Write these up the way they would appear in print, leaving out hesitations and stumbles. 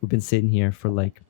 We've been sitting here for like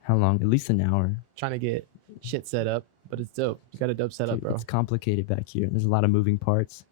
how long? At least an hour. Trying to get shit set up, but it's dope. You got a dope setup, Dude, bro. it's complicated back here. There's a lot of moving parts.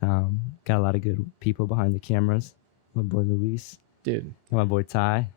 Got a lot of good people behind the cameras. My boy Luis. Dude. And my boy Ty.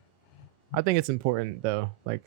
I think it's important though, like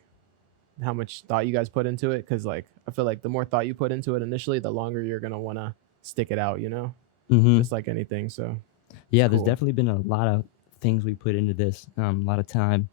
how much thought you guys put into it, because like I feel like the more thought you put into it initially, the longer you're gonna want to stick it out, you know. Just like anything. So yeah, there's definitely been a lot of things we put into this. A lot of time,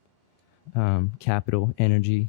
capital, energy,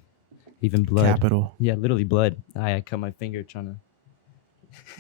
even blood. Capital. Yeah, literally blood. I cut my finger trying to.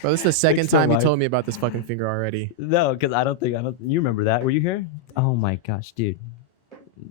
Bro, this is the second time you life. told me about this fucking finger already. No, because I don't. You remember that? Were you here? Oh my gosh, dude,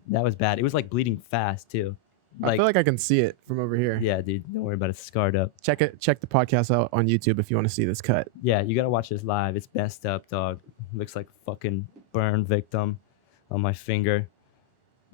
that was bad. It was like bleeding fast too. I feel like I can see it from over here. Yeah, dude, don't worry about it. It's scarred up. Check the podcast out on YouTube if you want to see this cut. Yeah, you gotta watch this live. It's best up, dog. Looks like a fucking burn victim on my finger.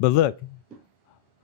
But look,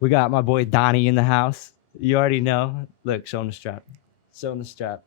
we got my boy Donnie in the house. You already know. Look, show him the strap. Show him the strap.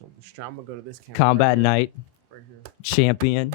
I'm gonna go to this camera. Combat night. Right here. Champion.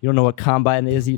You don't know what combat night is? You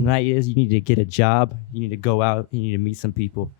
need to get a job. You need to go out. You need to meet some people.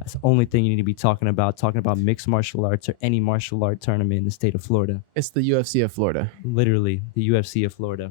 That's the only thing you need to be talking about mixed martial arts or any martial art tournament in the state of Florida. It's the UFC of Florida. Literally, the UFC of Florida.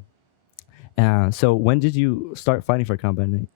So when did you start fighting for combat night?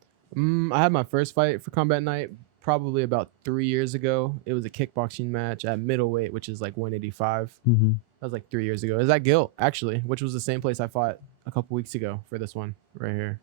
I had my first fight for combat night probably about 3 years ago. It was a kickboxing match at middleweight, which is like 185. Mm-hmm. That was like 3 years ago. It was at Guilt, actually, which was the same place I fought a couple weeks ago for this one right here.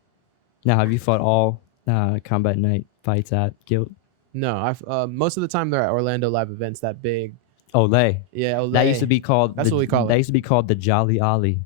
Now, have you fought all combat night fights at Guilt? No, I've most of the time they're at Orlando live events. That big. Olay. Yeah, Olay. That used to be called. That's what we call it. That used to be called the Jolly Ollie.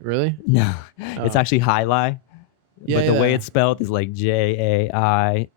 Really? No, it's actually High Lie. Yeah, but the way it's spelled is like JAIALAI.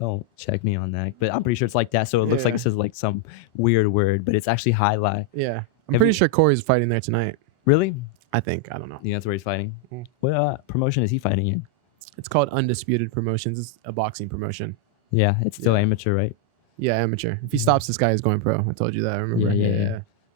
Don't check me on that, but I'm pretty sure it's like that. So it looks like it says like some weird word, but it's actually High Lie. Yeah, I'm pretty sure Corey's fighting there tonight. Really? I think. I don't know. Yeah, that's where he's fighting. What promotion is he fighting in? It's called Undisputed Promotions. It's a boxing promotion. Yeah, it's still amateur, right? Yeah, amateur. If he stops, this guy is going pro. I told you that. I remember.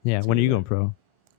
Yeah. When are you going pro?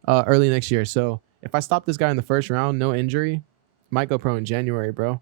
Early next year. So if I stop this guy in the first round, no injury, might go pro in January, bro.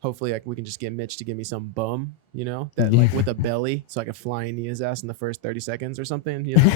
Hopefully, like we can just get Mitch to give me some bum, you know, that like with a belly, so I can fly knee his ass in the first 30 seconds or something. You know?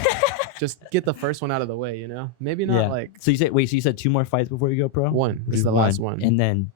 Just get the first one out of the way, you know. Maybe not like. So you said 2 more fights before you go pro? One. This is the last one. And then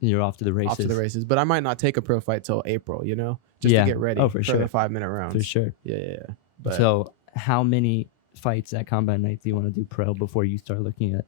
you're off to the races. Off to the races, but I might not take a pro fight till April, you know, just to get ready for sure. the 5-minute rounds. For sure. Yeah. But so how many fights at combat night do you want to do pro before you start looking at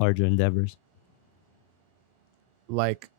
larger endeavors? Like,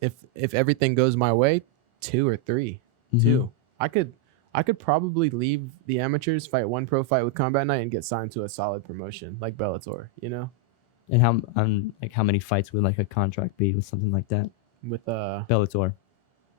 if everything goes my way, 2 or 3. 2. I could probably leave the amateurs, fight one pro fight with combat night, and get signed to a solid promotion like Bellator, you know. And how many fights would like a contract be with something like that? With Bellator.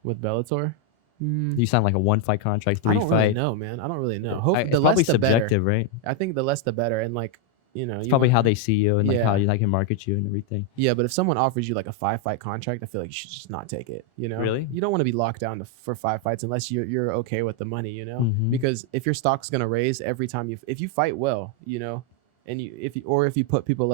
With Bellator? You sign like a 1-fight contract, 3 fight. I don't really know, man. I don't really know. It's probably subjective, right? I think the less the better, and like, you know, it's probably how they see you and like how they can market you and everything. Yeah, but if someone offers you like a 5-fight contract, I feel like you should just not take it. You know, really, you don't want to be locked down for 5 fights unless you're okay with the money. You know, because if your stock's gonna raise every time if you fight well, you know, and if you put people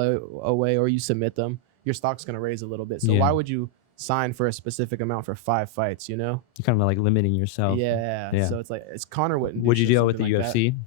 away or you submit them, your stock's gonna raise a little bit. So why would you sign for a specific amount for 5 fights? You know, you're kind of like limiting yourself. Yeah. So it's like Connor wouldn't. Would you deal with the like UFC? That.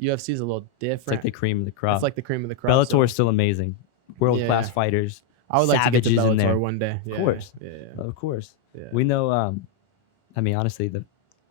UFC is a little different. It's like the cream of the crop. It's like the cream of the crop. Bellator is still amazing. World class fighters. I would like to get to Bellator in there. one day. Of course. Of course. Yeah. We know. I mean, honestly,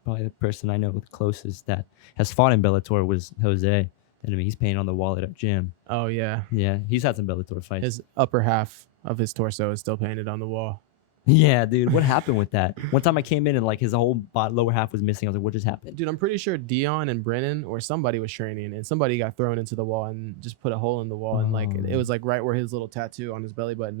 probably the person I know the closest that has fought in Bellator was Jose. And I mean, he's painting on the wall at our gym. Oh yeah. Yeah, he's had some Bellator fights. His upper half of his torso is still painted on the wall. Yeah, dude. What happened with that? One time I came in and like his whole lower half was missing. I was like, what just happened? Dude, I'm pretty sure Dion and Brennan or somebody was training and somebody got thrown into the wall and just put a hole in the wall. And like, it was like right where his little tattoo on his belly button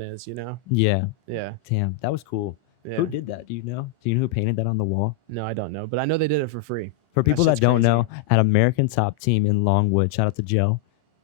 is, you know? Yeah. Yeah. Damn, that was cool. Yeah. Who did that? Do you know? Do you know who painted that on the wall? No, I don't know. But I know they did it for free. For people that don't know, at American Top Team in Longwood, shout out to Joe.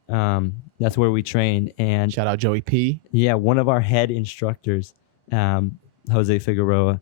That's where we train. And shout out Joey P. Yeah, one of our head instructors, Jose Figueroa,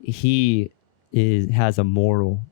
he has a mural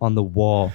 on the wall.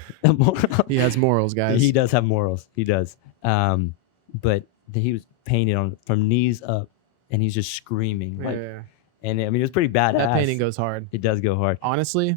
He has morals, guys. He does have morals. He does. But he was painted on from knees up and he's just screaming. Like, Yeah. and I mean, it was pretty badass. That painting goes hard. It does go hard. Honestly,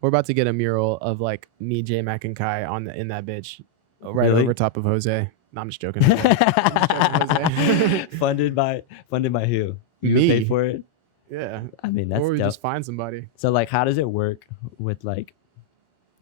we're about to get a mural of like me, J Mac, and Kai in that bitch, right Really? over top of Jose. No, I'm just joking. Jose. funded by who? You Me. paid for it? Yeah. I mean, that's Or we dope. just find somebody. So like, how does it work with like,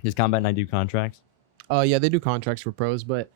does Combat 9 do contracts? Yeah, they do contracts for pros, but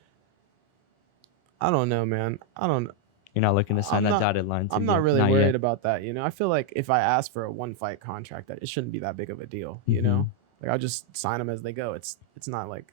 I don't know, man. You're not looking to sign I'm that not- dotted line. I'm not really worried about that. You know, I feel like if I ask for a 1-fight contract, that it shouldn't be that big of a deal. You know, like I'll just sign them as they go. It's not like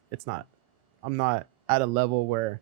I'm not at a level where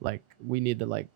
like we need to like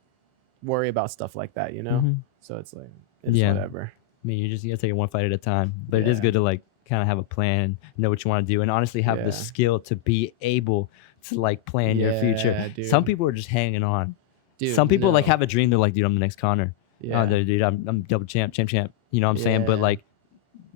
worry about stuff like that. You know, so it's like it's whatever. I mean, you gotta take it one fight at a time. But it is Yeah. good to like kind of have a plan, know what you want to do, and honestly have Yeah. the skill to be able to like plan your future. Dude. Some people are just hanging on. Dude, Some people like no. have a dream. They're like, dude, I'm the next Connor. Yeah. Oh, dude, I'm double champ. You know what I'm saying? But Yeah. like,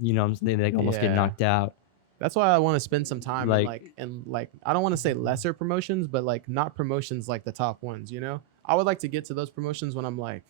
you know, they like almost get Yeah. knocked out. That's why I want to spend some time Like- in I don't want to say lesser promotions, but like not promotions like the top ones, you know? I would like to get to those promotions when I'm like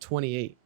28,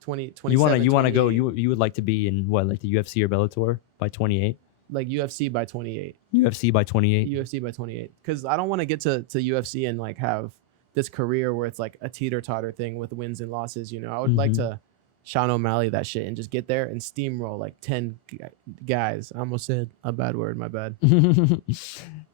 20, 27, You want to go? 28. You would like to be in what, like the UFC or Bellator by 28? Like UFC by 28. UFC by 28. UFC by 28. Because I don't want to get to UFC and like have this career where it's like a teeter-totter thing with wins and losses, you know? I would like to Sean O'Malley that shit and just get there and steamroll like 10 guys. I almost said a bad word, my bad.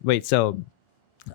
Wait, so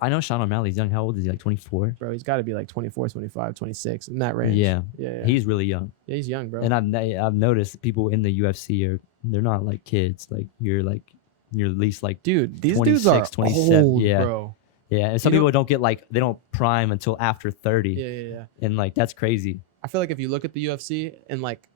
I know Sean O'Malley's young. How old is he? Like 24? Bro, he's got to be like 24, 25, 26 in that range. Yeah. Yeah. He's really young. Yeah, he's young, bro. And I've noticed people in the UFC they're not like kids. Like you're at least like Dude, these dudes are 26, 27. old, Yeah. bro. Yeah. And some You know- people don't get like they don't prime until after 30. Yeah. And like that's crazy. I feel like if you look at the UFC and like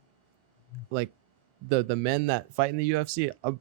the men that fight in the UFC, a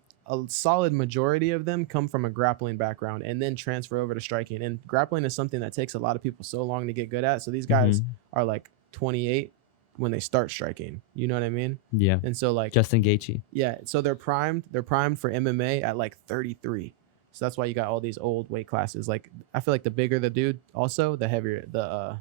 solid majority of them come from a grappling background and then transfer over to striking. And grappling is something that takes a lot of people so long to get good at. So these guys are like 28 when they start striking. You know what I mean? Yeah. And so like Justin Gaethje. yeah, so they're primed for MMA at like 33. So that's why you got all these old weight classes. Like I feel like the bigger the dude, also the heavier the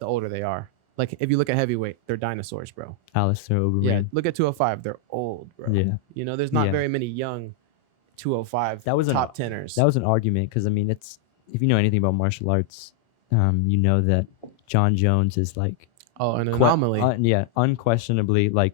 older they are. Like if you look at heavyweight, they're dinosaurs, bro. Alistair Overeem. Yeah, look at 205, they're old, bro. Yeah. You know, there's not Yeah. very many young 205 That was top teners. That was an argument because I mean it's if you know anything about martial arts, you know that John Jones is like an anomaly. Unquestionably, like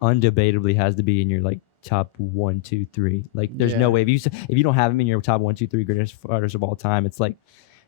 undebatably has to be in your like top 1, 2, 3. Like there's no Yeah. way if you don't have him in your top 1, 2, 3 greatest fighters of all time, it's like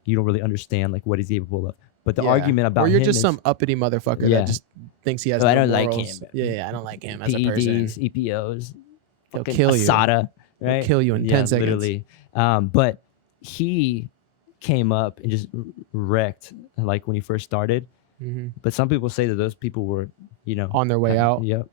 you don't really understand like what he's capable of. But the Yeah. argument about or you're him just is some uppity motherfucker Yeah. that just thinks he has. Oh, I no don't like morals. him. Yeah, I don't like him as a person. PEDs, EPOs, He'll fucking kill you. Asada, He'll right? kill you in 10 seconds. Literally. But he came up and just wrecked like when he first started. Mhm. But some people say that those people were, you know, On their way out. Yep.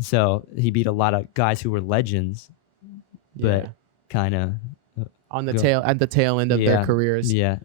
So he beat a lot of guys who were legends, but Yeah. kind of on the go- tail end of Yeah. their careers. yeah.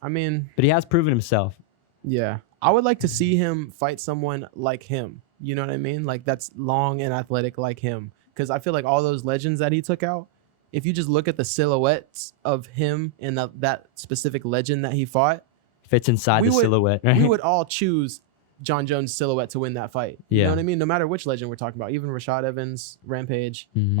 I mean, But he has proven himself. yeah. I would like to see him fight someone like him. You know what I mean? Like that's long and athletic like him. Because I feel like all those legends that he took out, if you just look at the silhouettes of him and that specific legend that he fought, Fits inside We the would- silhouette. Right? we would all choose John Jones' silhouette to win that fight. You Yeah. know what I mean? No matter which legend we're talking about, even Rashad Evans, Rampage, Mhm.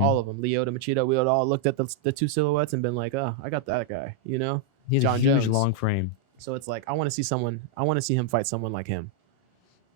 all of them, Lyoto Machida, we would all looked at the two silhouettes and been like, oh, I got that guy, you know? He has John a huge Jones. long frame. So it's like, I want to see him fight someone like him.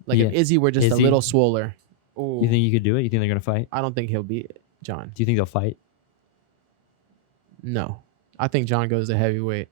Like if Yeah. Izzy were just Izzy? a little swoller. Ooh, You think you could do it? You think they're gonna fight? I don't think he'll beat John. Do you think they'll fight? No. I think John goes to heavyweight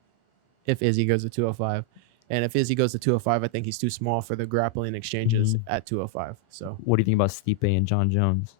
if Izzy goes to 205. And if Izzy goes to 205, I think he's too small for the grappling exchanges at 205. So What do you think about Stipe and John Jones?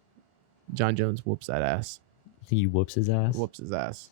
John Jones whoops that ass. You think he whoops his ass? Whoops his ass.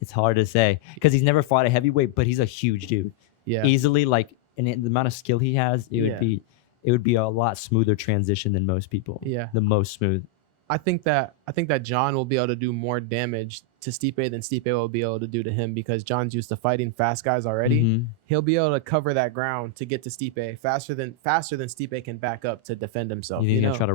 It's hard to say because he's never fought a heavyweight, but he's a huge dude. Yeah. Easily, like, and the amount of skill he has, it would be a lot smoother transition than most people. Yeah. The most smooth. I think that John will be able to do more damage to Stipe than Stipe will be able to do to him because John's used to fighting fast guys already. Mhm. He'll be able to cover that ground to get to Stipe faster than Stipe can back up to defend himself. You think You they're know? gonna try to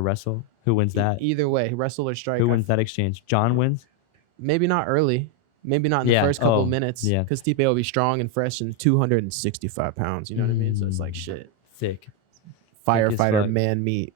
wrestle? Who wins that? Either way, wrestle or strike. Who wins that exchange? John wins. Maybe not early. Maybe not in the Yeah. first couple Oh, minutes. yeah. Because Stipe will be strong and fresh and 265 pounds. You know what I mean? So it's like Mm. shit. Thick. Firefighter fuck. man meat.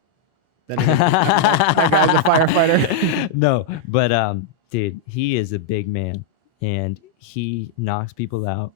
That guy's a firefighter. No, but dude, he is a big man, and he knocks people out.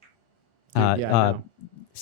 Dude, yeah, I know.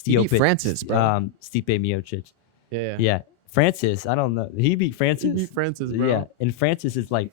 He beat Francis, bro. Stipe Miocic. Yeah. Yeah, Francis. I don't know. He beat Francis. He beat Francis, bro. Yeah, and Francis is like,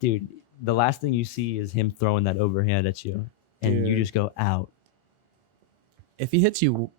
dude. The last thing you see is him throwing that overhand at you, and you Dude. just go out. If he hits you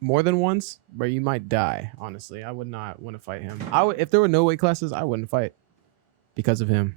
more than once, bro, you might die. Honestly, I would not want to fight him. If there were no weight classes, I wouldn't fight because of him.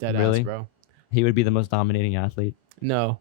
Dead Really? ass, bro. He would be the most dominating athlete. No,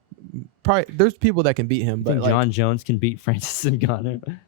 probably there's people that can beat him, I but think like, John Jones can beat Francis Ngannou.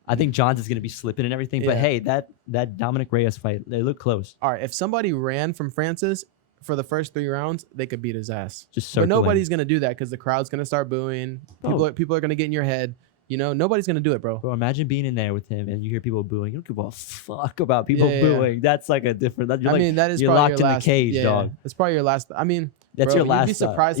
I think Johns is going to be slipping and everything, but Yeah. hey, that Dominic Reyes fight, they look close. all right, if somebody ran from Francis for the first 3 rounds, they could beat his ass. Just But circling. nobody's gonna do that because the crowd's gonna start booing. Bro. People are gonna get in your head. You know, nobody's gonna do it, bro. Bro, imagine being in there with him and you hear people booing. You don't give a fuck about people Yeah, yeah. booing. That's like a different. You're I like, mean, that is you're probably locked your in last, the cage, yeah, dog. That's probably your last. I mean, That's bro, your last. You'd be surprised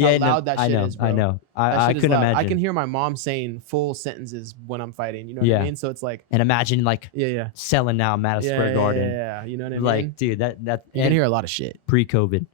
how loud that I shit know, is, bro. I know. That I shit is couldn't loud. imagine. I can hear my mom saying full sentences when I'm fighting. You know what Yeah. I mean? So it's like, And imagine like yeah. selling now Madison Yeah, Square yeah, Garden. yeah. You know what I mean? Like, dude, that you can hear a lot of shit. pre-COVID.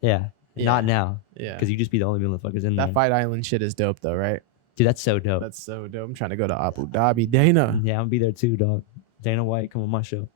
Yeah. Yeah. Not now, Yeah. because you just be the only motherfuckers in That there. Fight Island shit is dope, though, right? Dude, that's so dope. That's so dope. I'm trying to go to Abu Dhabi, Dana. Yeah, I'm gonna be there too, dog. Dana White, come on my show.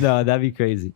No, that'd be crazy.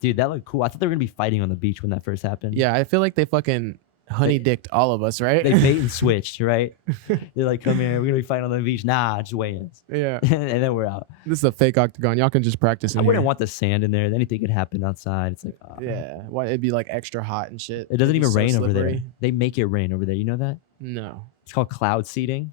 Dude, that looked cool. I thought they were gonna be fighting on the beach when that first happened. Yeah, I feel like they fucking honey dicked all of us, right? They bait and switched, right? They're like, come here, we're gonna be fighting on the beach. Nah, just weigh-ins. yeah. And then we're out. This is a fake octagon. Y'all can just practice in I wouldn't here. want the sand in there. Anything could happen outside. It's like, Yeah. Why it'd be like extra hot and shit. It doesn't It'd be even so rain over there. slippery. They make it rain over there. You know that? No. It's called cloud seeding.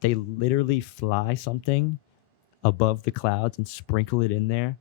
They literally fly something above the clouds and sprinkle it in there,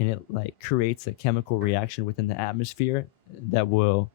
and it like creates a chemical reaction within the atmosphere that will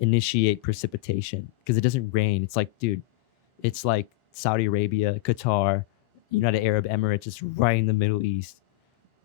initiate precipitation because it doesn't rain. It's like, dude, it's like Saudi Arabia, Qatar, United Arab Emirates. It's right in the Middle East.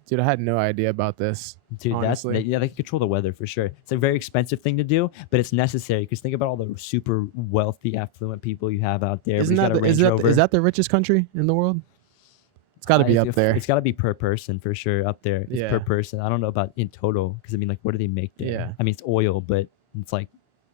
Dude, I had no idea about this. Dude, Honestly. yeah, they can control the weather for sure. It's a very expensive thing to do, but it's necessary because think about all the super wealthy, affluent people you have out there. Isn't Everybody's got a Range Rover. is that the richest country in the world? It's got to be up there. It's got to be per person for sure. Up there, it's Yeah. per person. I don't know about in total because I mean, like, what do they make there? Yeah. I mean, it's oil, but it's like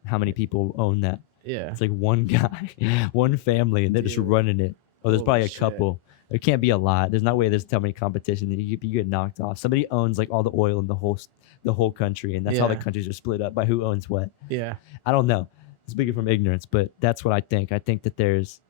how many people own that? Yeah. It's like one guy, one family, and they're just Dude. running it. Oh, there's Holy probably a shit. couple. There can't be a lot. There's no way there's so many competition that you get knocked off. Somebody owns like all the oil in the whole country, and that's how the Yeah. countries are split up by who owns what. Yeah. I don't know. Speaking from ignorance, but that's what I think. I think that there's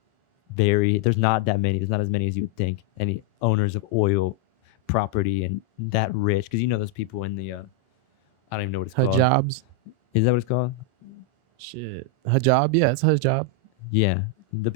not that many. There's not as many as you would think. Any owners of oil property and that rich, because you know those people in the I don't even know what it's called. Hijabs. Is that what it's called? Shit. Hijab. Yeah, it's hijab. Yeah, the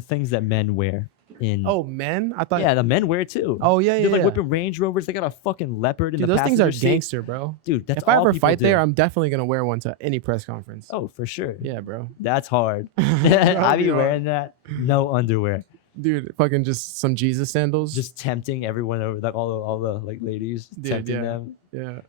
things that men wear in. Oh, men? I thought. yeah, the men wear it too. Oh, yeah, They're yeah. like yeah. whipping Range Rovers. They got a fucking leopard in Dude, the those things are passenger seat. gangster, bro. Dude, that's If I all ever people fight do. there, I'm definitely going to wear one to any press conference. Oh, for sure. Yeah, bro. That's hard. That'd I be be hard. wearing that. No underwear. Dude, fucking just some Jesus sandals. Just tempting everyone over, like all the like ladies, Dude, tempting yeah. them. Yeah.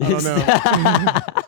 I don't know.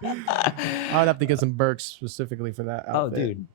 I would have to get some Birks specifically for that Oh, outfit. dude,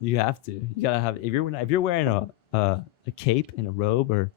you have to. You gotta have. If you're wearing a cape and a robe or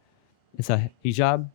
it's a hijab,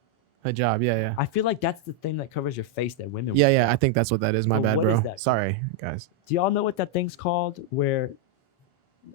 Hijab. Yeah, yeah. I feel like that's the thing that covers your face that women. Yeah, wear. yeah. I think that's what that is. My But bad, what bro. is that? Sorry, guys. Do y'all know what that thing's called? Where,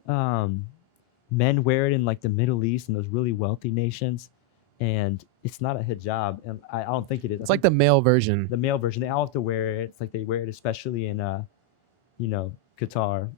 men wear it in like the Middle East and those really wealthy nations, and it's not a hijab, and I don't think it is. It's like the male version. the male version. They all have to wear it. It's like they wear it, especially in Qatar.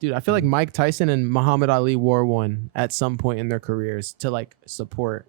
Dude, I feel like Mike Tyson and Muhammad Ali wore one at some point in their careers to like support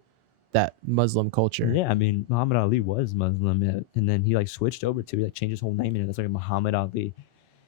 that Muslim culture. Yeah, I mean Muhammad Ali was Muslim, and then he like switched over to, he like changed his whole name in it. That's like Muhammad Ali.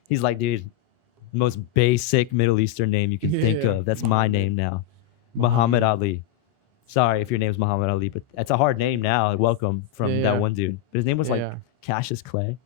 He's like, dude, the most basic Middle Eastern name you can think Yeah. of. That's my name now, Muhammad Ali. Sorry if your name's Muhammad Ali, but that's a hard name now. Welcome from Yeah, that yeah. one dude. But his name was like Yeah. Cassius Clay.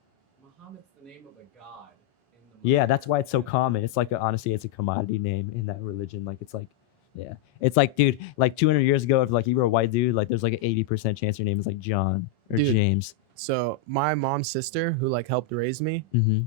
Muhammad's the name of a god. In the Yeah, that's why it's so common. It's like honestly, it's a commodity name in that religion. Like it's like, yeah, it's like, dude, like 200 years ago, if like you were a white dude, like there's like an 80% chance your name is like John or Dude. James. So my mom's sister, who like helped raise me, Mm-hmm.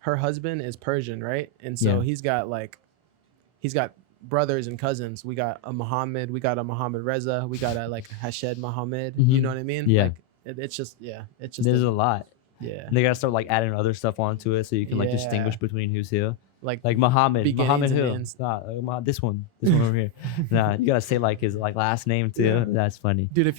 her husband is Persian, right? And so Yeah. he's got brothers and cousins. We got a Muhammad, we got a Muhammad Reza, we got a like Hashed Muhammad. You Mhm. know what I mean? Yeah. Like it's just it's just There's a lot. yeah. And they gotta start like adding other stuff onto it so you can like distinguish Yeah. between who's who. Like Like Muhammad beginnings and who? ends. Nah, this one over here. Nah, you gotta say like his like last name too. Yeah. That's funny. Dude, if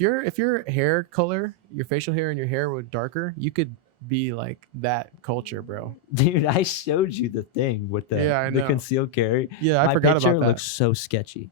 your hair color, your facial hair and your hair were darker, you could be like that culture, bro. Dude, I showed you the thing with the Yeah, I the know. concealed carry. Yeah, I My forgot picture about that. looks so sketchy.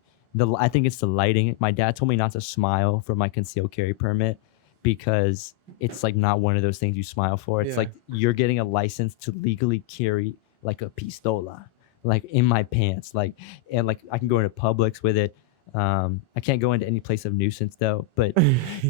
I think it's the lighting. My dad told me not to smile for my concealed carry permit because it's like not one of those things you smile for. It's Yeah. like you're getting a license to legally carry like a pistola, like in my pants, like and like I can go into Publix with it. I can't go into any place of nuisance though, but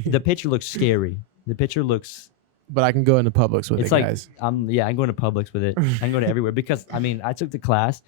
the picture looks scary. The picture looks. But I can go into Publix with It's it, like guys. I can go into Publix with it. I can go to everywhere because I mean I took the class.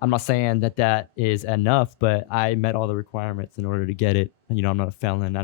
I'm not saying that is enough, but I met all the requirements in order to get it. And, you know, I'm not a felon.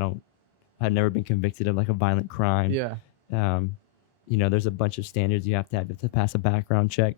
I've never been convicted of like a violent crime. Yeah. You know, there's a bunch of standards you have to have. You have to pass a background check,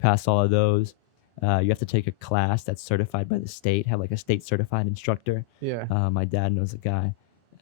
pass all of those. You have to take a class that's certified by the state, have like a state certified instructor. Yeah. My dad knows a guy,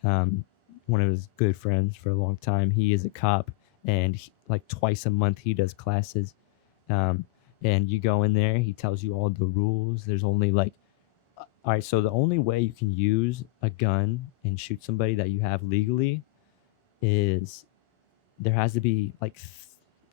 one of his good friends for a long time. He is a cop, and like twice a month he does classes. And you go in there, he tells you all the rules. There's only like, all right, so the only way you can use a gun and shoot somebody that you have legally is there has to be like,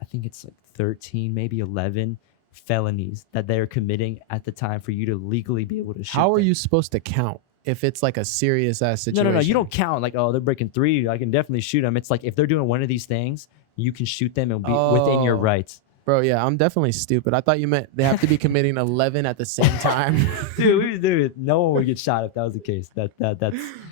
I think it's like 13, maybe 11 felonies that they're committing at the time for you to legally be able to shoot How are them. you supposed to count if it's like a serious ass situation? No, you don't count like, oh, they're breaking 3. I can definitely shoot them. It's like if they're doing one of these things, you can shoot them and be within your Oh. rights. Bro, yeah, I'm definitely stupid. I thought you meant they have to be committing 11 at the same time. Dude, no one would get shot if that was the case.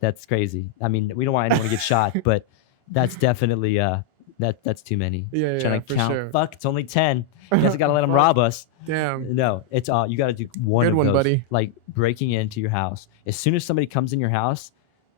That's crazy. I mean, we don't want anyone to get shot, but that's definitely that's too many. Yeah, Trying yeah, to for count. sure. Fuck, it's only 10. You guys gotta let them rob us. Damn. No, it's you gotta do one Good of one, those. buddy. Like breaking into your house. As soon as somebody comes in your house,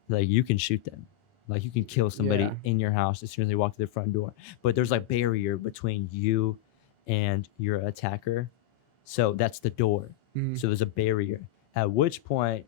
like you can shoot them. Like you can kill somebody Yeah. in your house as soon as they walk to the front door. But there's like barrier between you and your attacker. So that's the door. Mm. So there's a barrier. At which point,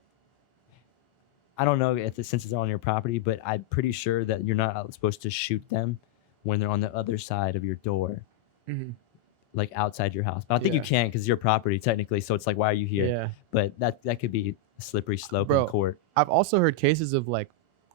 I don't know if since it's on your property, but I'm pretty sure that you're not supposed to shoot them when they're on the other side of your door, Mhm. like outside your house. But I think you Yeah. can because it's your property technically. So it's like, why are you here? Yeah. But that could be a slippery slope Bro. in court. I've also heard cases of like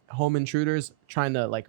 home intruders trying to like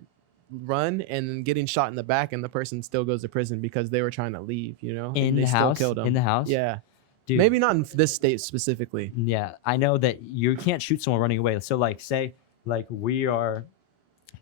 run and then getting shot in the back, and the person still goes to prison because they were trying to leave, you know? In And the they still house? killed 'em. In the house? Yeah. Dude, Maybe not in this state specifically. Yeah, I know that you can't shoot someone running away. So like say like we are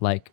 like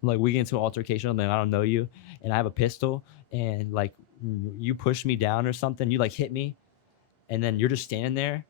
we get into an altercation and I don't know you and I have a pistol and like you push me down or something, you like hit me and then you're just standing there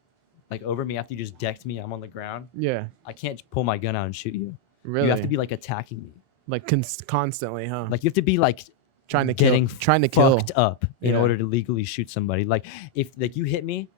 like over me after you just decked me, I'm on the ground. Yeah. I can't pull my gun out and shoot you. Really? You have to be like attacking me. like constantly, huh? Like you have to be like trying to getting kill, trying to kill. fucked up in Yeah. order to legally shoot somebody. Like if like you hit me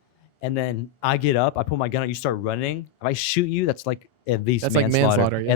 and then I get up, I pull my gun out, you start running. If I shoot you, that's like at least That's like manslaughter. manslaughter, yeah.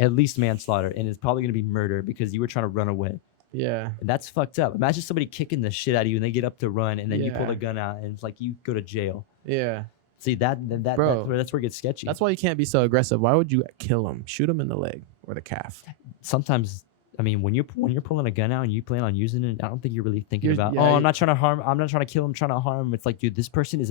At least manslaughter. And it's probably gonna be murder because you were trying to run away. Yeah. And that's fucked up. Imagine somebody kicking the shit out of you and they get up to run and then you pull Yeah. the gun out and it's like you go to jail. Yeah. See Bro, that's where it gets sketchy. That's why you can't be so aggressive. Why would you kill him? Shoot him in the leg or the calf. Sometimes I mean when you're pulling a gun out and you plan on using it, I don't think you're really thinking You're- about yeah, I'm not trying to kill him, I'm trying to harm him. It's like, dude, this person is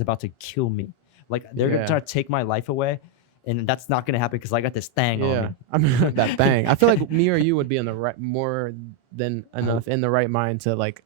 about to kill me. Like they're Yeah. gonna try to take my life away, and that's not gonna happen because I got this thing on Yeah. me. I mean that thing. I feel like me or you would be in the right more than enough in the right mind to like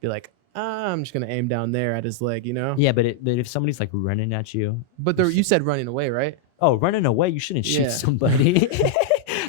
be like, I'm just gonna aim down there at his leg, you know? Yeah, but if somebody's like running at you, But you said running away, right? oh, running away, you shouldn't shoot Yeah. somebody.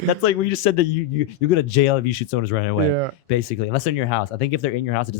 That's like we just said that you go to jail if you shoot someone who's running away. Yeah. Basically, unless they're in your house. I think if they're in your house,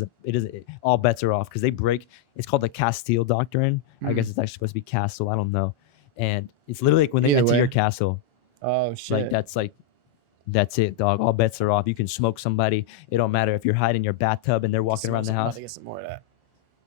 all bets are off because they break. It's called the Castile Doctrine. I guess it's actually supposed to be castle. I don't know. And it's literally like when they Either enter way. your castle, Oh shit. that's it, dog. All bets are off. You can smoke somebody. It don't matter if you're hiding in your bathtub and they're walking around the I'm about house. to get some more of that.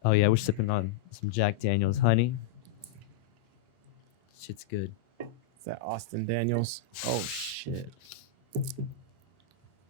Oh yeah, we're sipping on some Jack Daniels honey. Shit's good. Is that Austin Daniels? Oh shit.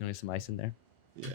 You want some ice in there? Yeah.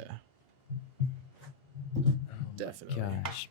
Oh Definitely. Gosh.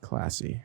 Classy.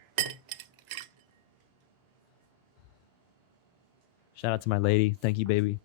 Shout out to my lady. Thank you, baby.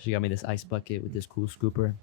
She got me this ice bucket with this cool scooper.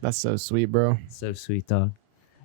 That's so sweet, bro. So sweet, dog.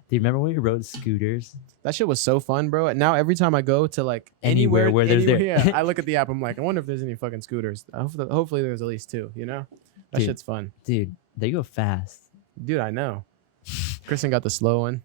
Do you remember when we rode scooters? That shit was so fun, bro. And now every time I go to like Anywhere where there's there. yeah, I look at the app. I'm like, I wonder if there's any fucking scooters. Hopefully there's at least 2. You know, that Dude. shit's fun, Dude, they go fast. dude. I know. Kristen got the slow one.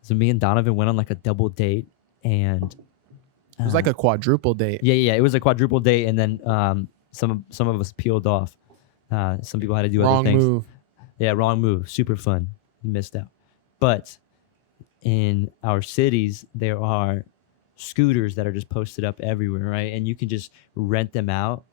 So me and Donovan went on like a double date, and It was like a quadruple date. yeah. It was a quadruple date, and then some of us peeled off. Some people had to do Wrong other things. move. Yeah, wrong move. Super fun. You missed out. But in our cities, there are scooters that are just posted up everywhere, right? And you can just rent them out.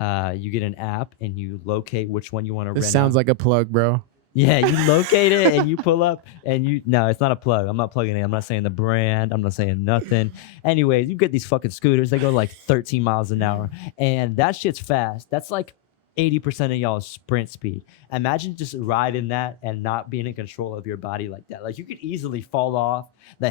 You get an app and you locate which one you want to rent. This sounds out. like a plug, bro. Yeah, you locate it and you pull up and you. No, it's not a plug. I'm not plugging it. I'm not saying the brand. I'm not saying nothing. Anyways, you get these fucking scooters. They go like 13 miles an hour, and that shit's fast. That's like 80% of y'all's sprint speed. Imagine just riding that and not being in control of your body like that. Like you could easily fall off. The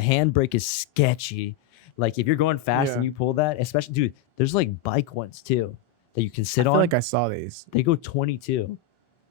handbrake is sketchy. Like if you're going fast and you pull that, especially, dude, there's like bike ones too that you can sit I on. feel like I saw these, They go 22.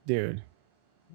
dude.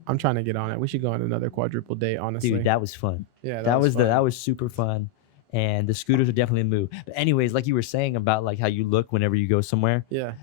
I'm trying to get on it. We should go on another quadruple date, honestly. Dude, that was fun. yeah, That was fun. that was super fun. And the scooters are definitely a move. But anyways, like you were saying about like how you look whenever you go somewhere. Yeah.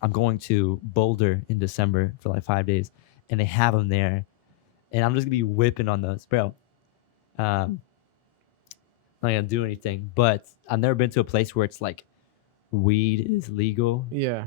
I'm going to Boulder in December for like 5 days, and they have them there, and I'm just gonna be whipping on those, bro. Not gonna do anything, but I've never been to a place where it's like weed is legal, Yeah.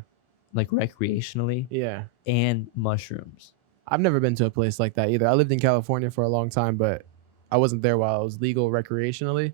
like recreationally, Yeah. and mushrooms. I've never been to a place like that either. I lived in California for a long time, but I wasn't there while it was legal recreationally.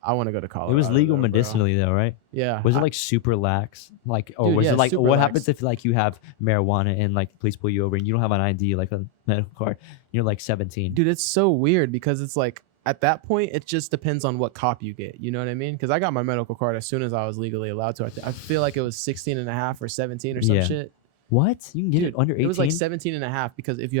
I want to go to Colorado. It was legal though, bro. medicinally though, right? Yeah. Was it like super lax? Like, or Dude, was yeah, it like, super what lax. happens if like you have marijuana and like the police pull you over and you don't have an ID, like a medical card, you're like 17. Dude, it's so weird because it's like at that point, it just depends on what cop you get. You know what I mean? Because I got my medical card as soon as I was legally allowed to. I feel like it was 16 and a half or 17 or some Yeah. shit. What? You can get Dude, it under 18? It was like 17 and a half because if you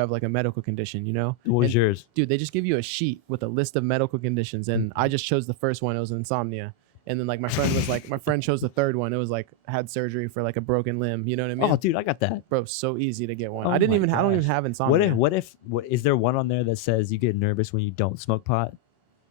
have like a medical condition, you know? What was And, yours? dude, they just give you a sheet with a list of medical conditions. And I just chose the first one. It was insomnia. And then like my friend was like, my friend chose the third one. It was like had surgery for like a broken limb. You know what I mean? Oh, dude, I got that. Bro, so easy to get one. Oh I don't my even gosh. have insomnia. What if is there one on there that says you get nervous when you don't smoke pot?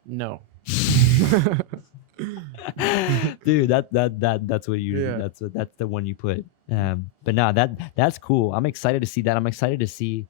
No. Dude, that's what you Yeah. that's the one you put. But nah, that's cool. I'm excited to see that. I'm excited to see.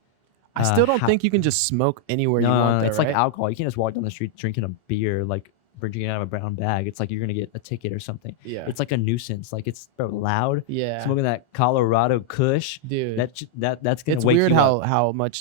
I still don't how- think you can just smoke anywhere you No, want there, it's right? like alcohol. You can't just walk down the street drinking a beer, like drinking it out of a brown bag. It's like you're gonna get a ticket or something. Yeah. It's like a nuisance. Like it's loud. Yeah. Smoking that Colorado Kush. Dude. That's gonna It's wake weird you how up.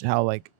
how like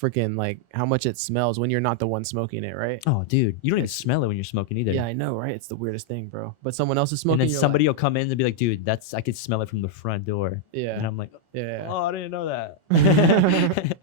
freaking like how much it smells when you're not the one smoking it, right? Oh, dude, you don't even It's- smell it when you're smoking either. Yeah, I know, right? It's the weirdest thing, bro. But someone else is smoking. And then you're somebody will come in and be like, "Dude, I could smell it from the front door." like, yeah, And I'm like, yeah. "Oh, I didn't know that."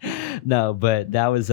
No, but that was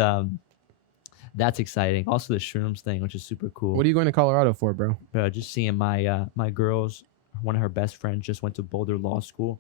that's exciting. Also, the shrooms thing, which is super cool. What are you going to Colorado for, bro? Bro, just seeing my my girls, one of her best friends just went to Boulder Law School.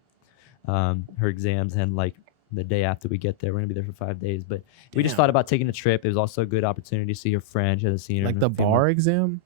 Her exams and like the day after we get there, we're gonna be there for 5 days. But we just Damn. thought about taking a trip. It was also a good opportunity to see her friend. She hasn't seen her Like in the a few months. bar exam?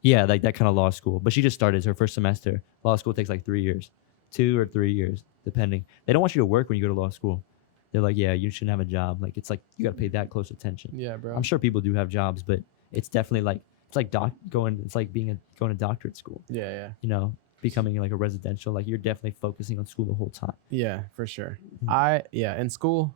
Yeah, like that kind of law school. But she just started. It's her first semester. Law school takes like 3 years, 2 or 3 years, depending. They don't want you to work when you go to law school. They're like, yeah, you shouldn't have a job. Like it's like you got to pay that close attention. Yeah, bro. I'm sure people do have jobs, but it's definitely like it's like going. It's like going to doctorate school. Yeah, yeah, You know, becoming like a residential. Like you're definitely focusing on school the whole time. yeah, for sure. Mhm. In school,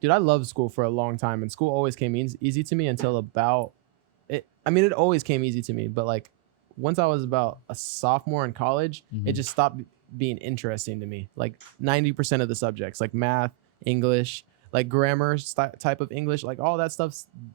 dude, I loved school for a long time, and school always came easy to me until about it. I mean, it always came easy to me, but like once I was about a sophomore in college, it Mhm. just stopped being interesting to me. Like 90% of the subjects, like math, English, like grammar type of English, like all that stuff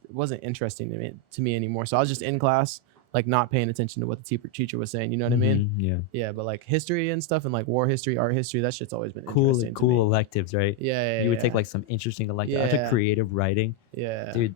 wasn't interesting to me anymore. So I was just in class, like not paying attention to what the teacher was saying. You know what I mean? Mhm, Yeah. Yeah, but like history and stuff and like war history, art history, that shit's always been Cool, interesting to me. cool electives, right? Yeah, yeah, You would take yeah. like some interesting electives. I Yeah. took creative writing, yeah, dude.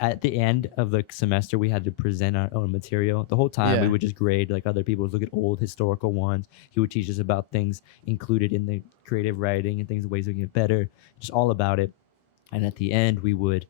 at the end of the semester, we had to present our own material. The whole time we Yeah. would just grade like other people, look at old historical ones. He would teach us about things included in the creative writing and things, ways we can get better, just all about it. And at the end, we would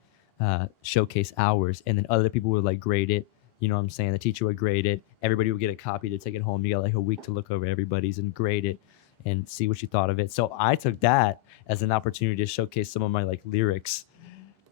showcase ours, and then other people would like grade it. You know what I'm saying? The teacher would grade it. Everybody would get a copy to take it home. You got like a week to look over everybody's and grade it and see what you thought of it. So I took that as an opportunity to showcase some of my like lyrics.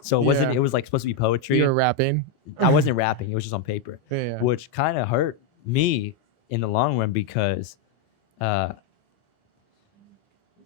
So it wasn't, Yeah. it was like supposed to be poetry. You were rapping. I wasn't rapping. It was just on paper, Yeah. which kind of hurt me in the long run because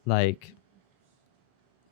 like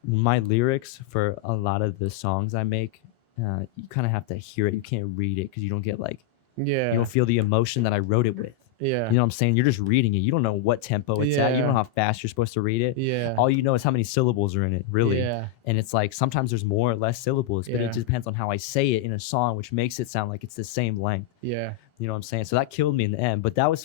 my lyrics for a lot of the songs I make, you kind of have to hear it. You can't read it because you don't get like, Yeah. you don't feel the emotion that I wrote it with. Yeah. You know what I'm saying? You're just reading it. You don't know what tempo it's at. You don't know Yeah. how fast you're supposed to read it. Yeah. All you know is how many syllables are in it, really. Yeah. And it's like sometimes there's more or less syllables, but Yeah. it just depends on how I say it in a song, which makes it sound like it's the same length. Yeah. You know what I'm saying? So that killed me in the end. But that was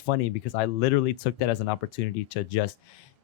funny because I literally took that as an opportunity to just,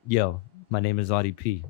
yo, my name is Audie P.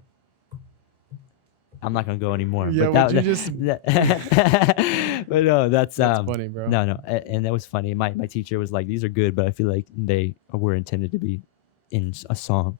I'm not gonna go anymore. Yeah, but would you just- but no, that's funny, bro. No, and that was funny. My teacher was like, "These are good, but I feel like they were intended to be in a song,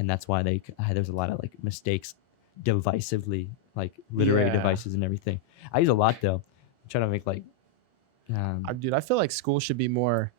and that's why there's a lot of like mistakes, divisively, like literary Yeah. devices and everything. I use a lot though. I'm trying to make like, Dude, I feel like school should be more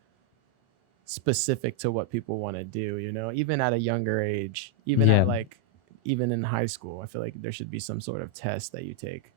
specific to what people want to do, you know, even at a younger age, even Yeah. at like, even in high school. I feel like there should be some sort of test that you take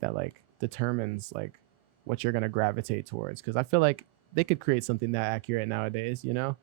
that like determines like what you're going to gravitate towards. Cause I feel like they could create something that accurate nowadays, you know?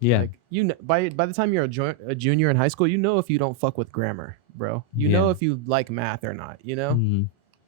yeah, Like, you know, by the time you're a junior in high school, you know if you don't fuck with grammar, bro. You know Yeah. if you like math or not, you know? Mhm.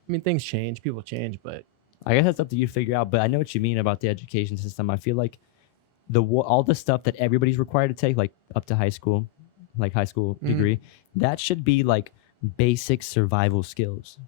I mean, things change, people change, but I guess that's up to you to figure out. But I know what you mean about the education system. I feel like all the stuff that everybody's required to take, like up to high school, like high school Mhm. degree, that should be like basic survival skills,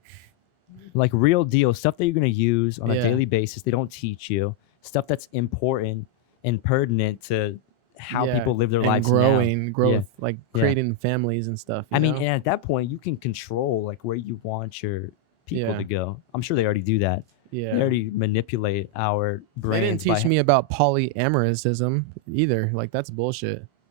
like real deal stuff that you're gonna use on a Yeah. daily basis. They don't teach you stuff that's important and pertinent to how yeah, people live their and lives now. growth, like Yeah. creating families and stuff. I mean, know? and at that point, you can control like where you want your people Yeah. to go. I'm sure they already do that. yeah. They already manipulate our They brains. didn't teach me about polyamorousism either. Like that's bullshit.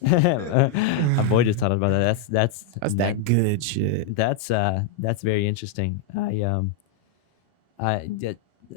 My boy just taught us about that. That's That good shit. That's very interesting. I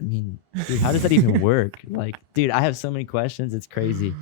mean, dude, how does that even work? Like, dude, I have so many questions. It's crazy.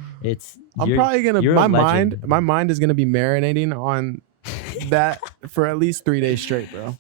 I'm probably gonna you're a legend. my mind is gonna be marinating on that for at least 3 days straight, bro.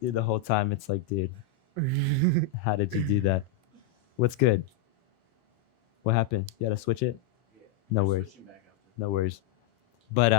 Dude, the whole time it's like, dude, how did you do that? What's good? What happened? You gotta switch it? No worries. No worries. But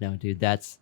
no, dude, that's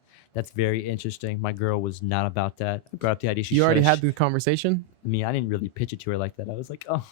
very interesting. My girl was not about that. I brought up the idea. You already had the conversation? I mean, I didn't really pitch it to her like that. I was like, "Oh,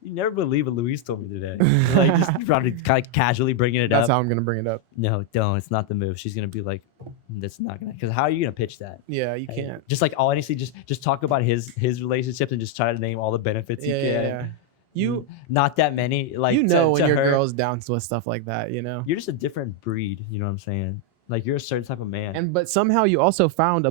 you never believe what Luis told me today." Like just probably kind of casually bringing it That's up. how I'm gonna bring it up. No, don't. It's not the move. She's gonna be like, "That's not gonna." Because how are you gonna pitch that? Yeah, you can't. Just like honestly, just talk about his relationships and just try to name all the benefits Yeah, you yeah, can. yeah. You Not that many. Like you know to when your her, girl's down with stuff like that, you know. you're just a different breed. You know what I'm saying? Like you're a certain type of man. But somehow you also found a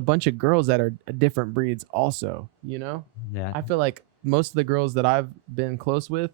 bunch of girls that are different breeds also, you know? Yeah. I feel like most of the girls that I've been close with,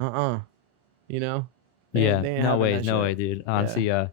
you know? They ain't No having way, that no shit. way, dude. Honestly, a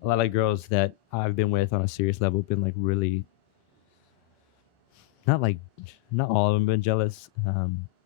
lot of girls that I've been with on a serious level have been like really, not all of them been jealous,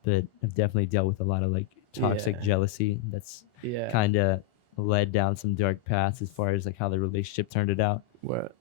but I've definitely dealt with a lot of like toxic Yeah. jealousy that's Yeah. kind of led down some dark paths as far as like how the relationship turned it out. What?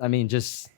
I mean, just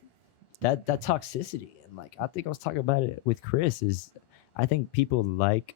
that toxicity, and like I think I was talking about it with Chris. Is I think people like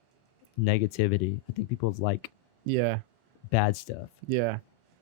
negativity. I think people like Yeah. bad stuff. Yeah.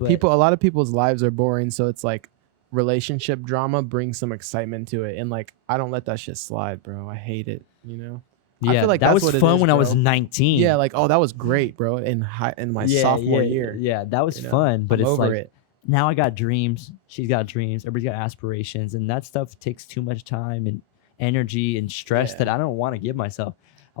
But A lot of people's lives are boring, so it's like relationship drama brings some excitement to it, and like I don't let that shit slide, bro. I hate it, you know. I yeah, feel like that that's was what it fun is, when I was bro. 19. Yeah, like, oh, that was great, bro. In my sophomore year. Yeah, that was you know? fun. But I'm it's over like it. now I got dreams. She's got dreams. Everybody's got aspirations, and that stuff takes too much time and energy and stress Yeah. that I don't want to give myself. I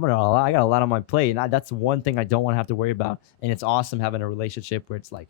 got a lot on my plate, and that's one thing I don't want to have to worry about. And it's awesome having a relationship where it's like,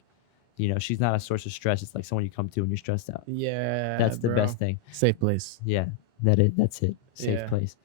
you know, she's not a source of stress. It's like someone you come to when you're stressed out. Yeah. That's the bro. best thing. Safe place. Yeah, that's it. Safe Yeah. place.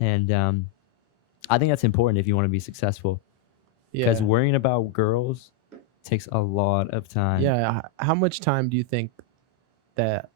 And I think that's important if you want to be successful. Yeah. Because worrying about girls takes a lot of time. Yeah. How much time do you think that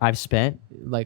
I've spent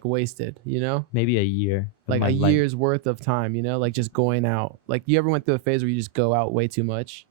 wasted, you know? maybe a year. of Like my a life. year's worth of time, you know? Like just going out. Like you ever went through a phase where you just go out way too much?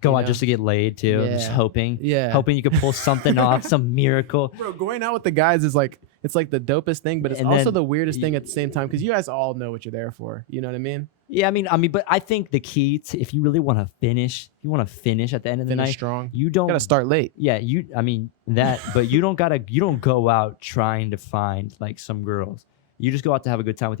Go you out know? just to get laid too. Just Yeah. hoping. Yeah. Hoping you could pull something off, some miracle. Bro, going out with the guys is like it's like the dopest thing, but it's And also then the weirdest thing at the same time because you guys all know what you're there for. You know what I mean? Yeah, I mean, but I think the key to if you really want to finish, if you want to finish at the end of the Finish night, strong. you don't Gotta start late. Yeah, I mean that, but you don't go out trying to find like some girls. You just go out to have a good time with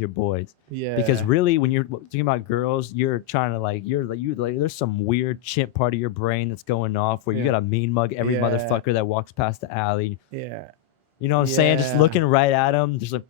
your boys. Yeah. Because really, when you're thinking about girls, you're trying to there's some weird chimp part of your brain that's going off where you Yeah. gotta mean mug every Yeah. motherfucker that walks past the alley. Yeah. You know what I'm saying? Just Yeah. looking right at them. Just like,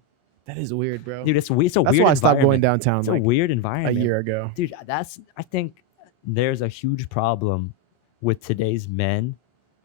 That is weird, bro. dude, it's a weird That's why I stopped going environment. downtown It's like a weird a environment. year ago. Dude, I think there's a huge problem with today's men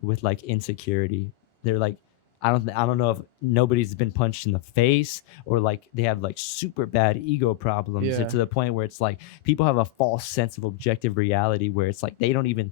with like insecurity. They're like, I don't know if nobody's been punched in the face or like they have like super bad ego problems Yeah. to the point where it's like people have a false sense of objective reality where it's like they don't even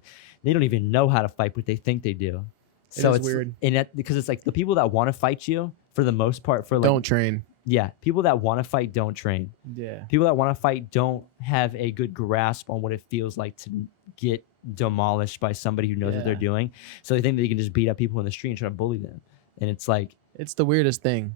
know how to fight, but they think they do. So is it's weird. because it's like the people that want to fight you for the most part for like Don't train. yeah, people that want to fight don't train. Yeah. People that want to fight don't have a good grasp on what it feels like to get demolished by somebody who knows what they're Yeah. doing. So they think they can just beat up people in the street and try to bully them. And it's like, It's the weirdest thing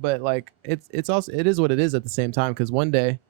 but like it's also it is what it is at the same time because one day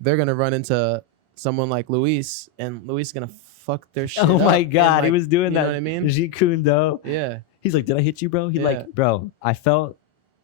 they're gonna run into someone like Luis and Luis is gonna fuck their shit oh up my and, God, he like, was doing you that. know what I mean? Jeet Kune Do. Yeah. He's like, did I hit you, bro? He Yeah. like, bro, I felt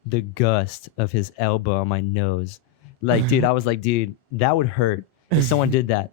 the gust of his elbow on my nose. Like, dude, I was like, dude, that would hurt if someone did that.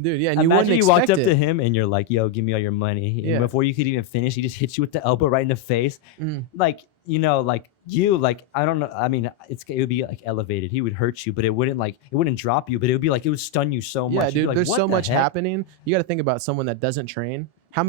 Dude, yeah, and you Imagine wouldn't you walked expect up it. to him and you're like, yo, give me all your money. And Yeah. before you could even finish, he just hits you with the elbow right in the face. Mm. Like, you know, like you, like, I don't know. I mean, it would be like elevated. He would hurt you, but it wouldn't drop you, but it would be like, it would stun you so much. Yeah, You'd be dude, like, there's what so the much heck? happening. You got to think about someone that doesn't train. How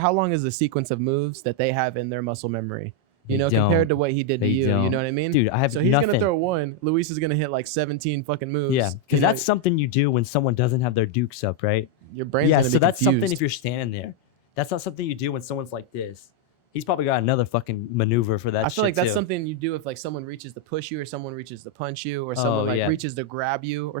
long is the sequence of moves that they have in their muscle memory? You They know, don't. compared to what he did to They you. You don't. know what I mean? Dude, I have So he's nothing. gonna throw one. Luis is gonna hit like 17 fucking moves. Yeah, because You know, that's something you do when someone doesn't have their dukes up, right? your brain's Yeah, gonna so be that's something confused. if you're standing there. That's not something you do when someone's like this. He's probably got another fucking maneuver for that I feel like that's too. something you do if like someone reaches to push you or someone reaches to punch you or someone Oh, like yeah. reaches to grab you or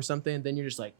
something. Then you're just like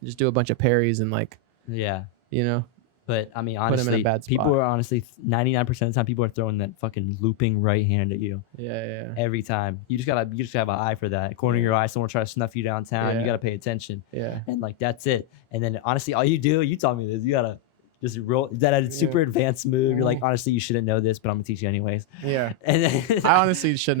just do a bunch of parries and like Yeah. you know. But I mean, Put him in a honestly, bad people spot. are honestly 99% of the time people are throwing that fucking looping right hand at you Yeah. every time. You just gotta have an eye for that. Corner of your eye, someone try to snuff you downtown. Yeah. You gotta pay attention, Yeah. and like that's it. And then honestly, all you do, you taught me this. You gotta just roll that super advanced move. You're like, honestly, you shouldn't know this, but I'm gonna teach you anyways. Yeah. And then I honestly shouldn't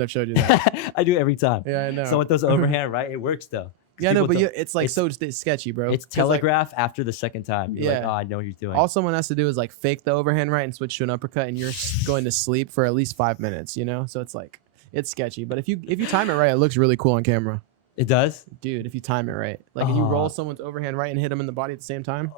have showed you that. I do it every time. Yeah, I know. Someone throws an overhand right, it works though. 'Cause Yeah, no, people but throw- it's like so sketchy, bro. it's 'Cause, like, telegraph after the second time. You're like, Yeah. oh, I know what you're doing. all someone has to do is like fake the overhand right and switch to an uppercut, and you're going to sleep for at least 5 minutes. You know, so it's like it's sketchy. But if you time it right, it looks really cool on camera, It does. dude. If you time it right, like if you roll Oh. someone's overhand right and hit them in the body at the same time,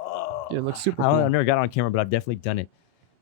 dude, it looks super I've cool. never got it on camera, but I've definitely done it.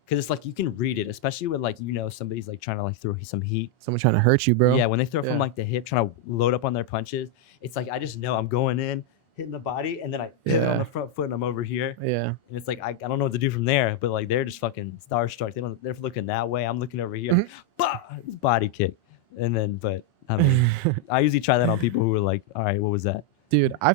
Because it's like you can read it, especially when like somebody's like trying to like throw some heat. Someone trying to hurt you, bro. Yeah, when they throw from Yeah. like the hip, trying to load up on their punches, it's like I just know I'm going in, hitting the body, and then I hit it on Yeah. the front foot, and I'm over here, Yeah. and it's like I don't know what to do from there. But like they're just fucking starstruck. They're looking that way. I'm looking over here. Mhm. Bah! Body kick, and then I mean, I usually try that on people who are like, all right, what was that? Dude, I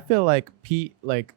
feel like Pete, like,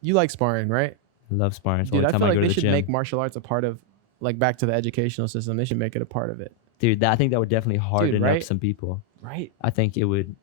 you like sparring, right? I love sparring. It's the Dude, only I time feel I like go to they the should gym. make martial arts a part of, like, back to the educational system. They should make it a part of it. Dude, I think that would definitely harden up right? some people. Right. I think it would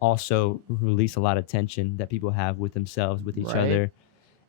also release a lot of tension that people have with themselves, with each Right. other.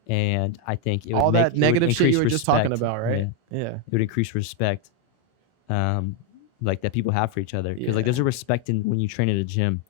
And I think it would All make, that it would negative shit you increase were just talking respect. about, right? Yeah. Yeah. It would increase respect, like that people have for each other. Because like Yeah. there's a respect in when you train at a gym,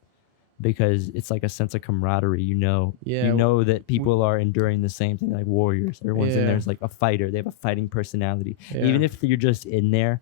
because it's like a sense of camaraderie. Yeah. You know that people are enduring the same thing, like warriors. Everyone's in Yeah. there as like a fighter. They have a fighting personality. Yeah. Even if you're just in there,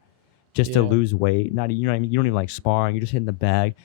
just to Yeah. lose weight. Not you know what I mean. You don't even like sparring. You're just hitting the bag.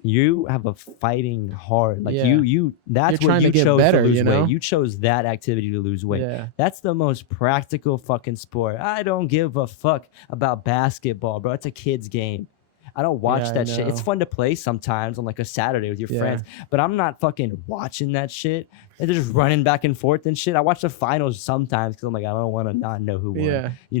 You have a fighting heart. Like Yeah. you. That's You're what trying you to get chose better, to lose you know? weight. You chose that activity to lose weight. Yeah. That's the most practical fucking sport. I don't give a fuck about basketball, bro. It's a kid's game. I don't watch Yeah, I that shit. It's know. fun to play sometimes on like a Saturday with your Yeah. friends, but I'm not fucking watching that shit. And they're just running back and forth and shit. I watch the finals sometimes because I'm like, I don't want to not know who won. Yeah. You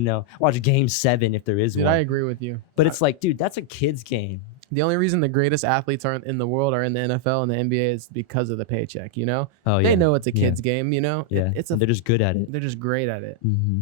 know, watch Game 7 if there is Dude, one. I agree with you. But it's like, dude, that's a kid's game. The only reason the greatest athletes are in the world are in the NFL and the NBA is because of the paycheck. You know, Oh they yeah, know it's a Yeah. kid's game. You know, yeah. it's And they're just good at it. they're just great at it. Mm-hmm.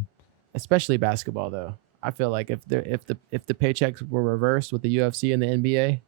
Especially basketball though. I feel like if the paychecks were reversed with the UFC and the NBA,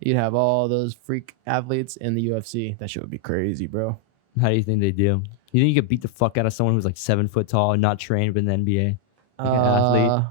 you'd have all those freak athletes in the UFC. That shit would be crazy, bro. How do you think they do? You think you could beat the fuck out of someone who's like 7 foot tall and not trained in the NBA? Like an athlete?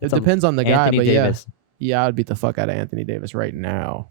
It It's a depends on the guy, Anthony but Davis. yeah, I'd beat the fuck out of Anthony Davis right now.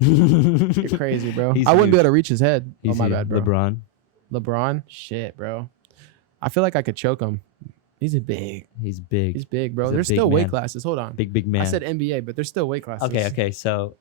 You're crazy, bro. He's I wouldn't be huge. able to reach his head. He's oh my huge. bad, bro. LeBron. LeBron, shit, bro. I feel like I could choke him. He's big. He's big. He's big, bro. He's a There's big still weight man. classes. Hold on. Big man. I said NBA, but there's still weight classes. Okay. So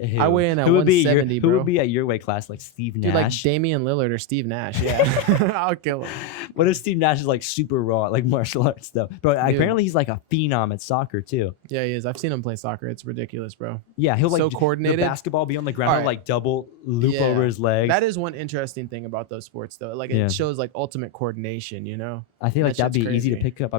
who, I weigh in at who would be your, 170, Who bro. would be at your weight class? Like Steve Dude, like Nash? Damian Lillard or Steve Nash. Yeah, I'll kill him. What if Steve Nash is like super raw, like martial arts though? Bro, Dude. apparently he's like a phenom at soccer too. Yeah, he is. I've seen him play soccer. It's ridiculous, bro. Yeah, he'll like So the coordinated. basketball be on the ground, Alright. like double loop Yeah. over his legs. That is one interesting thing about those sports, though. Like Yeah. it shows like ultimate coordination. You know. I feel like that that'd be shit's easy to crazy. pick up. I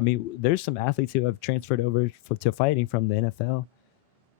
mean, there's some athletes who have transferred over to fighting from the NFL.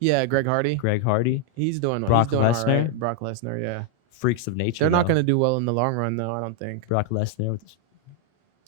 Yeah, Greg Hardy. Greg Hardy, He's doing. Brock he's doing all Lesnar. right. Brock Lesnar. Yeah. freaks of nature. They're not though. gonna do well in the long run, though. I don't think. Brock Lesnar with his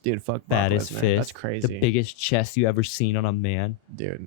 Dude, fuck Brock baddest Lesnar. fist, That's crazy, the biggest chest you ever seen on a man. dude.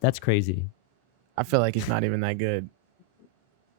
That's crazy. I feel like he's not even that good,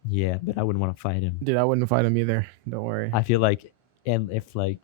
Yeah, but I wouldn't want to fight him. dude. I wouldn't fight him either. Don't worry. I feel like, and if like,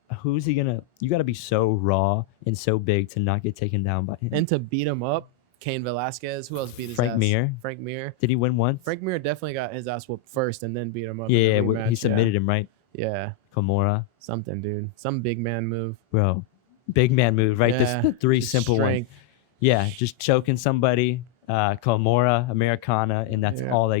who's he gonna? You got to be so raw and so big to not get taken down by him. And to beat him up, Cain Velasquez. Who else beat his Frank ass? Mir. Frank Mir. Did he win once? Frank Mir definitely got his ass whooped first and then beat him up. Yeah, in the he rematch, submitted him, right? Yeah, Kimura, something, dude. Some big man move. bro, big man move, right? Yeah, The three just simple ones. strength. Yeah, just choking somebody, Kimura, Americana, and that's Yeah. all they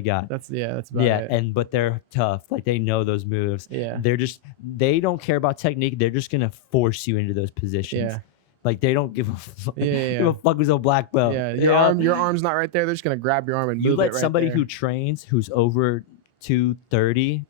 got. That's about Yeah, it. but they're tough. Like they know those moves. Yeah. They don't care about technique. They're just gonna force you into those positions. Yeah. Like they don't give a fuck. Yeah. Give a fuck who's a black belt. Yeah, You your know? arm's not right there. They're just gonna grab your arm and You move let it right somebody there. who trains who's over 230,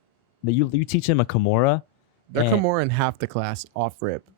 that you teach them a Kimura, They're and- Kimura in half the class off rip.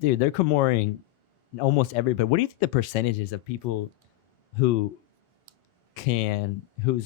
dude, they're Kimuring almost everybody. What do you think the percentages of people who's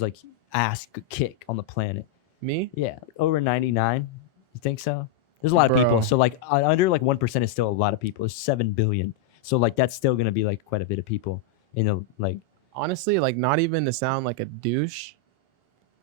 like ass could kick on the planet? Me? Yeah, over 99. You think so? There's a lot of Bro. people. So like under like 1% is still a lot of people. It's 7 billion. So like that's still gonna be like quite a bit of people. In the like, Honestly, like not even to sound like a douche.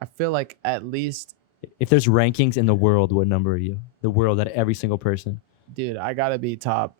I feel like at least, if there's rankings in the world, what number are you? The world at every single person. dude, I gotta be top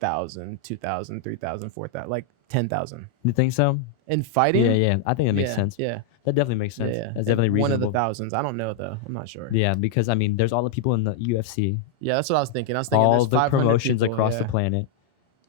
1,000, 2,000, 3,000, 4,000, like 10,000. You think so? In fighting? Yeah. I think that makes Yeah, sense. Yeah. That definitely makes sense. Yeah. That's definitely One of reasonable. the thousands. I don't know though. I'm not sure. Yeah, because I mean, there's all the people in the UFC, Yeah, that's what I was thinking. I was thinking all there's the 500 promotions people, across yeah. the planet,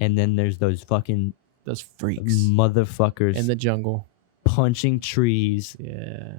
and then there's those fucking Those freaks motherfuckers in the jungle. punching trees, Yeah.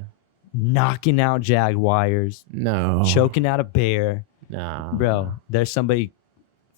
knocking out jaguars, No. choking out a bear. Nah. Bro, there's somebody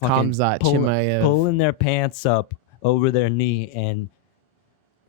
fucking Kamzat pulling, Chimaev. pulling their pants up over their knee and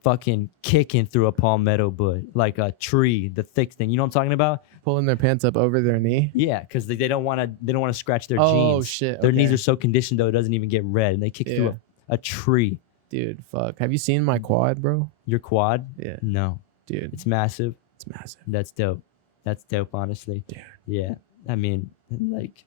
fucking kicking through a palmetto bush, like a tree, the thick thing. You know what I'm talking about? Pulling their pants up over their knee. Yeah, because they don't want to scratch their Oh, jeans. shit, Their knees okay. are so conditioned though it doesn't even get red, and they kick Yeah. through a tree. Dude, fuck. Have you seen my quad, bro? Your quad? Yeah. No, Dude, it's massive. it's massive. That's dope. That's dope, honestly. Dude. Yeah, I mean, like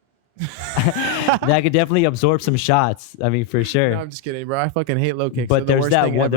that could definitely absorb some shots. I mean, for sure. No, I'm just kidding, bro. I fucking hate low kicks. But They're the there's worst that thing one. ever.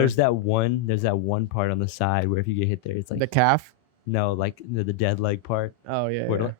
There's that one part on the side where if you get hit there, it's like the calf. no, like the dead leg part Oh yeah, where yeah. like,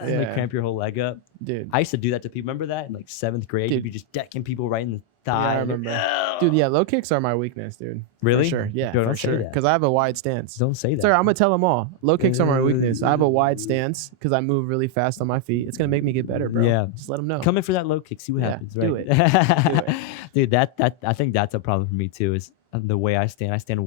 and like Yeah. cramp your whole leg up. Dude. I used to do that to people. Remember that in like 7th grade? Dude. You'd be just decking people right in the Yeah, thigh. I remember. Dude, yeah, low kicks are my weakness, dude. Really? For sure. Yeah, Dude, for don't say sure. that. Because I have a wide stance. Don't say that. Sorry, I'm gonna tell them all. Low kicks are my weakness. I have a wide stance because I move really fast on my feet. It's gonna make me get better, bro. Yeah. Just let them know. Come in for that low kick. See what Yeah, happens. do Right? it. Do it. Dude, that I think that's a problem for me too. Is the way I stand. I stand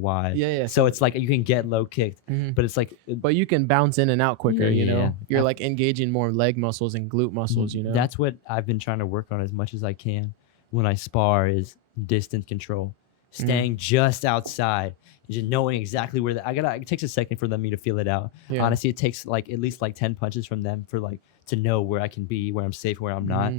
wide. Yeah, yeah. So it's like you can get low kicked, Mhm. but it's like But you can bounce in and out quicker. You know, Yeah. you're like engaging more leg muscles and glute muscles. You know. That's what I've been trying to work on as much as I can when I spar is distance control. staying just outside, just knowing exactly where it takes a second for me to feel it out. Yeah. Honestly, it takes like at least like 10 punches from them for like to know where I can be, where I'm safe, where I'm not.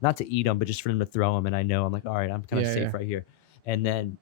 Not to eat them, but just for them to throw them, and I know I'm like, all right, I'm kind of safe right here. And then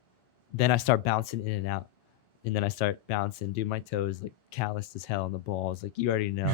I start bouncing in and out. And then I start bouncing, dude. My toes like calloused as hell on the balls. Like you already know,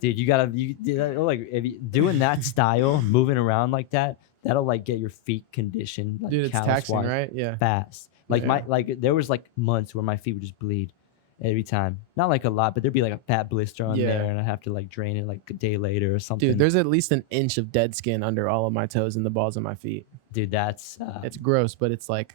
dude. Like if you, doing that style, moving around like that, that'll like get your feet conditioned. Like, Dude, it's taxing, right? Yeah. Fast. Like there was like months where my feet would just bleed every time. Not like a lot, but there'd be like a fat blister on there, and I have to like drain it like a day later or something. Dude, there's at least an inch of dead skin under all of my toes and the balls of my feet. Dude, that's it's gross, but it's like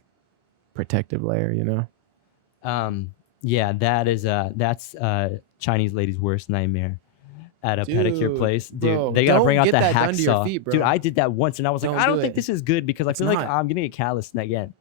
protective layer, you know. Yeah, that's Chinese lady's worst nightmare at a pedicure place. Dude, bro, they gotta bring out the get that done to your hacksaw. feet, bro. Dude, I did that once and I was like, I don't think it. this is good because I feel like I'm gonna get calloused again.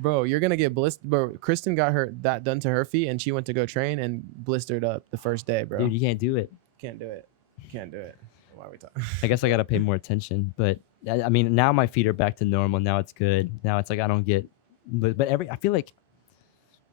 Bro, you're gonna get blistered. Bro, Kristen got that done to her feet, and she went to go train and blistered up the first day, bro. Dude, you can't do it. Can't do it. Can't do it. Why are we talking? I guess I gotta pay more attention. But I mean, now my feet are back to normal. Now it's good. Now it's like I don't get. But I feel like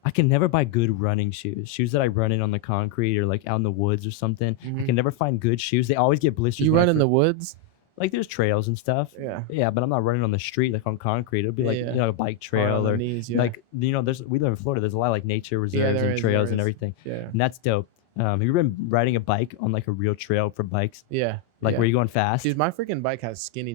I can never buy good running shoes that I run in on the concrete or like out in the woods or something. I can never find good shoes. They always get blisters. You run in the woods? Like there's trails and stuff. Yeah, but I'm not running on the street like on concrete. It'll be like you know, a bike trail or knees, like we live in Florida. There's a lot of like nature reserves and trails and everything. Yeah, and that's dope. Have you been riding a bike on like a real trail for bikes? Yeah, like were you going fast? Dude, my freaking bike has skinny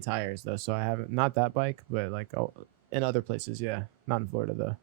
tires though, so I haven't not that bike, but like in other places. Yeah, not in Florida though.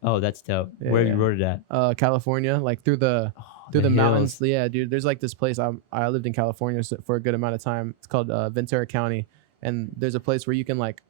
Oh, that's dope. Where you rode it at? California, like through the the mountains. Yeah, dude. There's like this place. I lived in California for a good amount of time. It's called Ventura County, and there's a place where you can like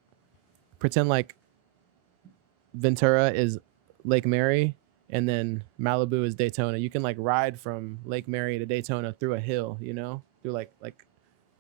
pretend like Ventura is Lake Mary, and then Malibu is Daytona. You can like ride from Lake Mary to Daytona through a hill. You know, through like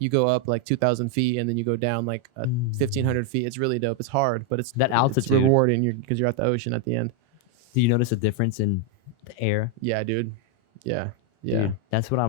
you go up like 2,000 feet and then you go down like 1,500 feet. It's really dope. It's hard, but it's that altitude. It's rewarding because you're at the ocean at the end. Do you notice a difference in the air? Yeah, dude. Yeah. Dude, that's what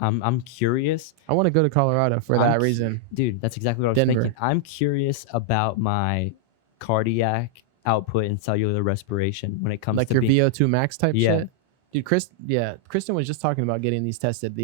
I'm curious. I want to go to Colorado for that reason. Dude, that's exactly what I was thinking. I'm curious about my cardiac output and cellular respiration when it comes like to your VO2 max type shit. Dude, Kristen was just talking about getting these tested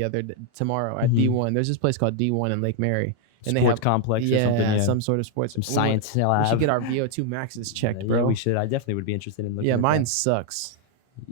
tomorrow at D1. There's this place called D1 in Lake Mary. And sports complex or something. Yeah, some sort of sports. Some science lab. We should get our VO2 maxes checked, bro. Yeah, we should. I definitely would be interested in looking at mine that. sucks.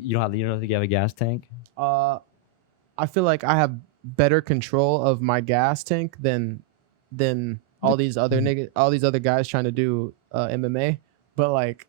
You don't think you have a gas tank? I feel like I have better control of my gas tank than all these other guys trying to do MMA. But like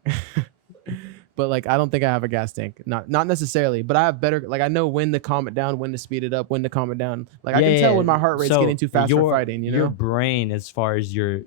I don't think I have a gas tank. Not necessarily, but I have better. Like I know when to calm it down, when to speed it up, when to calm it down. Like I can tell when my heart rate's getting too fast for fighting. You know, your brain, as far as your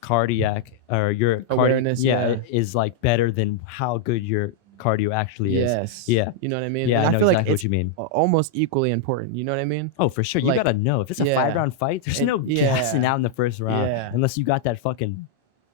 cardiac or your awareness, is like better than how good your cardio actually is. Yes. Yeah. You know what I mean? Yeah, and I know feel exactly like what you mean. Almost equally important. You know what I mean? Oh, for sure. You gotta know if it's a 5-round fight. There's no gassing out in the first round unless you got that fucking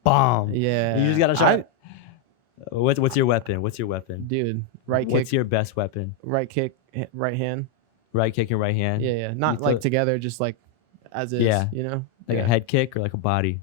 bomb. Yeah. You just gotta shot. What's your weapon? What's your weapon? Dude, right kick. What's your best weapon? Right kick, right hand. Right kick and right hand? Yeah. Not like together, just like as is, you know? Like a head kick or like a body?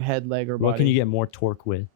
Head, leg, or body. What can you get more torque with?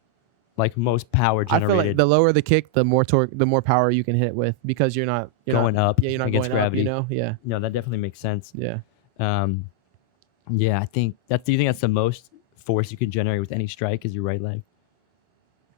Like most power generated? I feel like the lower the kick, the more torque, the more power you can hit it with because you're not going up. Yeah, you're not against going gravity. Up, you know? Yeah. No, that definitely makes sense. Yeah. Yeah, I think do you think that's the most force you can generate with any strike is your right leg?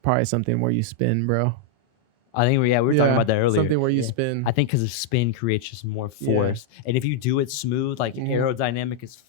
Probably something where you spin, bro. I think we were talking about that earlier. Something where you spin. I think because the spin creates just more force, and if you do it smooth, like aerodynamic is,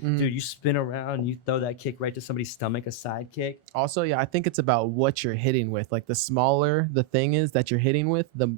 dude, you spin around, you throw that kick right to somebody's stomach, a side kick. Also, I think it's about what you're hitting with. Like the smaller the thing is that you're hitting with, the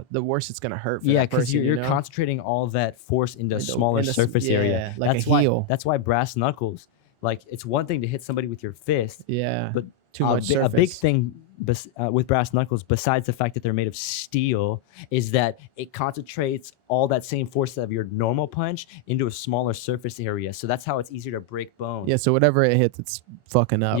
worse it's gonna hurt. For that person, because you're concentrating all that force into a smaller surface area. Like that's a heel. That's why brass knuckles. Like it's one thing to hit somebody with your fist. Yeah, but too much a big thing with brass knuckles, besides the fact that they're made of steel, is that it concentrates all that same force of your normal punch into a smaller surface area. So that's how it's easier to break bones. Yeah, so whatever it hits, it's fucking up.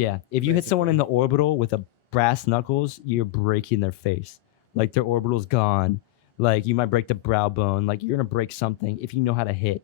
Yeah, if you hit someone in the orbital with a brass knuckles, you're breaking their face. Like their orbital's gone. Like you might break the brow bone. Like you're gonna break something if you know how to hit.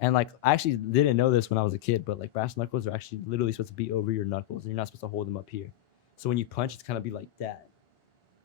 And like I actually didn't know this when I was a kid, but like brass knuckles are actually literally supposed to be over your knuckles, and you're not supposed to hold them up here. So when you punch, it's kind of be like that.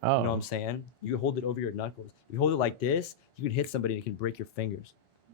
Oh, You know what I'm saying? You hold it over your knuckles. If you hold it like this, you can hit somebody and it can break your fingers.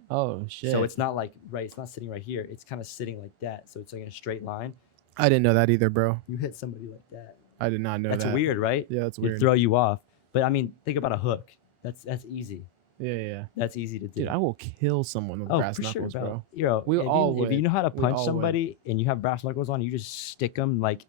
oh shit. So it's not like it's not sitting right here. It's kind of sitting like that. So it's like in a straight line. I didn't know that either, bro. You hit somebody like that. I did not know That's that. weird, right? Yeah, that's It'd weird. throw you off. But I mean, think about a hook. That's easy. Yeah. That's easy to do. Dude, I will kill someone with brass for knuckles, sure, bro. Yo, We all if you would. know how to We punch all would. somebody and you have brass knuckles on, you just stick them like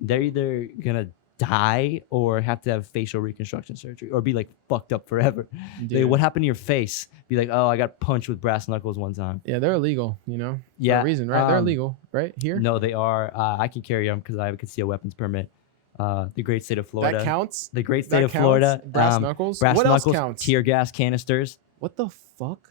they're either gonna die or have to have facial reconstruction surgery or be like fucked up forever. Dude. What happened to your face? Be like, oh, I got punched with brass knuckles one time. Yeah, they're illegal, you know? For Yeah, a reason, right? They're illegal, right? Here? No, they are. I can carry them because I have a concealed weapons permit. The great state of Florida. That counts? The great state That of counts? Florida. Brass knuckles? Brass What else knuckles, counts? tear gas canisters. What the fuck?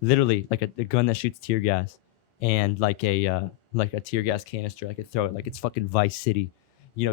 Literally like a gun that shoots tear gas, and like a tear gas canister. I could throw it like it's fucking Vice City,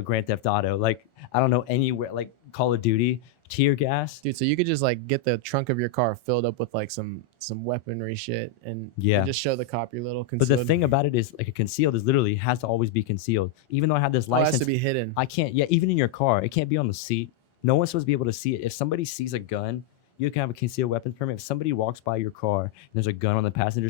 Grand Theft Auto. Like I don't know anywhere like Call of Duty. Tear gas. Dude, so you could just like get the trunk of your car filled up with like some weaponry shit and just show the cop your little concealed. But the thing about it is like a concealed is literally has to always be concealed. Even though I have this it license, has to be hidden. I can't. Yeah, even in your car, it can't be on the seat. No one's supposed to be able to see it. If somebody sees a gun, you can have a concealed weapons permit. If somebody walks by your car and there's a gun on the passenger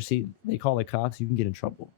seat, they call the cops. You can get in trouble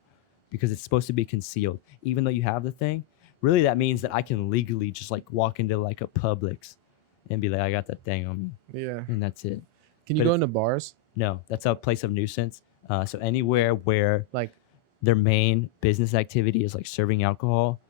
because it's supposed to be concealed. Even though you have the thing, really that means that I can legally just like walk into like a Publix and be like, I got that thing on me, Yeah. and that's it. Can you But go into bars? No, that's a place of nuisance. So anywhere where Like, their main business activity is like serving alcohol,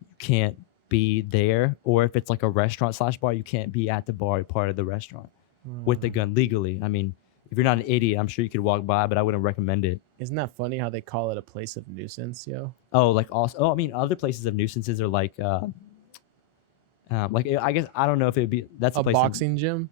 you can't be there. Or if it's like a restaurant / bar, you can't be at the bar part of the restaurant with the gun legally. I mean, if you're not an idiot, I'm sure you could walk by, but I wouldn't recommend it. isn't that funny how they call it a place of nuisance, yo? Oh, like also, I mean, other places of nuisances are like I guess I don't know if it would be that's A place boxing gym?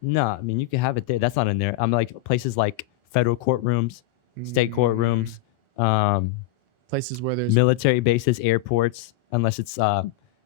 No, I mean you can have it there. That's not in there. I'm like places like federal courtrooms, state courtrooms, Places where there's military bases, airports, unless it's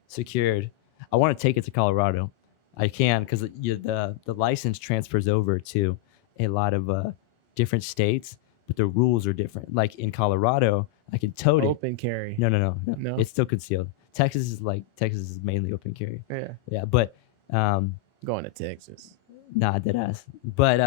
secured. I want to take it to Colorado. I can because the license transfers over to a lot of different states, but the rules are different. Like in Colorado, I can tote it. open carry. No. No? It's still concealed. Texas is mainly open carry. Yeah. Yeah, but Going to Texas. nah, dead ass. But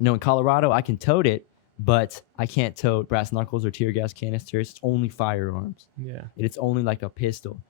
no, in Colorado I can tote it, but I can't tote brass knuckles or tear gas canisters. It's only firearms. Yeah. And it's only like a pistol.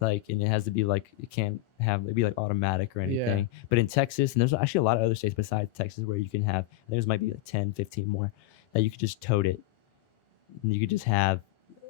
Like, and it has to be like it can't have it be like automatic or anything. But in Texas, and there's actually a lot of other states besides Texas where you can have, I think there might be like 10, 15 more that you could just tote it. And you could just have,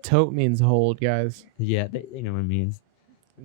Tote means hold, guys. yeah, they know what it means.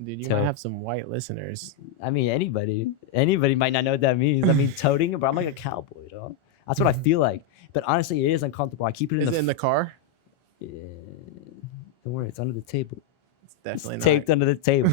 Dude, you Tote. might have some white listeners. I mean, anybody might not know what that means. I mean, toting it, but I'm like a cowboy, dog. That's what I feel like. But honestly, it is uncomfortable. I keep it in Is the it in the car? Yeah. Don't worry, it's under the table. It's definitely It's not. taped under the table.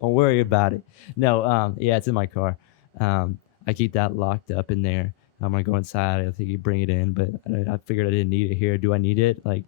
Don't worry about it. No, yeah, it's in my car. I keep that locked up in there. I'm gonna go inside. I think you bring it in, but I figured I didn't need it here. Do I need it? Like,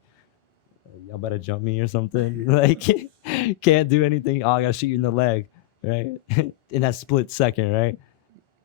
y'all better jump me or something. Like, can't do anything. Oh, I gotta shoot you in the leg, right? In that split second, right?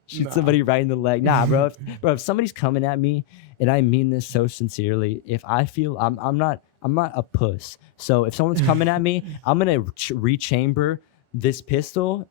Shoot Nah. somebody right in the leg. Nah, bro. If somebody's coming at me, and I mean this so sincerely, if I feel I'm not a puss. So if someone's coming at me, I'm gonna rechamber this pistol,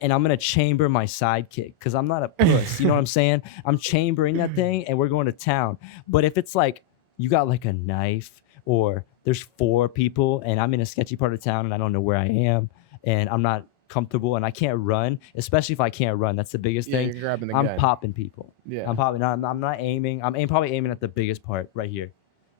and I'm gonna chamber my sidekick because I'm not a puss. You know what I'm saying? I'm chambering that thing, and we're going to town. But if it's like you got like a knife, or there's 4 people, and I'm in a sketchy part of town, and I don't know where I am, and I'm not comfortable, and I can't run, especially if I can't run. That's the biggest Yeah, thing. you're grabbing the I'm gun. popping people. Yeah. I'm popping. I'm not aiming. Probably aiming at the biggest part right here.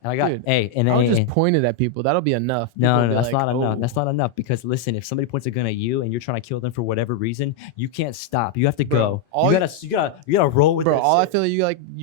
And I got Dude, and I would just and- point it at people. That'll be enough. no, People will be that's like, not enough. "Oh." That's not enough because listen, if somebody points a gun at you and you're trying to kill them for whatever reason, you can't stop. You have to go. all You gotta roll with Bro, it. all I feel you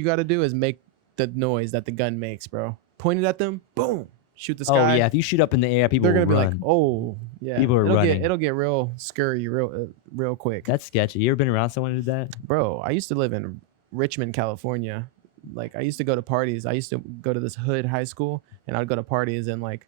got to do is make the noise that the gun makes, bro. Point it at them, boom, shoot the Oh sky. yeah, if you shoot up in the air, people They're gonna will be run. like, oh yeah. People are running. It'll get real scurry real quick. That's sketchy. You ever been around someone who did that? Bro, I used to live in Richmond, California. Like I used to go to parties. I used to go to this hood high school, and I'd go to parties, and like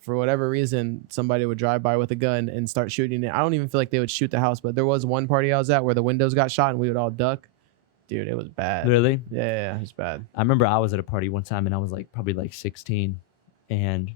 for whatever reason, somebody would drive by with a gun and start shooting it. I don't even feel like they would shoot the house, but there was one party I was at where the windows got shot and we would all duck. Dude, it was bad. Really? Yeah, it was bad. I remember I was at a party one time and I was like probably like 16, and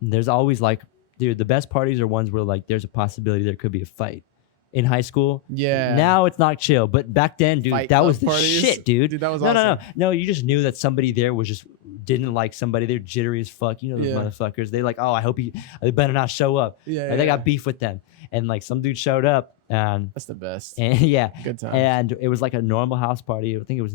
there's always like dude, the best parties are ones where like there's a possibility there could be a fight. In high school, Yeah. Now it's not chill, but back then, dude, Fight that club was the parties? shit, dude. Dude, that was no, awesome. no. You just knew that somebody there was just didn't like somebody. They're jittery as fuck. You know those Yeah. motherfuckers. They like, oh, I hope they better not show up. Yeah. Like, they got beef with them, and like some dude showed up, That's the best. and yeah, Good times. and it was like a normal house party. I think it was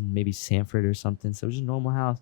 maybe Sanford or something. So it was just a normal house,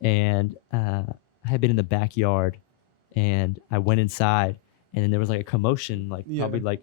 and I had been in the backyard, and I went inside, and then there was like a commotion, like Yeah. probably like,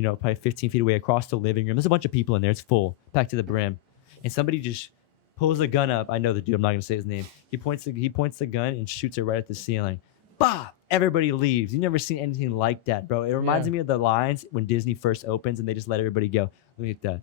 probably 15 feet away across the living room. There's a bunch of people in there. It's full, packed to the brim, and somebody just pulls a gun up. I know the dude. I'm not gonna say his name. He points the gun and shoots it right at the ceiling. Bah! Everybody leaves. You never seen anything like that, bro. It reminds Yeah. me of the lines when Disney first opens and they just let everybody go. Let me get that.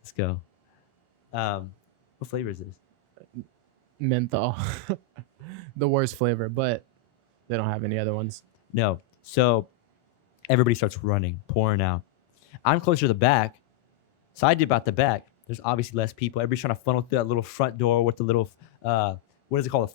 Let's go. What flavor is this? Menthol. The worst flavor, but they don't have any other ones. No. So everybody starts running, pouring out. I'm closer to the back, so I dip out the back. There's obviously less people. Everybody's trying to funnel through that little front door with the little, what is it called?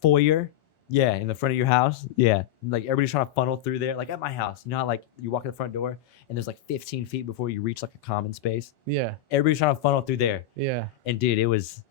Foyer. Yeah, in the front of your house. Yeah, like everybody's trying to funnel through there. Like at my house, you know how like you walk in the front door and there's like 15 feet before you reach like a common space. Yeah. Everybody's trying to funnel through there. Yeah. And dude, it was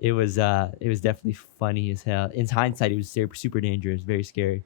definitely funny as hell. In hindsight, it was super, super dangerous, very scary.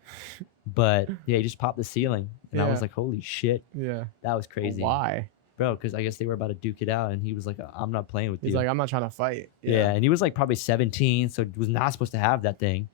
But yeah, he just popped the ceiling, and I was Yeah. like, "Holy shit, Yeah. that was crazy, Why? bro!" Because I guess they were about to duke it out, and he was like, "I'm not playing with He's you." like, I'm not trying to fight. yeah, and he was like probably 17, so was not supposed to have that thing.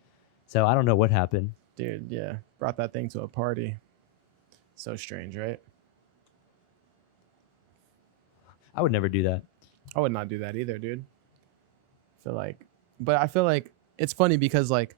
So I don't know what happened. Dude, yeah. Brought that thing to a party. So strange, right? I would never do that. I would not do that either, dude. I feel like it's funny because like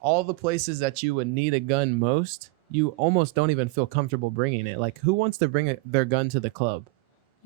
all the places that you would need a gun most, you almost don't even feel comfortable bringing it. Like who wants to bring their gun to the club?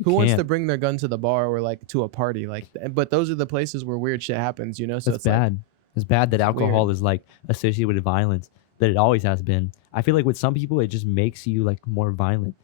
Who wants to can't. bring their gun to the bar or like to a party? Like, but those are the places where weird shit happens, you know? So It's it's bad. Like, it's bad that alcohol weird. is like associated with violence. That it always has been. I feel like with some people, it just makes you like more violent.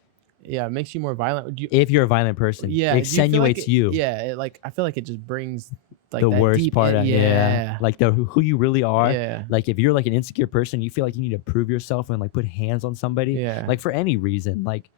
yeah, it makes you more violent. If you're a violent person, Yeah, it do you feel like extenuates you. Yeah, I feel like it just brings like the that worst deep part in- of yeah. like who you really are. Yeah. Like if you're like an insecure person, you feel like you need to prove yourself and like put hands on somebody. Yeah. Like for any reason, like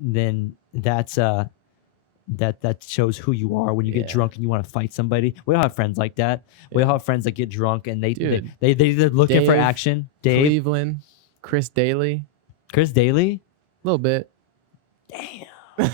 then that's that shows who you are when you get Yeah. drunk and you want to fight somebody. We all have friends like that. We all have friends that get drunk and Dude. they're looking for Dave, action. Dave, Cleveland, Chris Daly, Chris Daly. a little bit. Damn.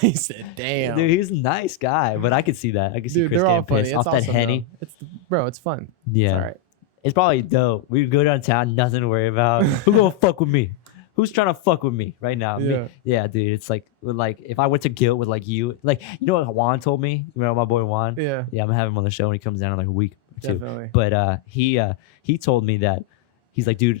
He said, "Damn, Dude, he's a nice guy, but I could see that. I could see Dude, Chris they're all getting funny. pissed It's off that awesome, Henny. though. Bro, it's fun. Yeah. It's all right. It's probably dope. We go downtown, nothing to worry about. Who gonna fuck with me? Who's trying to fuck with me right now? Yeah. Yeah, dude. It's like if I went to Guilt with like you, like you know what Juan told me? You know my boy Juan? Yeah, Yeah, I'm gonna have him on the show when he comes down in like a week or two. definitely. But he told me that he's like, dude,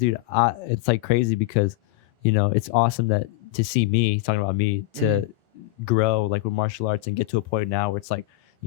it's like crazy because, it's awesome that to see me, he's talking about me, to grow like with martial arts and get to a point now where it's like,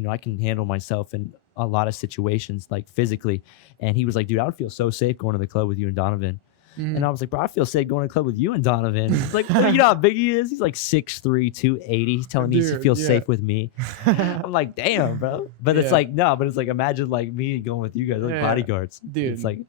I can handle myself in a lot of situations like physically. And he was like, dude, I would feel so safe going to the club with you and Donovan. And I was like, bro, I feel safe going to the club with you and Donovan. He's like, well, you know how big he is? He's like 6'3", 280. He's telling me he Dude, feels yeah. safe with me. I'm like, damn, bro. But it's Yeah. like, no, but it's like, imagine like me going with you guys, like Yeah. bodyguards. Dude. It's like,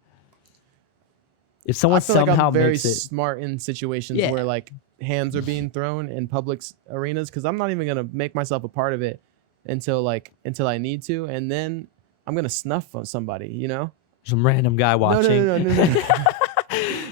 if someone I feel like somehow I'm very makes it. smart in situations Yeah. where like hands are being thrown in public arenas because I'm not even gonna make myself a part of it until I need to, and then I'm gonna snuff on somebody, you know? Some random guy watching. No.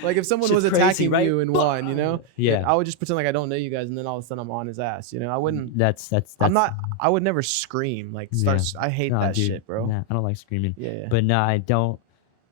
Like if someone Shit's was crazy, attacking right? you and won, you know? Yeah. I would just pretend like I don't know you guys, and then all of a sudden I'm on his ass. You know, I wouldn't. That's I'm not. I would never scream. Like start. Yeah. I hate Nah, that dude. shit, bro. Nah, I don't like screaming. Yeah. But no, I don't.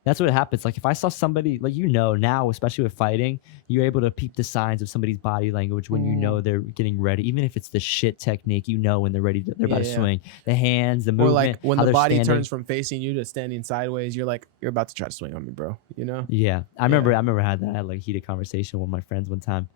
That's what happens. Like if I saw somebody, like now, especially with fighting, you're able to peep the signs of somebody's body language when you know they're getting ready. Even if it's the shit technique, when they're ready. They're about to Yeah. swing. The hands, the Or movement. like when how the they're body standing. turns from facing you to standing sideways, you're like you're about to try to swing on me, bro. You know? Yeah, I remember I had like heated conversation with my friends one time,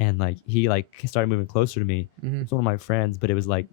and like he like started moving closer to me. Mhm. It's one of my friends, but it was like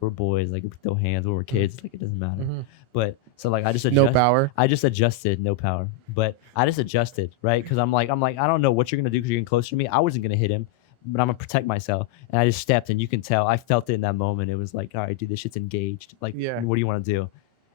we're boys, like we throw hands when we're kids, like it doesn't matter. Mhm. But so like I just No power. I just adjusted, no power, but I just adjusted, right? Because I'm like I don't know what you're gonna do because you're getting closer to me. I wasn't gonna hit him, but I'm gonna protect myself, and I just stepped, and you can tell I felt it in that moment. It was like, all right, dude, this shit's engaged. Like, Yeah. what do you want to do?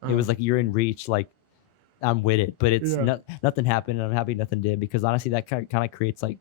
It was like you're in reach, like I'm with it, but it's Yeah. nothing happened, and I'm happy nothing did, because honestly, that kind of creates like,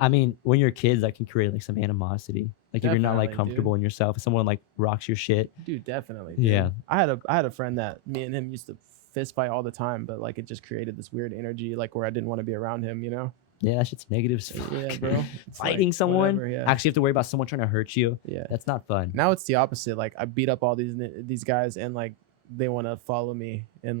I mean, when you're kids, that can create like some animosity. Like if you're not like Definitely, comfortable in yourself, if someone like rocks your shit. Dude, definitely. Dude. Yeah. I had a friend that me and him used to fist fight all the time, but like it just created this weird energy, like where I didn't want to be around him, you know? Yeah, that shit's negative as fuck. Yeah, bro. It's Fighting like, someone, whatever, yeah. actually have to worry about someone trying to hurt you. Yeah. That's not fun. Now it's the opposite. Like I beat up all these guys, and like they want to follow me and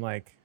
like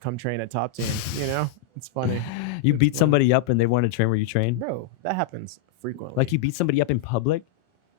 come train at Top Team. You know, it's funny, You It's beat funny. somebody up and they want to train where you train. bro. That happens frequently. Like you beat somebody up in public.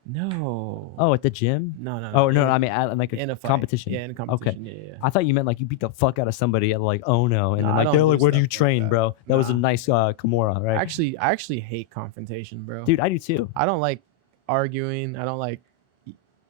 no, Oh, at the gym. no. Oh no, I mean at like in a a fight. competition. Yeah, in a competition. Yeah. I thought you meant like you beat the fuck out of somebody at like oh no, and Nah, then I like don't they're do like, where do stuff you like train, that. bro? That was a Nah. nice Kimura, right? I actually hate confrontation, bro. Dude, I do too. I don't like arguing. I don't like,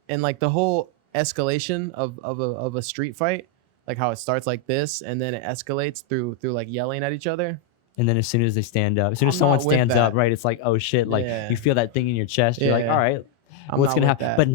and like the whole escalation of a street fight, like how it starts like this and then it escalates through like yelling at each other. And then as soon as they stand up, as soon as I'm someone not with stands up, that. right, it's like, oh shit, like Yeah. you feel that thing in your chest. You're like, Yeah. all right, I'm what's not gonna with happen? that. But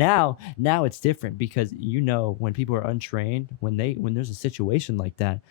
now it's different, because you know when people are untrained, when there's a situation like that,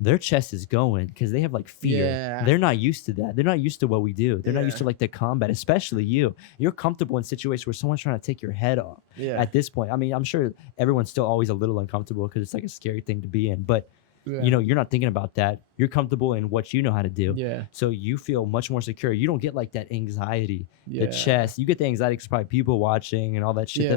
their chest is going because they have like fear. Yeah. They're not used to that. They're not used to what we do. They're not used Yeah. to like the combat, especially you. You're comfortable in situations where someone's trying to take your head off. Yeah. At this point, I mean, I'm sure everyone's still always a little uncomfortable because it's like a scary thing to be in. But Yeah. you know, you're not thinking about that. You're comfortable in what you know how to do. Yeah. So you feel much more secure. You don't get like that anxiety, Yeah. the chest. You get the anxiety because probably people watching and all that shit that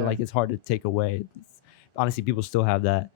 Yeah. like it's hard to take away. Honestly, people still have that,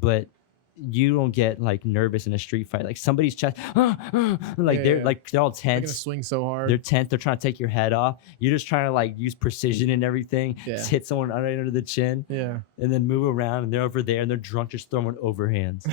but you don't get like nervous in a street fight. Like somebody's chest, like Yeah, they're yeah. like they're all They're gonna tense. swing so hard. They're tense. They're trying to take your head off. You're just trying to like use precision and everything. Yeah. Just hit someone right under the chin Yeah. and then move around. And they're over there and they're drunk, just throwing overhands.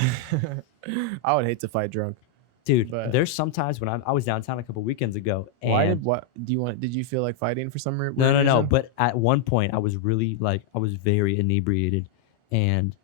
I would hate to fight drunk. Dude, But- there's sometimes when I was downtown a couple weekends ago. And Why did you feel like fighting for some No. reason? But at one point, I was really like, I was very inebriated, and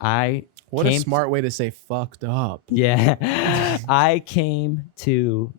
I What a came smart way to say fucked up. yeah, I came to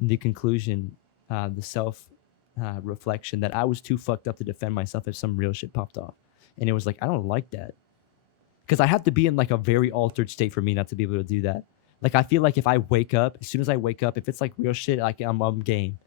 the conclusion, the self reflection that I was too fucked up to defend myself if some real shit popped off, and it was like I don't like that, because I have to be in like a very altered state for me not to be able to do that. Like I feel like if I wake up, as soon as I wake up, if it's like real shit, like I'm game.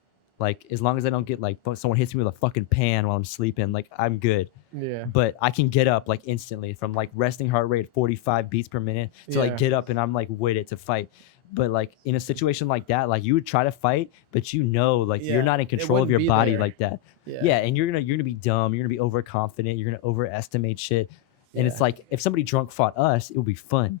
Like as long as I don't get like someone hits me with a fucking pan while I'm sleeping, like I'm good. Yeah. But I can get up like instantly from like resting heart rate 45 beats per minute to like Yeah. get up and I'm like with it to fight. But like in a situation like that, like you would try to fight, but you know like Yeah, you're not in it control of wouldn't your be body there. like that. Yeah. Yeah, and you're gonna be dumb. You're gonna be overconfident. You're gonna overestimate shit. And it's Yeah. like if somebody drunk fought us, it would be fun.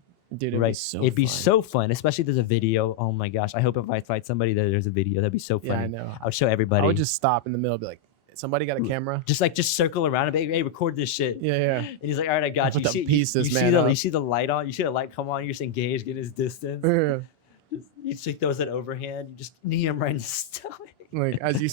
Dude, it'd Right? be so It'd be fun. so fun, especially if there's a video. Oh my gosh! I hope if I fight somebody that there's a video. That'd be so funny. Yeah, I know. I would show everybody. I would just stop in the middle and be like, somebody got a camera? just circle around and be, hey, record this shit. Yeah, yeah. And he's like, all right, I got you. Put You the see, pieces, you man, see up. you see the light on. You see the light come on. You're just engaged, get his distance. Yeah. You just throws that overhand. You just knee him right in the stomach. Like as you're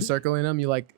circling them, you like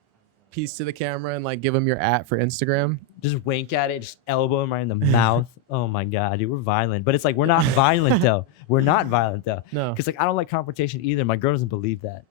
piece to the camera and like give them your for Instagram. Just wink at it. Just elbow him right in the mouth. Oh my god, dude, we're violent. But it's like we're not violent though. We're not violent though. No. Because like I don't like confrontation either. My girl doesn't believe that.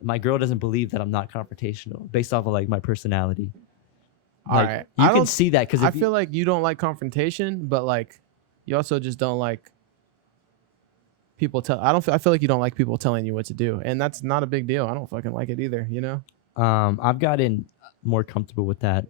My girl doesn't believe that I'm not confrontational based off of like my personality. All Like, right. you I can don't- see that because I feel like you don't like confrontation, but like you also just don't like people I feel like you don't like people telling you what to do, and that's not a big deal. I don't fucking like it either, you know? I've gotten more comfortable with that.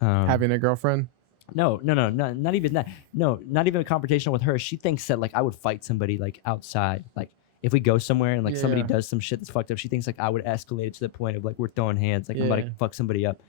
Having a girlfriend? No, not even that. No, not even a confrontation with her. She thinks that like I would fight somebody like outside. Like if we go somewhere and like somebody Yeah. does some shit that's fucked up, she thinks like I would escalate it to the point of like we're throwing hands, like I'm about Yeah. to fuck somebody up.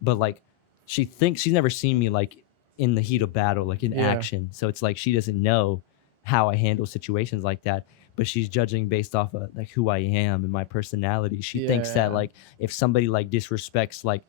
But like she thinks she's never seen me like in the heat of battle, like in Yeah. action. So it's like she doesn't know how I handle situations like that. But she's judging based off of like who I am and my personality. She thinks that Yeah. like if somebody like disrespects like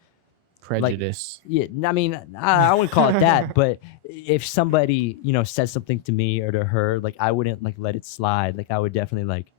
Prejudice. yeah, I mean, I wouldn't call it that, but if somebody, you know, says something to me or to her, like I wouldn't like let it slide. Like I would definitely like,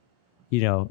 you know,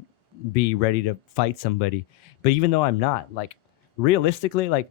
be ready to fight somebody. But even though I'm not, like realistically, like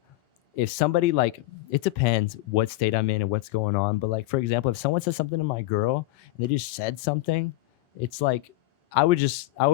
if somebody like it depends what state I'm in and what's going on. But like for example, if someone says something to my girl and they just said something, it's like I would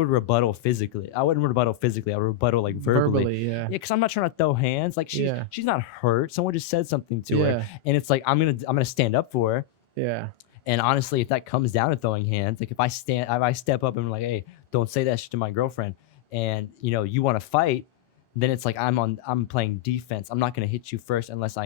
rebuttal physically. I wouldn't rebuttal physically. I would rebuttal like verbally. Yeah. Yeah, because I'm not trying to throw hands. Like she's Yeah. she's not hurt. Someone just said something to Yeah. her, and it's like I'm gonna stand up for her. Yeah. And honestly, if that comes down to throwing hands, like if I step up and I'm like, hey, don't say that shit to my girlfriend, and you want to fight, then it's like I'm playing defense. I'm not gonna hit you first unless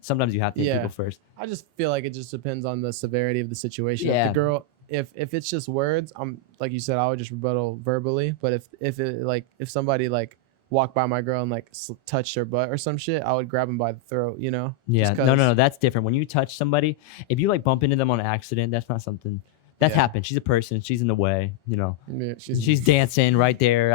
sometimes you have to hit people first. I just feel like it just depends on the severity of the situation. Yeah. If the girl, if it's just words, I'm like you said, I would just rebuttal verbally. But if somebody like walked by my girl and like touched her butt or some shit, I would grab him by the throat, Yeah, Just 'cause- no, that's different. When you touch somebody, if you like bump into them on accident, that's not something that's happened. She's a person. She's in the way. Yeah, She's dancing right there.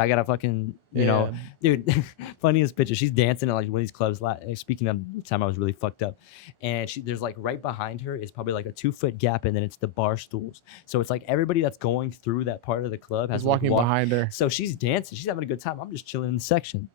I got a fucking, dude, funniest picture. She's dancing at like one of these clubs. Speaking of the time I was really fucked up, and there's like right behind her is probably like a 2-foot gap, and then it's the bar stools. So it's like everybody that's going through that part of the club has walking behind her. So she's dancing. She's having a good time. I'm just chilling in the section,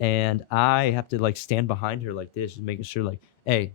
and I have to like stand behind her like this, just making sure like, hey,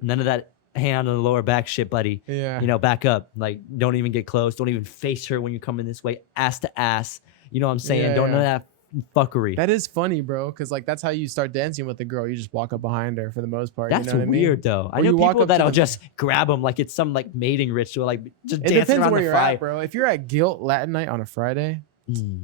none of that hand on the lower back shit, buddy. Yeah. Back up. Like, don't even get close. Don't even face her when you're coming this way, ass to ass. You know what I'm saying? Yeah, None of that fuckery. That is funny, bro. Because like that's how you start dancing with the girl. You just walk up behind her for the most part. That's you know what weird, I mean? though. I Or know you walk people up to that'll the- just grab them like it's some like mating ritual, like just It dancing depends around where the you're fry. at, bro. If you're at Guilt Latin Night on a Friday,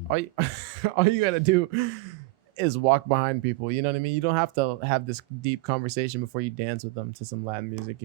all you gotta do is walk behind people. You know what I mean? You don't have to have this deep conversation before you dance with them to some Latin music.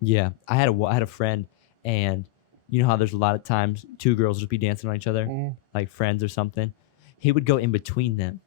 Yeah, I had a friend, and you know how there's a lot of times two girls just be dancing on each other, like friends or something. He would go in between them.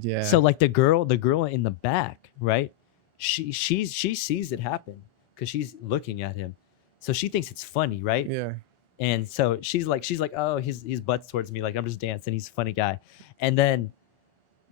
Yeah. So like the girl in the back, right? She sees it happen because she's looking at him, so she thinks it's funny, right? Yeah. And so she's like, oh, his butt's towards me, like I'm just dancing. He's a funny guy, and then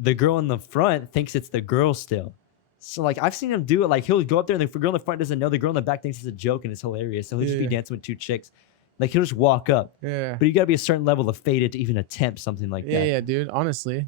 the girl in the front thinks it's the girl still. So like I've seen him do it. Like he'll go up there, and the girl in the front doesn't know. The girl in the back thinks it's a joke, and it's hilarious. So he'll just be dancing with two chicks. Like he'll just walk up. Yeah. But you gotta be a certain level of faded to even attempt something like that. Yeah, dude. Honestly.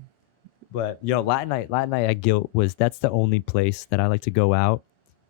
But Latin night at Guilt that's the only place that I like to go out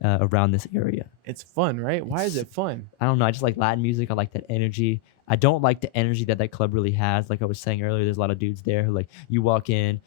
around this area. It's fun, right? Why is it fun? I don't know. I just like Latin music. I like that energy. I don't like the energy that club really has. Like I was saying earlier, there's a lot of dudes there who like you walk in,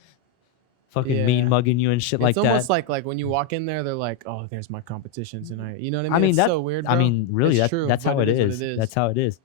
fucking mean mugging you and shit like that. It's almost like when you walk in there, they're like, "Oh, there's my competition tonight." You know what I mean? I mean, it's that's so weird. Bro. I mean, really, It's true, that's how but it what is. That's how it is.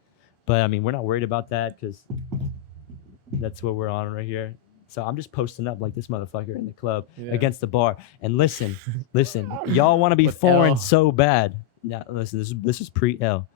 But I mean, we're not worried about that because that's what we're on right here. So I'm just posting up like this motherfucker in the club against the bar. And listen, y'all want to be With foreign L. so bad. Now, listen, this is pre-L.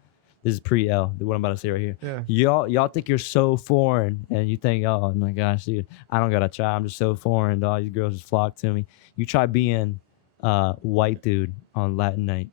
This is pre-L. What I'm about to say right here. Yeah. Y'all think you're so foreign, and you think, oh my gosh, dude, I don't gotta try. I'm just so foreign. All these girls just flock to me. You try being white dude on Latin night,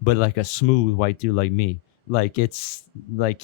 but like a smooth white dude like me. Like it's like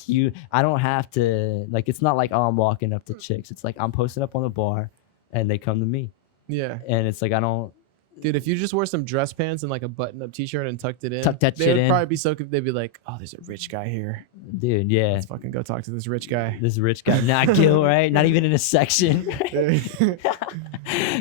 I don't have to, like it's not like, oh, I'm walking up to chicks. It's like I'm posted up on the bar and they come to me. Yeah. And it's like I don't. Dude, if you just wore some dress pants and like a button-up t-shirt and tucked it in, Tuck that they shit would in. probably be so. They'd be like, "Oh, there's a rich guy here. Dude, yeah. Let's fucking go talk to this rich guy." This rich guy, not Gil, right? Not even in a section.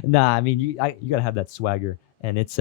Nah, I mean you gotta have that swagger, and it's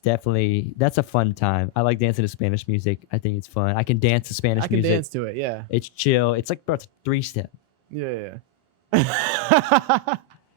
definitely, that's a fun time. I like dancing to Spanish music. I think it's fun. I can dance to Spanish I can music. dance to it. Yeah. It's chill. It's like, bro, it's a 3-step. Yeah.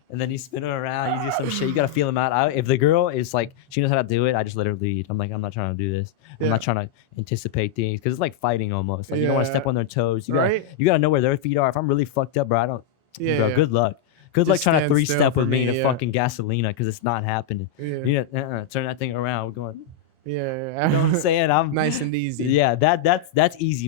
And then you spin them around, you do some shit. You gotta feel them out. If the girl is like, she knows how to do it, I just let her lead. I'm like, I'm not trying to do this. I'm not trying to anticipate things because it's like fighting almost. Like you don't want to step on their toes. You gotta know where their feet are. If I'm really fucked up, bro, good luck. Good luck Just trying to stand 3-step still with for me in me, a fucking gasolina because it's not happening. Yeah. You know, turn that thing around. We're going. Yeah. You know what I'm saying? I'm Nice and easy. Yeah, that's easy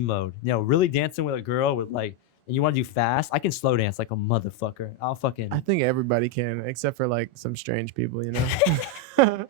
mode. Really dancing with a girl with like, and you want to do fast, I can slow dance like a motherfucker. I'll fucking. I think everybody can, except for like some strange people, you know.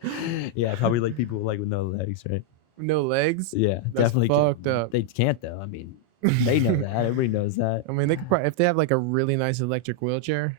Yeah, probably like people like with no legs, right? No legs. Yeah, That's definitely. fucked up. They can't though. I mean, they know that. Everybody knows that. I mean, they could probably, if they have like a really nice electric wheelchair,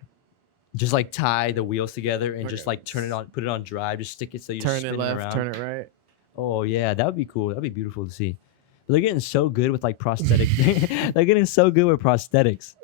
Just like tie the wheels together and Okay. just like turn it on, put it on drive, just stick it so you turn spin it left, around. turn it right. Oh yeah, that would be cool. That'd be beautiful to see. But they're getting so good with like prosthetic. They're getting so good with prosthetics.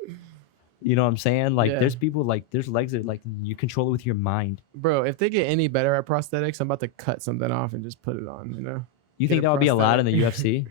You know what I'm saying? Like there's people like there's legs that like you control it with your mind. Bro, if they get any better at prosthetics, I'm about to cut something off and just put it on, you know? You Get think a that would be allowed in the prosthetic. UFC?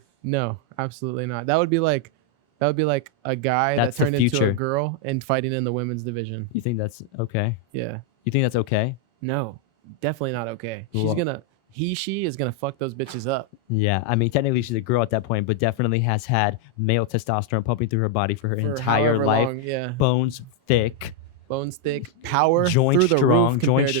No, absolutely not. That would be like a guy That's that the turned into a future. girl and fighting in the women's division. You think that's okay? Yeah. You think that's okay? No, definitely not okay. She's Well, gonna she is gonna fuck those bitches up. Yeah, I mean, technically she's a girl at that point, but definitely has had male testosterone pumping through her body for her For entire however life. long, yeah. Bones thick, Bones thick, power Joint through the strong, roof joint compared to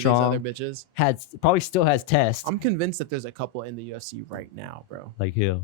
strong. these other bitches. probably still has test. I'm convinced that there's a couple in the UFC right now, bro. Like who?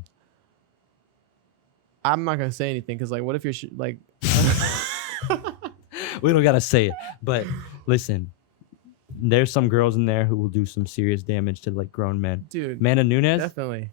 I'm not gonna say anything because, like, what if you're like? We don't gotta say it, but listen, there's some girls in there who will do some serious damage to like grown men. Dude, Amanda Nunes, definitely.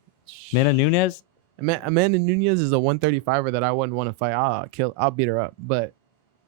Amanda Nunes. Amanda Nunez is a 135er that I wouldn't want to fight. I'll beat her up, but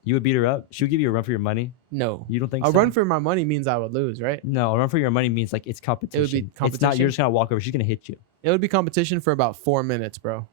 You would beat her up. She would give you a run for your money. no. You don't think A so? run for my money means I would lose, right? No, a run for your money means like it's competition. It's not competition? you're just gonna walk over. She's gonna hit you. It would be competition for about 4 minutes, bro.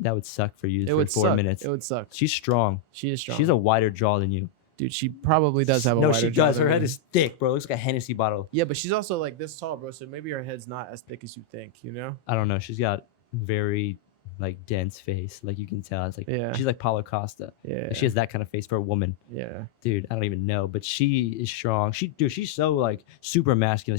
That would suck for you It for would 4 suck. minutes. It would suck. She's strong. She is strong. She's a wider jaw than you. dude. She probably does have a No, wider she jaw does. than Her head me. is thick, bro. It looks like a Hennessy bottle. Yeah, but she's also like this tall, bro. So maybe her head's not as thick as you think. You know? I don't know. She's got very like dense face. Like you can tell. It's like Yeah. she's like Paulo Costa. Yeah. She has that kind of face for a woman. Yeah. Dude, I don't even know, but she is strong. She's so like super masculine.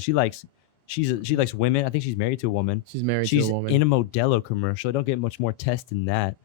She likes women. I think she's married to a woman. She's married She's to a woman. in a Modelo commercial. I don't get much more test than that.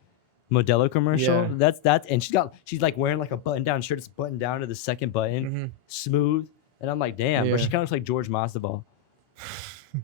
Modelo commercial. Yeah. That's and she's like wearing like a button down shirt. It's buttoned down to the second button, Mhm. smooth. And I'm like, damn, bro. Yeah. She kind of looks like George Masvidal.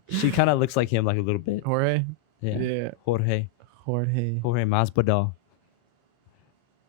She kind of looks like him, like a little bit. Jorge. Yeah. Yeah. Jorge Jorge. Masvidal.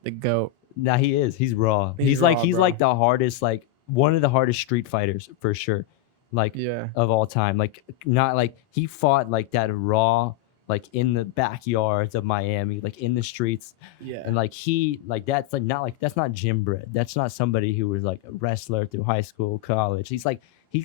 The goat. Nah, he is. He's raw. He's like raw, he's bro. like the hardest, like one of the hardest street fighters for sure. Like Yeah. of all time. Like not like he fought like that raw, like in the backyards of Miami, like in the streets. Yeah. And like he like that's like not like that's not gym bred. That's not somebody who was like a wrestler through high school, college. He's like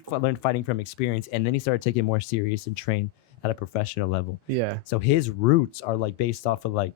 learned fighting from experience, and then he started taking it more serious and trained at a professional level. Yeah. So his roots are like based off of like,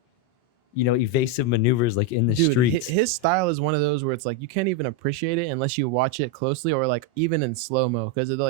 you know, evasive maneuvers like in the Dude, streets. his style is one of those where it's like you can't even appreciate it unless you watch it closely or like even in slow mo because it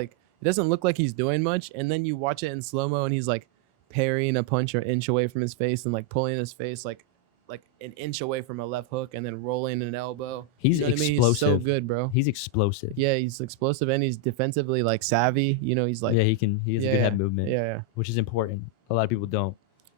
doesn't look like he's doing much, and then you watch it in slow mo and he's like parrying a punch or an inch away from his face and like pulling his face like an inch away from a left hook and then rolling an elbow. He's You know what I mean? explosive. He's so good, bro. He's explosive. Yeah, he's explosive and he's defensively like savvy. You know, he's like Yeah, he has a good head movement, Yeah. which is important. A lot of people don't.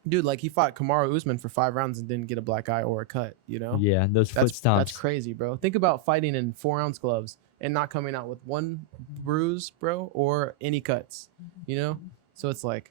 Dude, like he fought Kamaru Usman for 5 rounds and didn't get a black eye or a cut, you know? Yeah, those foot That's stomps. crazy, bro. Think about fighting in 4-ounce gloves and not coming out with one bruise, bro, or any cuts, you know? So it's like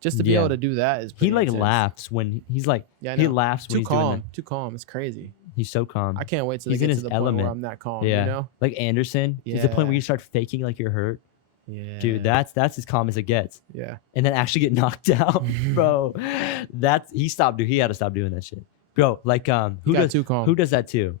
just to be Yeah. able to do that is He pretty like intense. laughs when he's like Yeah, I he know. laughs when Too he's doing calm. that. Too calm. It's crazy. He's so calm. I can't wait till He's they in get his to the point element. where I'm that calm, Yeah. you know? Like Anderson. He's the point where Yeah. you start faking like you're hurt. Yeah. Dude, that's as calm as it gets. Yeah. And then actually get knocked out, bro. He had to stop doing that shit. Bro, like He got too calm. who does that too?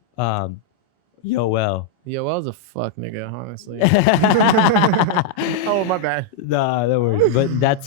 Yoel. Yoel's a fuck nigga, honestly. Nah, Oh, my bad. don't worry. But that's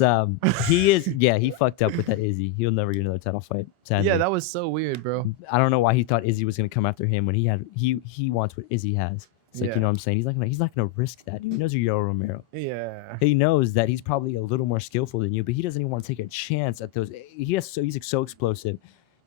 he fucked up with that Izzy. He'll never get another title fight. Sadly. Yeah, that was so weird, bro. I don't know why he thought Izzy was gonna come after him when he wants what Izzy has. It's like, Yeah. you know what I'm saying? He's not gonna risk that, dude. He knows you're Yoel Romero. Yeah. He knows that he's probably a little more skillful than you, but he doesn't even want to take a chance at those. He's so explosive.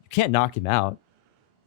You can't knock him out.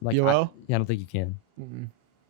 Like Yoel? I don't think you can. Mm-mm.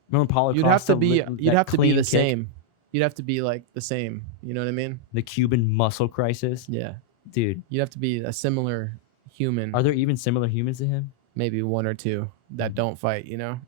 Remember Paulo You'd have Costa to be that you'd have to be clean the kick? same. You'd have to be like the same. You know what I mean? The Cuban muscle crisis, Yeah. dude. You'd have to be a similar human. Are there even similar humans to him? Maybe 1 or 2 that don't fight, you know?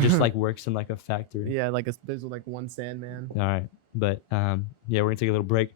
Just like works in like a factory. Yeah, like there's like one Sandman. All right, but yeah, we're gonna take a little break.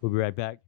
We'll be right back.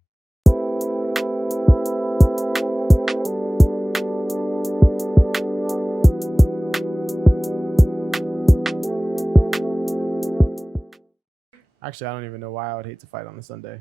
Actually, I don't even know why I would hate to fight on a Sunday.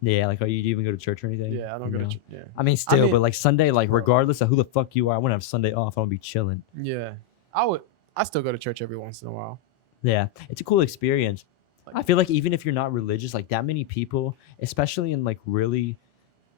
Yeah, like, do you even go to church or anything? Yeah, I don't go No. to church. Yeah. I mean, still, mean, but like Sunday, like bro. regardless of who the fuck you are, I want to have Sunday off. I want to be chilling. Yeah. I still go to church every once in a while. Yeah, it's a cool experience. Like- I feel like even if you're not religious, like that many people, especially in like really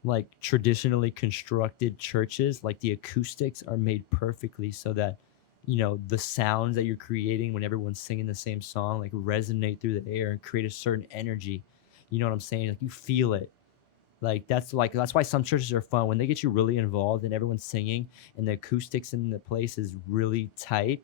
like traditionally constructed churches, like the acoustics are made perfectly so that, you know, the sounds that you're creating when everyone's singing the same song like resonate through the air and create a certain energy. You know what I'm saying? Like you feel it. That's why some churches are fun when they get you really involved and everyone's singing and the acoustics in the place is really tight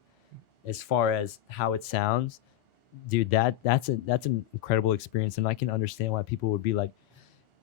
as far as how it sounds. dude, that's an incredible experience, and I can understand why people would be like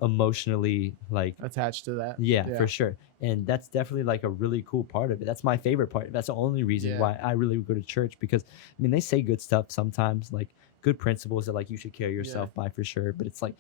emotionally like Attached to that. yeah, for sure. And that's definitely like a really cool part of it. That's my favorite part. That's the only reason Yeah. why I really would go to church, because I mean they say good stuff sometimes, like good principles that like you should carry yourself by for sure. But it's like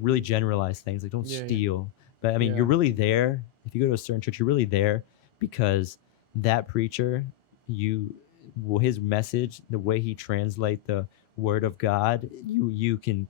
really generalized things like don't Yeah, yeah. steal. But I mean Yeah. you're really there. If you go to a certain church, you're really there because that preacher, his message, the way he translate the word of God, you can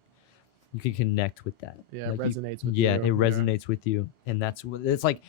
connect with that. Yeah, Like it resonates with yeah, you. it resonates with you, and that's what it's like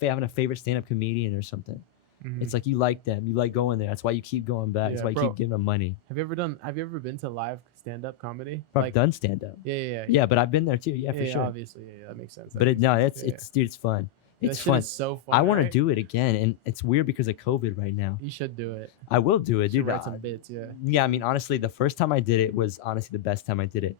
having a favorite stand-up comedian or something. Mhm. It's like you like them, you like going there. That's why you keep going back. That's Yeah, why you bro. keep giving them money. Have you ever been to live stand-up comedy? Bro, I've done stand-up. Yeah. Yeah, but I've been there too. Yeah, for sure. Obviously, that makes sense. But it's Yeah. dude, it's fun. That It's shit fun. is so fun. I want to right? do it again, and it's weird because of COVID right now. You should do it. I will do it, You dude. write some bits. Yeah. Yeah, I mean, honestly, the first time I did it was honestly the best time I did it,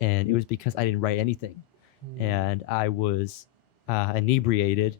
and it was because I didn't write anything. And I was inebriated,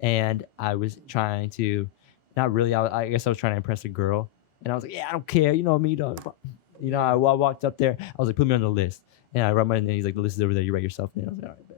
and I was trying to, not really. I guess I was trying to impress a girl, and I was like, "Yeah, I don't care, you know me, dog." You know, I walked up there. I was like, "Put me on the list," and I wrote my name. He's like, "The list is over there. You write yourself in." I was like, "All right, bet."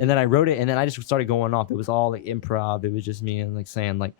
And then I wrote it, and then I just started going off. It was all like improv. It was just me and like saying like,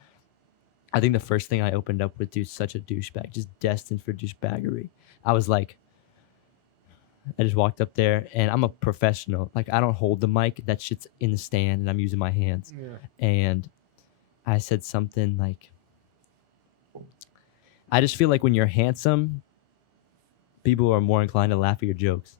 I think the first thing I opened up with, dude, such a douchebag, just destined for douchebaggery. I was like. I just walked up there, and I'm a professional. Like, I don't hold the mic. That shit's in the stand, and I'm using my hands. Yeah. And I said something like, I just feel like when you're handsome, people are more inclined to laugh at your jokes.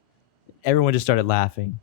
Everyone just started laughing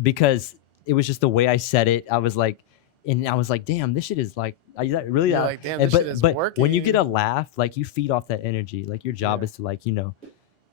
because it was just the way I said it. I was like, damn, this shit is like, really? You're like, damn, this shit is but when you working. get a laugh, like you feed off that energy. Like your job Yeah. is to like, you know,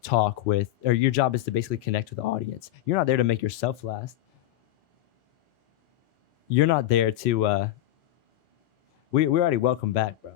talk with, or your job is to basically connect with the audience. You're not there to make yourself last. You're not there to we already welcome back, bro.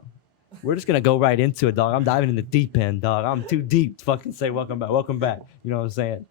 We're just gonna go right into it, dog. I'm diving in the deep end, dog. I'm too deep to fucking say welcome back. You know what I'm saying?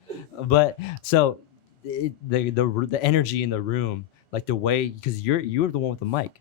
But so the energy in the room, like the way, because you're the one with the mic,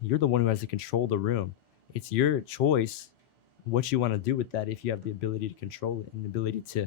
you're the one who has to control the room. It's your choice what you want to do with that, if you have the ability to control it and the ability to,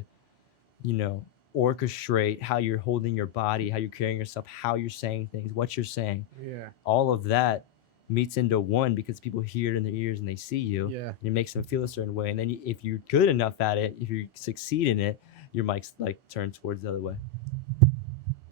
you know, orchestrate how you're holding your body, how you're carrying yourself, how you're saying things, what you're saying. Yeah. All of that meets into one because people hear it in their ears and they see you. Yeah. And it makes them feel a certain way. And then if you're good enough at it, if you succeed in it, your mic's like turned towards the other way.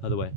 Other way.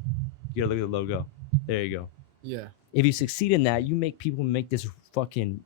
You gotta look at the logo. There you go. Yeah. If you succeed in that, you make people make this fucking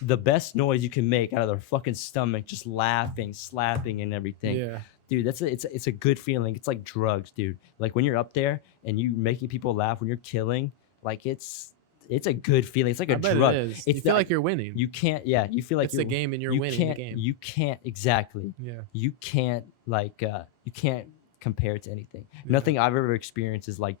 the best noise you can make out of their fucking stomach, just laughing, slapping, and everything. Yeah. Dude, it's a good feeling. It's like drugs, dude. Like when you're up there and you making people laugh, when you're killing, like it's a good feeling. It's like a I bet drug. it is. It's You feel not- like you're winning. You can't. Yeah, you feel like It's a game and you're you winning the can't, game. You can't exactly. Yeah. You can't you can't compare it to anything. Yeah. Nothing I've ever experienced is like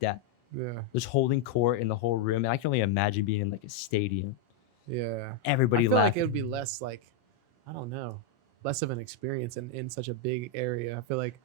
that. Yeah. Just holding court in the whole room, and I can only imagine being in like a stadium. Yeah. Everybody I feel laughing. like it would be less like, I don't know, less of an experience in such a big area. I feel like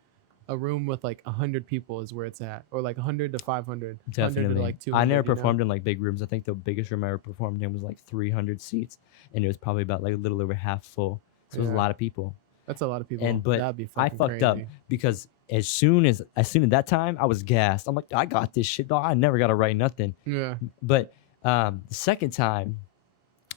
a room with like 100 people is where it's at, or like 100 to 500. 100 Definitely. to like 200. I never you know? performed in like big rooms. I think the biggest room I ever performed in was like 300 seats, and it was probably about like a little over half full. So it was a Yeah. lot of people. That's a lot of people. But that'd be I fucking fucked up crazy. because as soon as that time, I was gassed. I'm like, I got this shit, dog. I never got to write nothing. Yeah. But the second time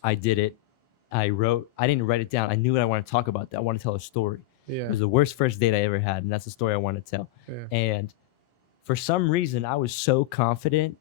I did it, I didn't write it down. I knew what I wanted to talk about. I want to tell a story. Yeah. It was the worst first date I ever had, and that's the story I want to tell. Yeah. And for some reason, I was so confident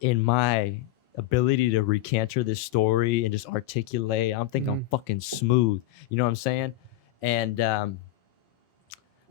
in my ability to recanter this story and just articulate. I'm thinking I'm fucking smooth. You know what I'm saying? And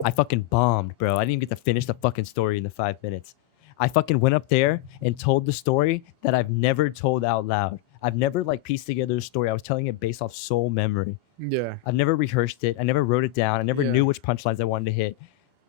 I fucking bombed, bro. I didn't even get to finish the fucking story in the 5 minutes. I fucking went up there and told the story that I've never told out loud. I've never like pieced together a story. I was telling it based off soul memory. Yeah. I've never rehearsed it. I never wrote it down. I never Yeah. knew which punchlines I wanted to hit.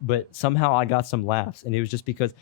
But somehow I got some laughs. And it was just because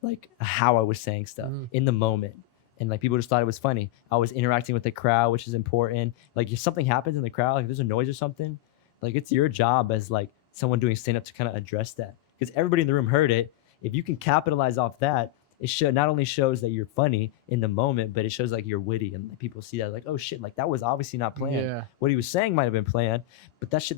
like how I was saying stuff in the moment. And like people just thought it was funny. I was interacting with the crowd, which is important. Like if something happens in the crowd, like if there's a noise or something, like it's your job as like someone doing stand-up to kind of address that. Because everybody in the room heard it. If you can capitalize off that, it not only shows that you're funny in the moment, but it shows like you're witty, and like, people see that like, oh shit, like that was obviously not planned. Yeah. What he was saying might have been planned, but that shit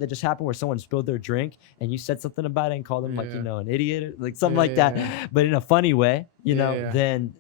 that just happened where someone spilled their drink and you said something about it and called them like, Yeah. an idiot, or like something Yeah, like that, yeah. but in a funny way, Yeah. then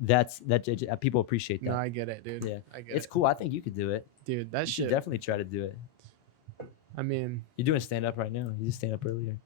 that people appreciate that. No, I get it, dude. Yeah. I get It's it. cool. I think you could do it. Dude, that You should shit. definitely try to do it. I mean, You're doing stand up right now. You did stand up earlier.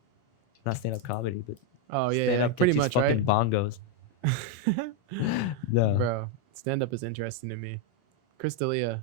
Not stand up comedy, but oh yeah, stand yeah, up pretty much, fucking right? bongos. No. Bro, stand up is interesting to me. Crystalia.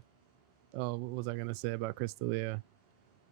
Oh, what was I gonna say about Crystalia?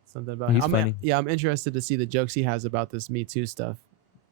Something about He's funny. I'm interested to see the jokes he has about this Me Too stuff.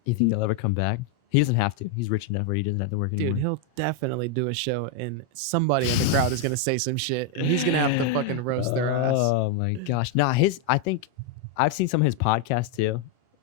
You think he'll ever come back? He doesn't have to. He's rich enough where he doesn't have to work anymore. Dude, he'll definitely do a show and somebody in the crowd is gonna say some shit and he's gonna have to fucking roast their ass. Oh my gosh. Nah, I think I've seen some of his podcasts too,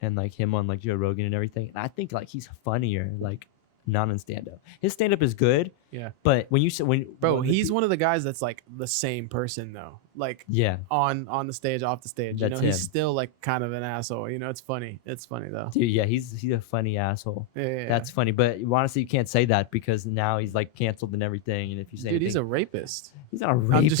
and like him on like Joe Rogan and everything. And I think like he's funnier, like not in stand up. His stand up is good, Yeah. but when you say Bro, he's one of the guys that's like the same person though. Like yeah, on the stage, off the stage. You That's know, he's him. still like kind of an asshole. You know, it's funny. It's funny though. dude, yeah, he's a funny asshole. Yeah. That's funny, but honestly, you can't say that because now he's like canceled and everything. And if you say Dude, he's anything, a rapist. he's not a I'm just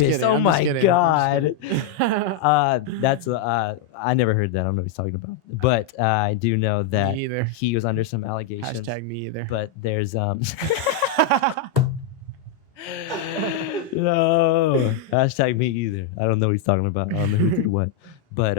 rapist. kidding. Oh I'm just my kidding. god. I'm just That's I never heard that. I don't know what he's talking about, but I do know that Me either. he was under some allegations. Hashtag me either. But there's no hashtag me either. I don't know what he's talking about. I don't know who did what, but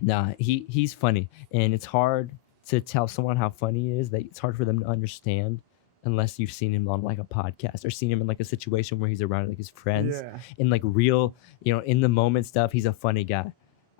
nah, he's funny, and it's hard to tell someone how funny he is. That it's hard for them to understand unless you've seen him on like a podcast or seen him in like a situation where he's around like his friends Yeah. in like real, in the moment stuff. He's a funny guy.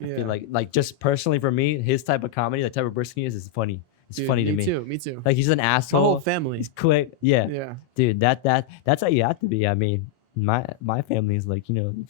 I Yeah. feel like just personally for me, his type of comedy, the type of person he is funny. It's Dude, funny to me me. too. Me too. Like he's an My asshole. whole family. He's quick. Yeah. Yeah. Dude, that's how you have to be. I mean, my family is like,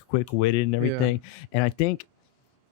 quick witted and everything. And I think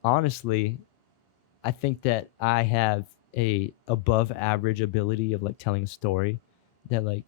honestly, I think that I have a above average ability of like telling a story that like,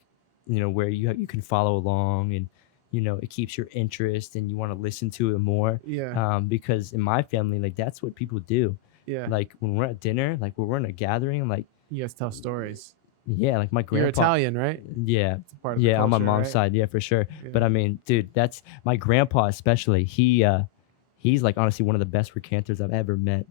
where you can follow along and it keeps your interest and you want to listen to it more. Yeah. Because in my family, like that's what people do. Yeah. Like when we're at dinner, like when we're in a gathering, like You guys tell stories. yeah, like my grandpa. You're Italian, right? Yeah. It's a part of the Yeah, on my culture, mom's right? side, yeah, for sure. Yeah. But I mean, dude, that's my grandpa especially. He's like honestly one of the best recanters I've ever met.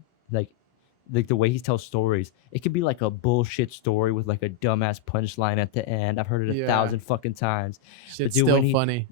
Like the way he tells stories, it could be like a bullshit story with like a dumbass punchline at the end. I've heard it a Yeah. 1,000 fucking times. Shit's dude, still when he- funny.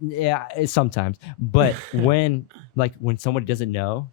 Yeah, it's sometimes. But when someone doesn't know,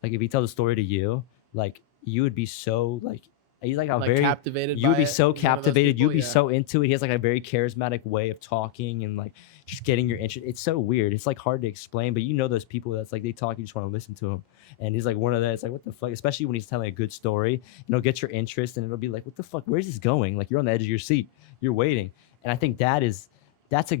like if he tells a story to you, like you would be so like he's like a Like very captivated you would by be it. so He's one of those captivated. people, You'd be yeah. so into it. He has like a very charismatic way of talking and like just getting your interest. It's so weird. It's like hard to explain, but those people that's like they talk, you just want to listen to him. And he's like one of that. It's like what the fuck, especially when he's telling a good story. Get your interest, and it'll be like, what the fuck? Where's this going? Like you're on the edge of your seat. You're waiting, and I think that's a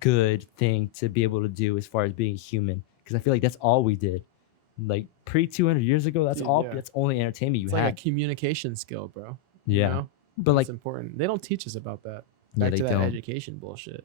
good thing to be able to do as far as being human, because I feel like that's all we did. Like pre 200 years ago, that's Dude, all. yeah. That's only entertainment you It's like had. a communication skill, bro. Yeah. You know? But like, It's important. They don't teach us about that. yeah, Back they to that don't. education bullshit.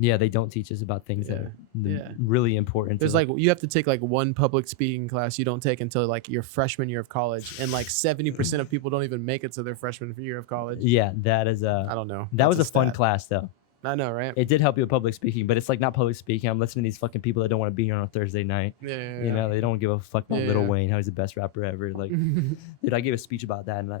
Yeah, they don't teach us about things that Yeah. are Yeah. really important. There's like you have to take like one public speaking class you don't take until like your freshman year of college, and like 70% of people don't even make it to their freshman year of college. yeah, that is I don't know. that was a That's fun stat. class though. I know, right? It did help you with public speaking, but it's like not public speaking. I'm listening to these fucking people that don't want to be here on a Thursday night. Yeah. They don't give a fuck about Yeah, Lil yeah. Wayne, how he's the best rapper ever. Like, dude, I gave a speech about that and I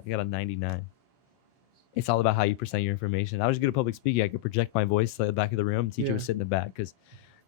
got a 99. It's all about how you present your information. I was good at public speaking. I could project my voice to the back of the room. Teacher would Yeah. sit in the back because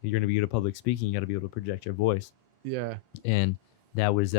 you're gonna be good at public speaking. You got to be able to project your voice. Yeah. And that was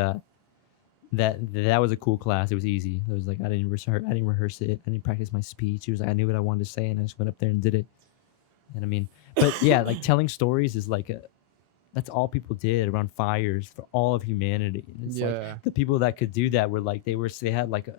that was a cool class. It was easy. It was like I didn't rehearse it. I didn't practice my speech. It was like I knew what I wanted to say and I just went up there and did it. And I mean, but yeah, like telling stories is like that's all people did around fires for all of humanity. And it's like Yeah. the people that could do that were like they had like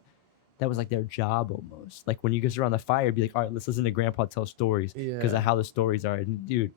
that was like their job almost. Like when you guys are on the fire, it'd be like, all right, let's listen to Grandpa tell stories because Yeah. of how the stories are. And dude,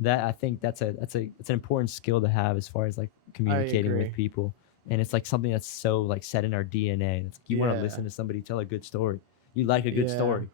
that I think it's an important skill to have as far as like communicating agree. with people. And it's like something that's so like set in our DNA. It's like you want to Yeah. listen to somebody tell a good story. You like a good Yeah. story.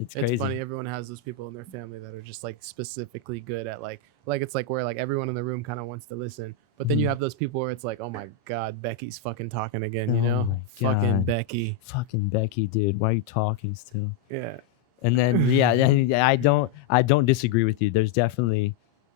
It's crazy. It's funny. Everyone has those people in their family that are just like specifically good at like it's like where like everyone in the room kind of wants to listen, but then you Mhm. have those people where it's like, oh my god, Becky's fucking talking again, you Oh know, my fucking God. Becky. Fucking Becky, dude. Why are you talking still? Yeah, And then yeah, I don't disagree with you. There's definitely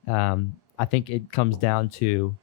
I think it comes down to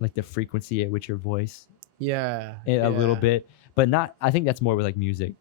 like the frequency at which your voice yeah, a little yeah. bit, but not. I think that's more with like music.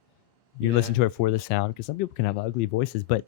You listen Yeah. to it for the sound because some people can have ugly voices, but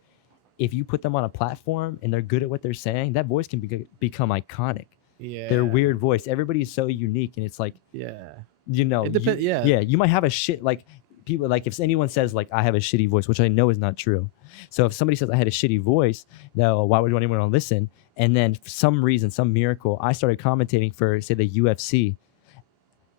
if you put them on a platform and they're good at what they're saying, that voice can become iconic. Yeah, Their weird voice. Everybody's so unique, and it's like Yeah, you know, it depends. Yeah, yeah. You might have a shit like people like if anyone says like I have a shitty voice, which I know is not true. So if somebody says I had a shitty voice, no, why would anyone want to listen? And then for some reason, some miracle, I started commentating for say the UFC.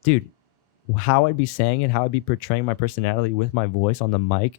Dude, how I'd be saying it, how I'd be portraying my personality with my voice on the mic,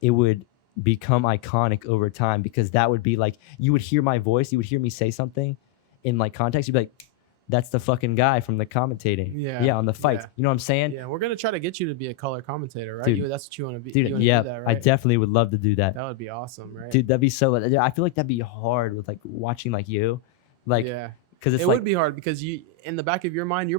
it would become iconic over time because that would be like you would hear my voice, you would hear me say something in like context, you'd be like, that's the fucking guy from the commentating. Yeah, on the fights. yeah. You know what I'm saying? yeah. We're gonna try to get you to be a color commentator, right? Dude. That's what you want to be. Dude, you wanna yeah, do that, I right? definitely would love to do that. That would be awesome, right? Dude, that'd be so I feel like that'd be hard with like watching like you. Like yeah. because it's It like would be hard because you, in the back of your mind, you're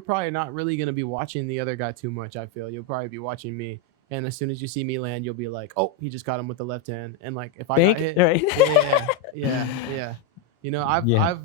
probably not really gonna be watching the other guy too much. I feel you'll probably be watching me, and as soon as you see me land, you'll be like, "Oh, he just got him with the left hand," and like if I big, got hit, right? yeah. You know, I've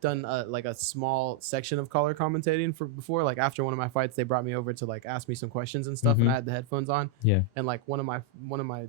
done like a small section of color commentating for before. Like after one of my fights, they brought me over to like ask me some questions and stuff, and I had the headphones on. Yeah. And like one of my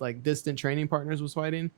like distant training partners was fighting,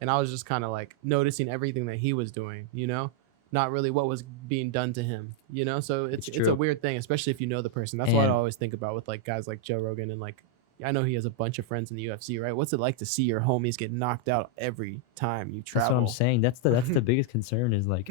and I was just kind of like noticing everything that he was doing, you know, not really what was being done to him, you know. So it's a true. weird thing, especially if you know the person. That's what I And- always think about with like guys like Joe Rogan, and like I know he has a bunch of friends in the UFC, right? What's it like to see your homies get knocked out every time you travel? That's what I'm saying. That's the biggest concern is like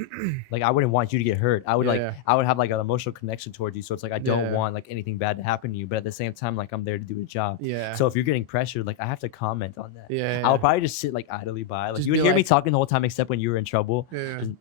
I wouldn't want you to get hurt. I would Yeah. I would have like an emotional connection towards you. So it's like I don't Yeah. want like anything bad to happen to you, but at the same time like I'm there to do a job. Yeah. So if you're getting pressured, like I have to comment on that. yeah, I would probably just sit like idly by. Like Just you would be hear me like- talking the whole time except when you were in trouble. yeah. Just-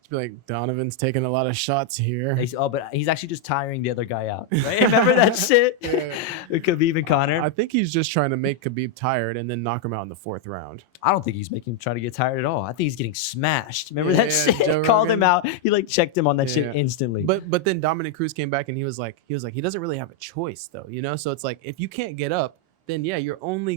Just be like, Donovan's taking a lot of shots here. Oh, but he's actually just tiring the other guy out. Right? Remember that shit? Yeah. It could be even Connor. I think he's just trying to make Khabib tired and then knock him out in the 4th round. I don't think he's making him try to get tired at all. I think he's getting smashed. Remember Yeah, that shit? Joe Called him Rogan. out. He like checked him on that Yeah. shit instantly. But then Dominic Cruz came back and he was like he doesn't really have a choice though, you know. So it's like if you can't get up, then yeah, your only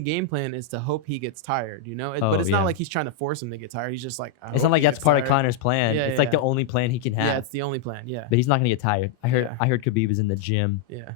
game plan is to hope he gets tired, you know. But Oh, it's yeah. not like he's trying to force him to get tired. He's just like, it's not like that's part of Connor. Connor's plan. Yeah, it's like yeah. the only plan he can have. Yeah, it's the only plan. Yeah, But he's not gonna get tired. I Yeah. heard Khabib is in the gym yeah.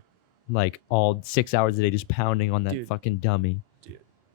like all 6 hours a day just pounding on that Dude. fucking dummy.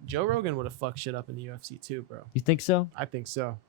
Joe Rogan would have fucked shit up in the UFC too, bro. You think so? I think so.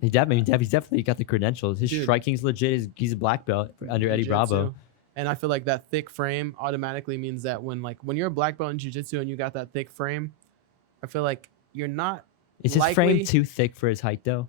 He's definitely got the credentials. His Dude. striking's legit. He's a black belt under Eddie Bravo. Jiu-jitsu. And I feel like that thick frame automatically means that when you're a black belt in jiu-jitsu and you got that thick frame, I feel like you're not Is his likely, frame too thick for his height though?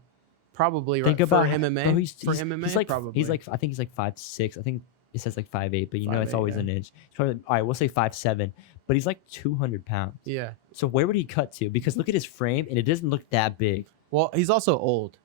probably Think right about for how- MMA. bro, For MMA, he's like probably. he's like I think he's like 5'6". I think it says like 5'8", but you know it's 5'8", always yeah. an inch. He's probably all right. We'll say 5'7", but he's like 200 pounds. yeah. So where would he cut to? Because look at his frame, and it doesn't look that big. Well, he's also old.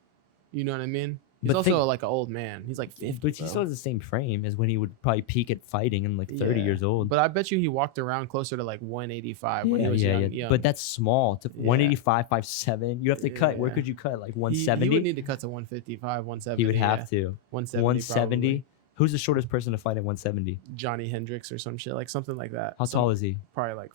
You know what I mean? He's But also think- like an old man. He's like 50. But he still has the same frame as when he would probably peak at fighting in like 30 Yeah. years old. But I bet you he walked around closer to like 185 when he was young. But that's small. To Yeah. 185, 5'7". You have to cut. Where Yeah. could you cut? Like He 170. would need to cut to 155, 170. He would have yeah. to. 170. 170. probably. Who's the shortest person to fight at 170? Johnny Hendricks or some shit, like something like that. How tall is he? Probably like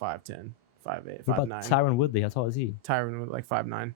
5'10", 5'8", What about 5'9". Tyron Woodley? How tall is he? Tyron was like 5'9",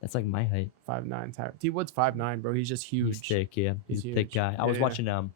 That's like my height. 5'9". T Wood's 5'9", bro. He's just huge. He's thick, yeah. He's He's a thick huge. guy. I was Yeah. watching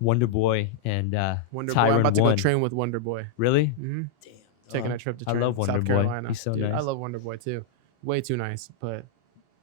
Wonder Boy and Wonder Boy. Tyron I'm about to won. go train with Wonder Boy. Really? Mm-hmm. Damn. Taking a trip to I train love Wonder South Boy. Carolina. He's so Dude, I nice. love Wonder Boy too. Way too nice, but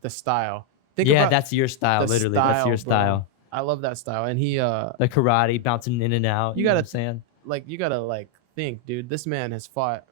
the style. Yeah, about- that's your style. the Literally, that's your style, bro. style. I love that style, and he The karate, bouncing in and out. You know what gotta- I'm saying? like you gotta like think, dude. This man has fought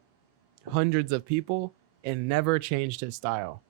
hundreds of people and never changed his style.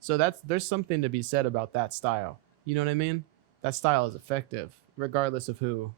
So there's something to be said about that style. You know what I mean? That style is effective, regardless of who.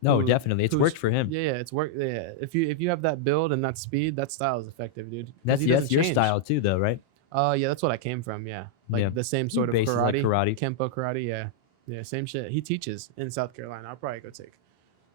No, who- definitely. It's who's- worked for him. Yeah, it's work. Yeah, if you have that build and that speed, that style is effective, dude. 'Cause That's he that's doesn't your change. style too, though, right? Yeah, that's what I came from. Yeah, like Yeah. the same sort of Bases like karate, karate. Kempo karate. Yeah, same shit. He teaches in South Carolina. I'll probably go take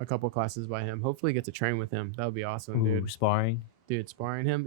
a couple classes by him. Hopefully, get to train with him. That would be awesome, Ooh, dude. sparring. Dude, sparring him,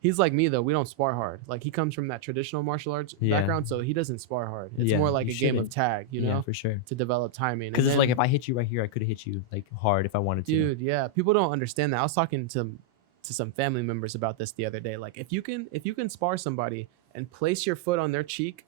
he's like me though. We don't spar hard. Like he comes from that traditional martial arts Yeah. background, so he doesn't spar hard. It's Yeah, more like you a game of shouldn't. tag, you know, Yeah, for sure. to develop timing. Because And it's like then- if I hit you right here, I could have hit you like hard if I wanted to. dude, yeah, people don't understand that. I was talking to some family members about this the other day. Like if you can spar somebody and place your foot on their cheek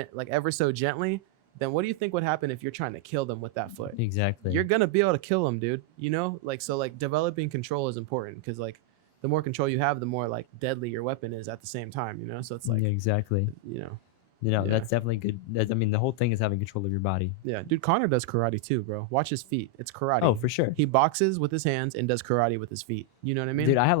like ever so gently, then what do you think would happen if you're trying to kill them with that foot? Exactly. You're gonna be able to kill them, dude. You know, like so, like developing control is important because like the more control you have, the more like deadly your weapon is at the same time. You know, so it's like yeah, exactly. you know, Yeah. Yeah. That's definitely good. I mean, the whole thing is having control of your body. yeah, dude. Connor does karate too, bro. Watch his feet. It's karate. Oh, for sure. He boxes with his hands and does karate with his feet. You know what I mean? Dude, I have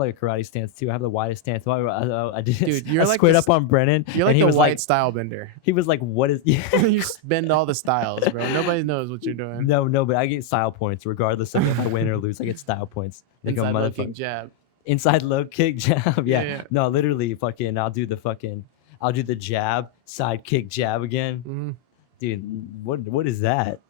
like a karate stance too. I have the widest stance. I did. Dude, you're I like squared the up on Brennan. You're like and he the was white like, style bender. he was like, "What is?" Yeah. You bend all the styles, bro. Nobody knows what you're doing. No, but I get style points regardless of if I win or lose. I get style points. Like Inside a low motherfucker. kick jab. Inside low kick jab. Yeah. Yeah. No, literally, I'll do the jab, side kick jab again. hmm Dude, what is that?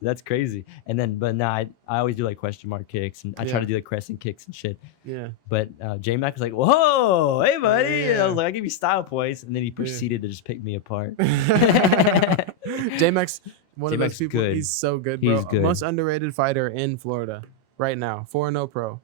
That's crazy. And then, but nah, I always do like question mark kicks, and I try Yeah. to do like crescent kicks and shit. Yeah. But J Mac was like, "Whoa, hey buddy!" And I was Yeah. like, "I give you style points," and then he proceeded to just pick me apart. J-Max, one of J-Max those people. good. He's so good, bro. He's good. Most underrated fighter in Florida right now. 4-0 pro.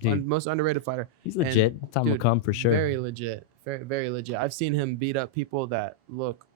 Dude, Most underrated fighter. he's legit. Time will dude, come for sure. Very legit. Very, very legit. I've seen him beat up people that look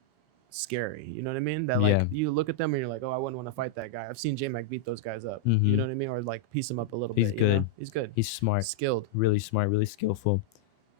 scary. You know what I mean? That like Yeah. you look at them and you're like, oh, I wouldn't want to fight that guy. I've seen J-Mac beat those guys up. Mhm. You know what I mean? Or like piece him up a little He's bit. You know? good. He's good. He's smart, Skilled. really smart, really skillful.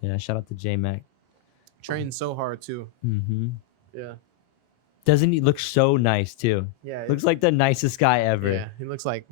Yeah, shout out to J Mac. Trains so hard too. Mm-hmm. Yeah. Doesn't he look so nice too? Yeah. Looks like the nicest guy ever. Yeah. He looks like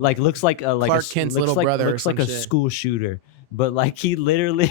Looks like a Clark Kent's little brother or Looks like some a shit. school shooter, but like he literally.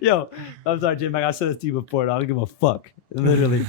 Yo, I'm sorry, J Mac. I said this to you before. And I don't give a fuck. Literally,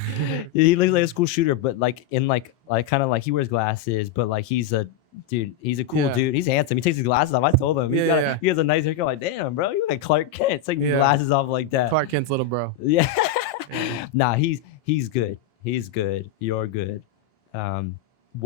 he looks like a school shooter, but like in like kind of like he wears glasses, but like he's a dude. He's a cool Yeah. dude. He's handsome. He takes his glasses off. I told him. Yeah. He has a nice haircut. I'm like, damn, bro, you look like Clark Kent. Take your Yeah. glasses off like that. Clark Kent's little bro. Yeah. Yeah. Nah, he's good. He's good. You're good.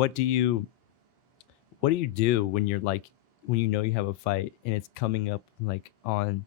What do you do when you're like when you know you have a fight and it's coming up like on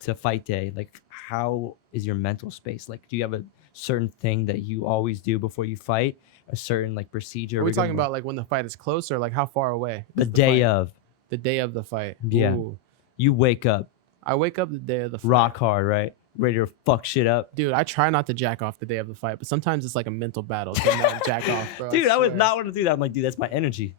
to fight day? Like how is your mental space? Like do you have a certain thing that you always do before you fight? A certain like procedure? Are we talking rigor- about like when the fight is close or like how far away? the is day fight? of? The day of the fight. Yeah. Ooh. You wake up I wake up the day of the fight. rock hard, right? Ready to fuck shit up. Dude, I try not to jack off the day of the fight, but sometimes it's like a mental battle to not jack off, bro. Dude, I would swear. not want to do that. I'm like, dude, that's my energy.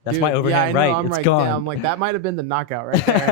That's Dude, my yeah, I overhand know, right. I'm It's like, gone. damn, I'm like, that might have been the knockout right there.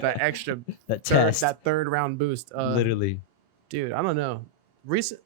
that extra that test. that third round boost. Literally. Dude, I don't know.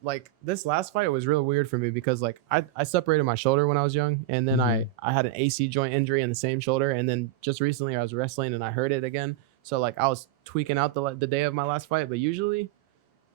Like this last fight was real weird for me because like I separated my shoulder when I was young, and then I had an AC joint injury in the same shoulder, and then just recently I was wrestling and I hurt it again. So like I was tweaking out the day of my last fight, but usually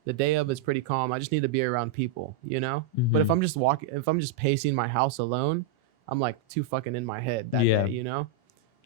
the day of is pretty calm. I just need to be around people, you know. But if I'm just pacing my house alone, I'm like too fucking in my head that Yeah. day, you know.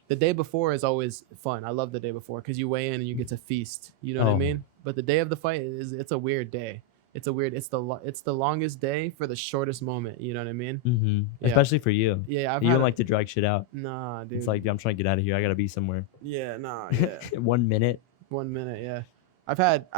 The day before is always fun. I love the day before because you weigh in and you get to feast. You know what I Oh. mean? But the day of the fight it's a weird day. It's the longest day for the shortest moment. You know what I mean? Mm-hmm. Yeah. Especially for you. Yeah, You don't like to drag shit out. Nah, dude. It's like, I'm trying to get out of here. I gotta be somewhere. yeah, nah, yeah. 1 minute. 1 minute, yeah. I've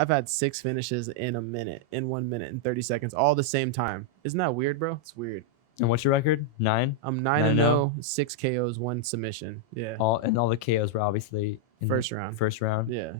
had 6 finishes in 1 minute, in 1 minute and 30 seconds, all the same time. Isn't that weird, bro? It's weird. And what's your record? 9. I'm 9-0? 9-0, 6 KOs, 1 submission. Yeah. All the KOs were obviously in First the round. First round. Yeah.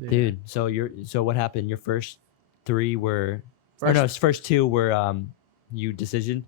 Yeah. Dude, so what happened? Your first 3 were first 2 were you decision.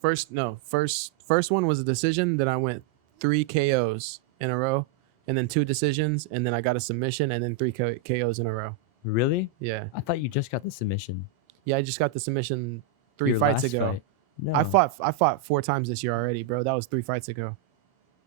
First one was a decision. Then I went 3 KOs in a row, and then 2 decisions, and then I got a submission, and then 3 KOs in a row. Really? Yeah, I thought you just got the submission. yeah. I just got the submission 3 Your fights last ago. fight. No. I fought 4 times this year already, bro. That was 3 fights ago.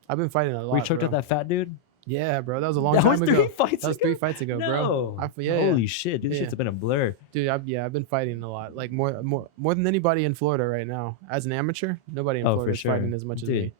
I've been fighting a lot. We choked bro. out that fat dude. Yeah, bro. That was a long That time was ago. 3 fights That was ago? 3 fights ago, bro. No. Yeah, Holy shit, dude. This Yeah. shit's been a blur. Dude, I've been fighting a lot. Like more than anybody in Florida right now. As an amateur, nobody in Oh, Florida for is sure. fighting as much as Dude. me.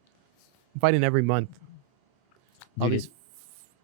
I'm fighting every month. All Dude, these.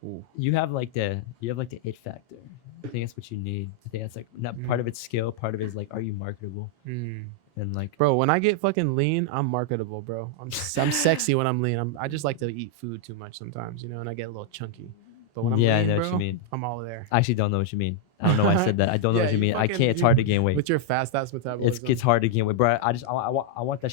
Ooh. you have like the it factor. I think that's what you need. I think that's like not part of it's skill, part of it is like, are you marketable? Mm. And like, Bro, when I get fucking lean, I'm marketable, bro. I'm sexy when I'm lean. I just like to eat food too much sometimes, you know, and I get a little chunky. But when I'm Yeah, I lean, know bro, what you mean. I'm all there. I actually don't know what you mean. I don't know why I said that. I don't know Yeah, what you you mean. I fucking- can't. It's you- hard to gain weight. With your fast ass metabolism. It's hard to gain weight, bro. I want that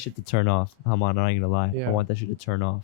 shit to turn off. I'm not gonna lie. Yeah. I want that shit to turn off.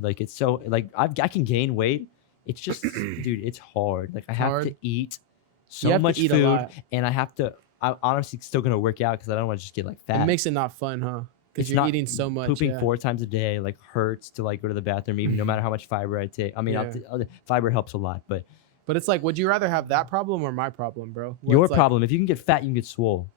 Like it's so like I can gain weight. It's just, dude, it's hard. Like I have hard. to eat You so have to much eat a food, lot. and I have to. I'm honestly still gonna work out because I don't want to just get like fat. It makes it not fun, huh? Because It's you're not eating so much. Pooping yeah. 4 times a day like hurts to like go to the bathroom, even no matter how much fiber I take. I mean, Yeah. fiber helps a lot, but But it's like, would you rather have that problem or my problem, bro? Where your it's like- problem. If you can get fat, you can get swole.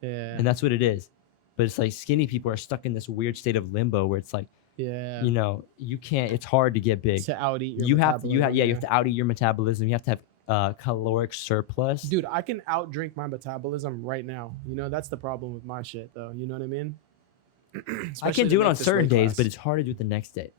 Yeah. And that's what it is. But it's like skinny people are stuck in this weird state of limbo where it's like, yeah. you know, you can't. It's hard to get big. To out eat your You have metabolism, you have to out eat your metabolism. You have to have caloric surplus. Dude, I can out drink my metabolism right now. You know, that's the problem with my shit, though. You know what I mean? I Especially can to do it make on this certain weight days, class. but it's hard to do it the next day.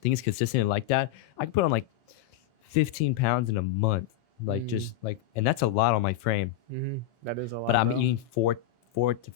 Things consistent and like that. I can put on like 15 pounds in a month, like just like, and that's a lot on my frame. That is a lot. But I'm though. eating 4,000 to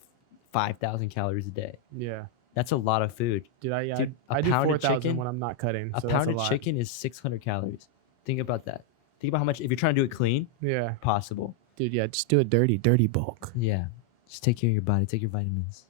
5,000 calories a day. Yeah. That's a lot of food. Dude, I Dude, a I do pound of 4,000 chicken- when I'm not cutting. A so pound that's of lot. chicken is 600 calories. Think about that. Think about how much, if you're trying to do it clean, Yeah. possible. Dude, yeah, just do it dirty bulk. Yeah. Just take care of your body. Take your vitamins.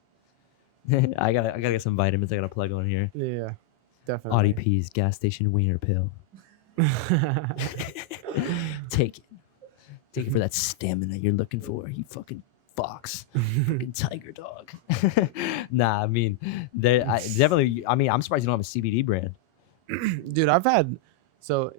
I gotta get some vitamins I gotta plug on here. Yeah. Definitely. Audie P's gas station wiener pill. Take it. Take it for that stamina you're looking for. You fucking fox. Fucking tiger dog. Nah, I mean, definitely. I mean, I'm surprised you don't have a CBD brand. Dude, I've had so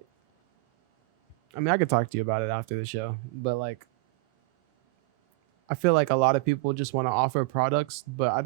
I mean, I could talk to you about it after the show, but like I feel like a lot of people just want to offer products, but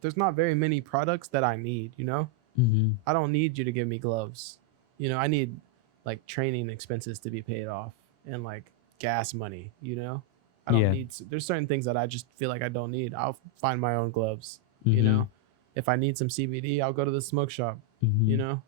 there's not very many products that I need, you know? Mm-hmm. I don't need you to give me gloves. You know, I need like training expenses to be paid off and like gas money, you know? I don't Yeah. need there's certain things that I just feel like I don't need. I'll find my own gloves, Mm-hmm. you know? If I need some CBD, I'll go to the smoke shop, you know?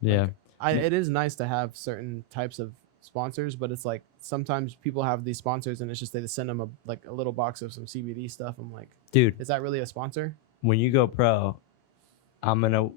Yeah. It is nice to have certain types of sponsors, but it's like sometimes people have these sponsors and it's just they send them a little box of some CBD stuff. I'm like, Dude, is that really a sponsor? when you go pro, I'm gonna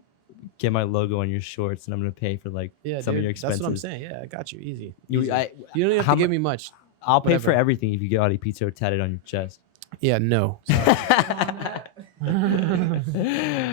get my logo on your shorts and I'm gonna pay for like Yeah, some dude, of your expenses. that's what I'm saying. Yeah, I got you. Easy. You, Easy. I, You don't even have how to give mu- me much. I'll pay for whatever. everything if you get Audie Pizza tatted on your chest. Yeah, no.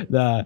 Nah,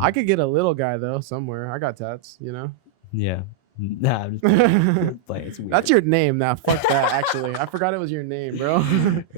I could get a little guy though somewhere. I got tats, you know. yeah. Nah, I'm just playing. It's weird. That's your name now. Fuck that. Actually, I forgot it was your name, bro.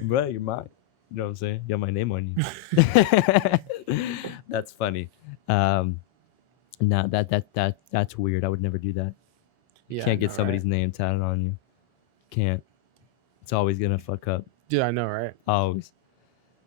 Bro, you're mine. You know what I'm saying? You got my name on you. That's funny. Nah, that's weird. I would never do that. Yeah, Can't I get know, somebody's right? name tatted on you. Can't. It's always gonna fuck up. Dude, I know, right? Always.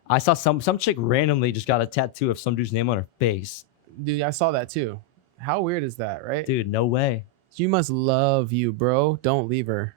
I saw some chick randomly just got a tattoo of some dude's name on her face. Dude, I saw that too. How weird is that, right? Dude, no way. She must love you, bro. Don't leave her.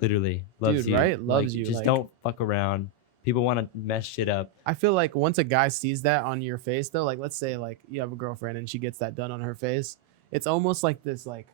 Literally loves Dude, you. right? Loves Like, you, Just like- don't fuck around. People want to mess shit up. I feel like once a guy sees that on your face, though, like let's say like you have a girlfriend and she gets that done on her face, it's almost like this, like,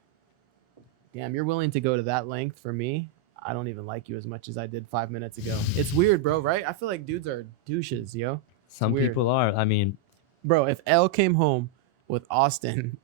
damn, you're willing to go to that length for me. I don't even like you as much as I did 5 minutes ago. It's weird, bro, right? I feel like dudes are douches, yo. Some weird. people are. I mean, Bro, if Elle came home with Austin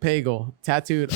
Pagel tattooed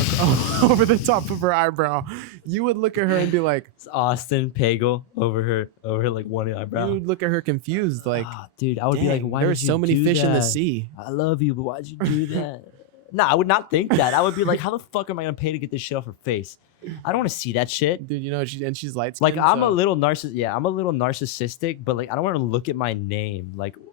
over the top of her eyebrow, you would look at her and be like, it's Austin Pagel over her like one eyebrow. you would look at her confused, like, Dude, I would be like, dang, why there are did you so many do fish in the that? sea. I love you, but why'd you do that? Nah, I would not think that. I would be like, how the fuck am I gonna pay to get this shit off her face? I don't want to see that shit. Dude, you know, she's light Like skinned. I'm a little narcissistic, but like I don't want to look at my name like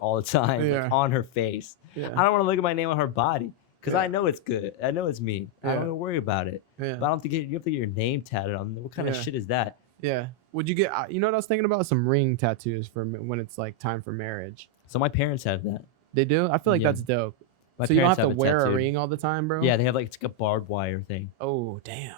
all the time Yeah. like, on her face. Yeah. I don't want to look at my name on her body because Yeah. I know it's good. I know it's me. I Yeah. don't want to worry about it. Yeah. But I don't think you have to get your name tatted on. What kind of Yeah. shit is that? Yeah. Would you get? You know what I was thinking about? Some ring tattoos for when it's like time for marriage. So my parents have that. They do. I feel like Yeah. that's dope. My So you don't have parents to it wear a tattooed. ring all the time, bro. Yeah, they have like it's like a barbed wire thing. Oh damn.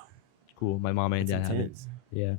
Cool. My mom and That's dad have it. intense. Yeah.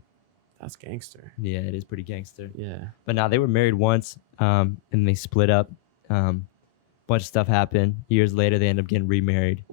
That's gangster. Yeah, it is pretty gangster. Yeah. But now they were married once, and they split up. Bunch of stuff happened. Years later, they end up getting remarried.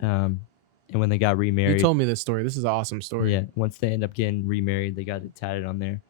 And when they got remarried, You told me this story. This is an awesome story. yeah, once they end up getting remarried, they got it tatted on there.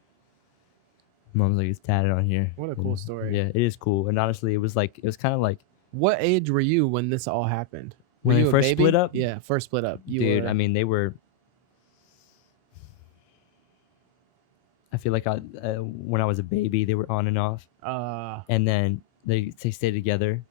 Mom's like, it's tatted on here. What a cool And, story. Yeah, it is cool. And honestly, it was kind of like What age were you when this all happened? When you they a first baby? split up, Yeah, first split up. dude. I mean, they were. I feel like when I was a baby, they were on and off, and then they stayed together.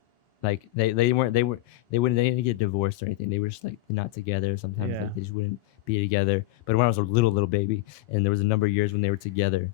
Like they weren't they didn't get divorced or anything. They were just like not together. Sometimes Yeah. like they just wouldn't be together. But when I was a little baby, and there was a number of years when they were together,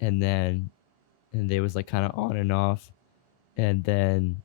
and they was like kind of on and off, and then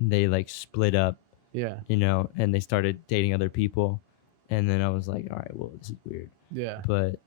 they like split up, yeah, and they started dating other people, and then I was like, all right, well, this is weird. yeah, But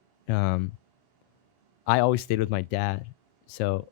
I always stayed with my dad. So,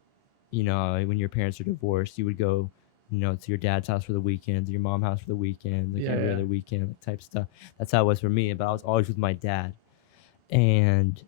when your parents are divorced, you would go, to your dad's house for the weekends, your mom's house for the weekends, like every other weekend, like type stuff. That's how it was for me. But I was always with my dad, and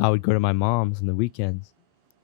I would go to my mom's on the weekends,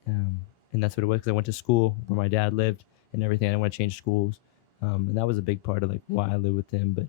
and that's what it was. Because I went to school where my dad lived and everything. I didn't want to change schools, and that was a big part of like why I lived with him. But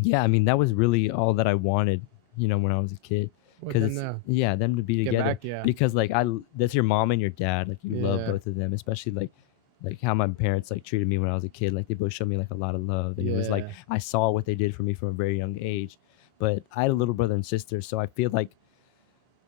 yeah, I mean, that was really all that I wanted, when I was a kid. Because them to be together. Back, Because like that's your mom and your dad. Like you love Yeah. both of them, especially like how my parents like treated me when I was a kid. Like they both showed me like a lot of love, and it was like Yeah. I saw what they did for me from a very young age. But I had a little brother and sister, so I feel like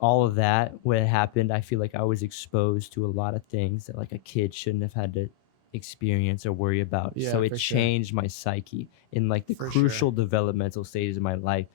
all of that when it happened, I feel like I was exposed to a lot of things that like a kid shouldn't have had to experience or worry about. Yeah, So it for sure. changed my psyche in like the For crucial developmental stages of my life.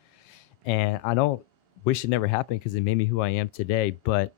And I don't wish it never happened because it made me who I am today. But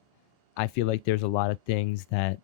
I feel like there's a lot of things that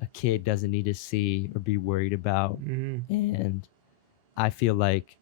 a kid doesn't need to see or be worried about. And I feel like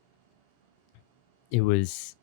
it was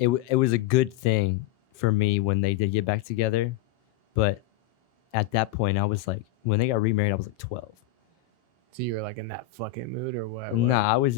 a good thing for me when they did get back together. But at that point, I was like, when they got remarried, I was like 12. So you were like in that fucking mood or what? Nah, I was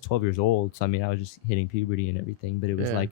12 years old. So I mean, I was just hitting puberty and everything. But it was like,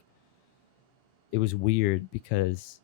it was weird because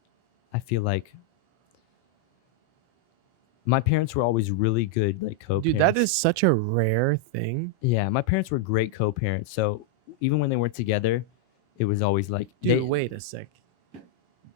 I feel like my parents were always really good, like co-parents. Dude, that is such a rare thing. Yeah, my parents were great co-parents. So even when they weren't together, it was always like, Dude, wait a sec.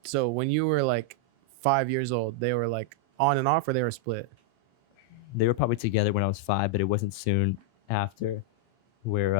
So when you were like 5 years old, they were like on and off, or they were split? They were probably together when I was 5, but it wasn't soon after where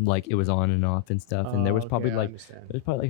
like it was on and off and stuff. And there was probably like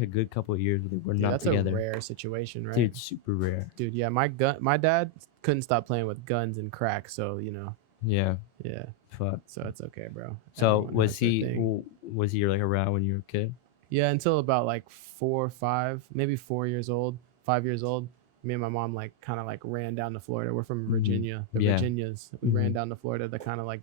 a good couple of years where they were not together. That's a rare situation, right? Dude, super rare. Dude, yeah, my dad couldn't stop playing with guns and crack, so Yeah. Yeah. Fuck. So it's okay, bro. So Everyone was has their he thing. like around when you were a kid? Yeah, until about like 4 or 5, maybe 4 years old, 5 years old. Me and my mom like kind of like ran down to Florida. We're from Virginia. The Virginias. We ran down to Florida to kind of like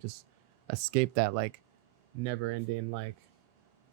just escape that like never ending like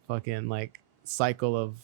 fucking like cycle of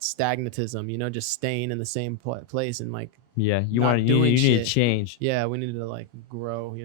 stagnatism, just staying in the same place and like Yeah, you not wanted you doing needed to shit. change. Yeah, we needed to like grow,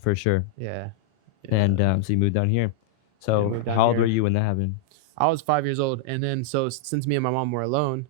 For sure. Yeah. And so you moved down here. So moved down how old here. were you when that happened? I was 5 years old, and then so since me and my mom were alone,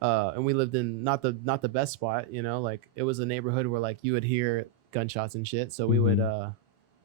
and we lived in not the best spot, like it was a neighborhood where like you would hear gunshots and shit. So we would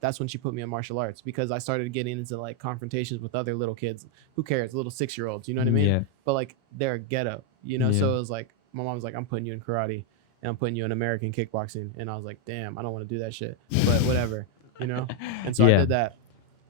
that's when she put me in martial arts, because I started getting into like confrontations with other little kids. Who cares? Little 6-year-olds, you know what I mean? Yeah. But like they're ghetto, Yeah. So it was like my mom was like, I'm putting you in karate and I'm putting you in American kickboxing, and I was like, damn, I don't want to do that shit, but whatever, And so I did that,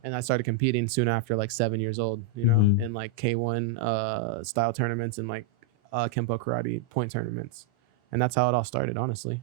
and I started competing soon after, like 7 years old, in like K1 style tournaments and like Kempo karate point tournaments, and that's how it all started, honestly.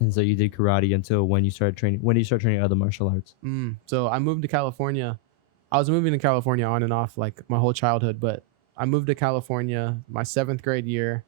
And so you did karate until when you started training. When did you start training other martial arts? So I moved to California. I was moving to California on and off like my whole childhood, but I moved to California my 7th grade year,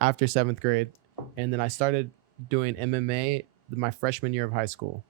after 7th grade, and then I started doing MMA my freshman year of high school.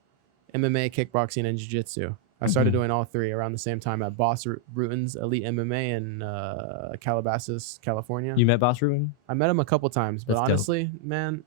MMA, kickboxing, and jiu-jitsu. I started doing all three around the same time at Boss Rutan's Elite MMA in Calabasas, California. You met Boss Rutan? I met him a couple times, but That's dope. honestly, man,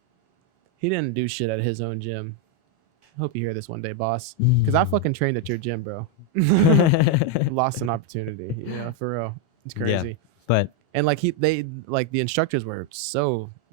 he didn't do shit at his own gym. I hope you hear this one day, boss. Because I fucking trained at your gym, bro. Lost an opportunity, for real. It's crazy. Yeah, but and like the instructors were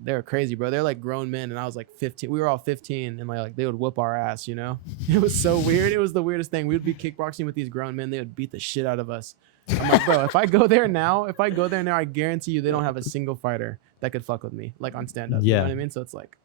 they're crazy, bro. They're like grown men, and I was like 15. We were all 15, and like they would whoop our ass, It was so weird. It was the weirdest thing. We would be kickboxing with these grown men. They would beat the shit out of us. I'm like, bro, if I go there now, I guarantee you they don't have a single fighter that could fuck with me, like on stand up. You know what I mean? So it's like,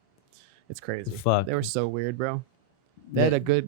it's crazy. Fuck. They were so weird, bro. They had a great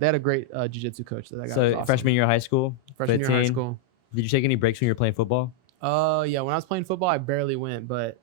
jiu-jitsu coach. That guy So was awesome. freshman year of high school. Freshman year of high 15. school. Did you take any breaks when you were playing football? Yeah. When I was playing football, I barely went, but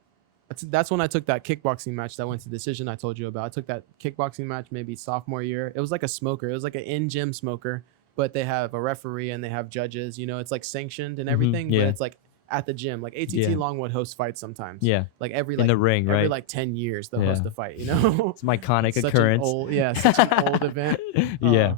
that's when I took that kickboxing match that went to decision I told you about. I took that kickboxing match maybe sophomore year. It was like a smoker. It was like an in-gym smoker, but they have a referee and they have judges. You know, it's like sanctioned and everything, yeah. but it's like at the gym. Like ATT Yeah. Longwood hosts fights sometimes. Yeah. Like every In the ring, every right? like 10 years they'll Yeah. host a fight. You know, It's an iconic such occurrence. such an old event. Yeah.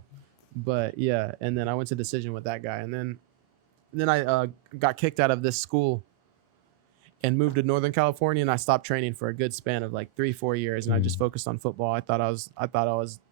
But yeah, and then I went to decision with that guy, and then I got kicked out of this school and moved to Northern California, and I stopped training for a good span of like 3-4 years, and I just focused on football. I thought I was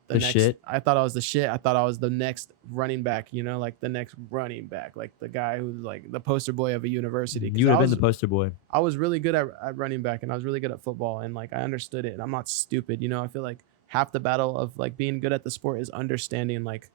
the next shit? I thought I was the shit. I thought I was the next running back, you know, like the next running back, like the guy who's like the poster boy of a university. 'Cause You would have I been the was- poster boy. I was really good at running back, and I was really good at football, and like I understood it, and I'm not stupid, you know. I feel like half the battle of like being good at the sport is understanding like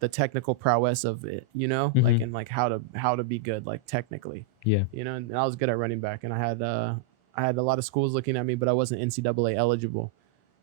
the technical prowess of it, you know, like Mhm. and like how to be good, like technically, Yeah. you know. And I was good at running back, and I had a lot of schools looking at me, but I wasn't NCAA eligible,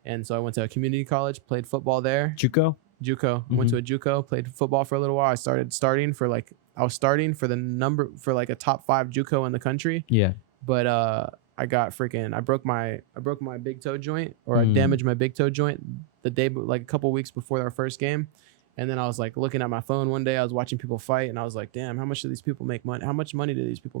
and so I went to a community college, played football there. JUCO? JUCO. Went to a JUCO, played football for a little while. I was starting for like a top 5 JUCO in the country, Yeah. but I broke my big toe joint, or I damaged my big toe joint the day, like a couple weeks before our first game. And then I was like looking at my phone one day, I was watching people fight, and I was like, damn, how much do these people make money? How much money do these people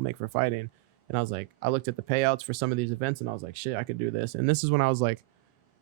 make for fighting? And I was like, I looked at the payouts for some of these events, and I was like, shit, I could do this. And this is when I was like,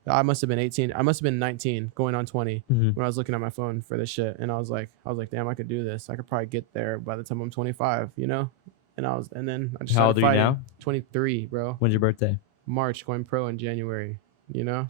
I must have been 18. I must have been 19 going on 20 Mhm. when I was looking at my phone for this shit. And I was like, damn, I could do this. I could probably get there by the time I'm 25, you know? And then I just How old started are you fighting. now? 23, bro. When's your birthday? March, going pro in January, you know?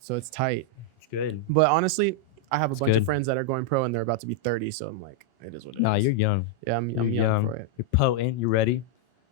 So it's tight. It's good. But honestly, I have a It's bunch good. of friends that are going pro and they're about to be 30. So I'm like, it is what it is. Nah, you're young. Yeah, I'm You're young for it. You're potent. You ready?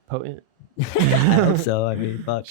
Potent. I hope so. I mean, fuck.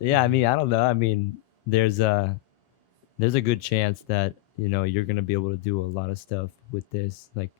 Yeah, I mean, I don't know. I mean, there's a good chance that, you know, you're gonna be able to do a lot of stuff with this, like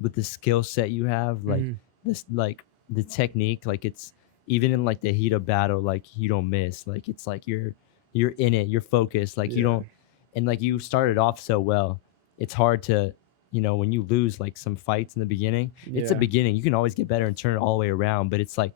with the skill set you have, like Mhm. this, like the technique, like it's even in like the heat of battle, like you don't miss, like it's like you're in it, you're focused, like you Yeah. don't, and like you started off so well. It's hard to, you know, when you lose like some fights in the beginning, it's the Yeah. beginning. You can always get better and turn it all the way around, but it's like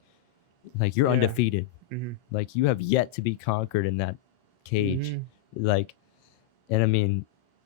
you're Yeah. undefeated. Mhm. Like you have yet to be conquered in that cage. Mhm. Like, and I mean,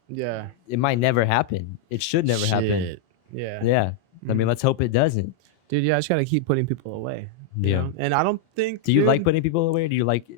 Yeah. it might never happen. It should never happen. Shit. Yeah. Yeah. I mean, Mhm. let's hope it doesn't. Dude, yeah, I just gotta keep putting people away. You Yeah. know? And I don't think. Do you like dude, putting people away, or do you like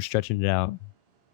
stretching it out?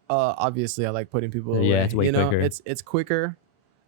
Obviously, I like putting people away. Yeah, it's way you know, quicker. It's quicker,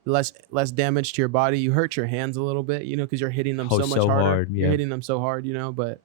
less damage to your body. You hurt your hands a little bit, you know, because you're hitting them Oh, so much so harder. hard, yeah. You're hitting them so hard, you know. But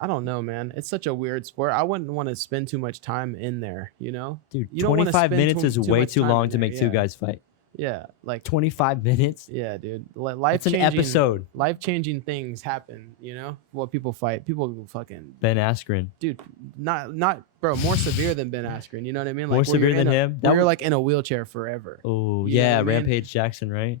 I don't know, man. It's such a weird sport. I wouldn't want to spend too much time in there, you know. Dude, You don't wanna 25 spend minutes too- is too way much too time long in to there, make two yeah. guys fight. Yeah, like 25 minutes? yeah, dude. Life It's an changing episode. Life-changing things happen, you know. What people fight, people fucking Ben Askren. dude, not bro, more severe than Ben Askren. You know what I mean? More where severe you're than in a- him? where That you're was- like in a wheelchair forever. Oh, You know yeah, what I mean? Rampage Jackson, right?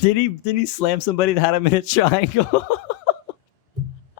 Did he slam somebody that had him in a triangle?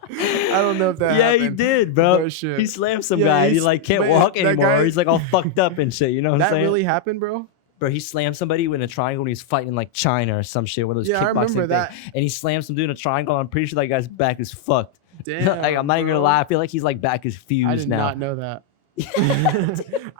I don't know if that Yeah, he happened. did, bro. No shit. He slammed some Yeah, guy. He he's- like can't but walk that anymore. guy- He's like all fucked up and shit. You know what I'm That saying? really happened, bro? Bro, he slammed somebody in a triangle when he was fighting in like China or some shit. One of those Yeah, I kickboxing remember things. that. And he slammed some dude in a triangle. I'm pretty sure that guy's back is fucked. Damn. Like, I'm not even gonna bro. lie. I feel like he's like back is fused I did now. not know that.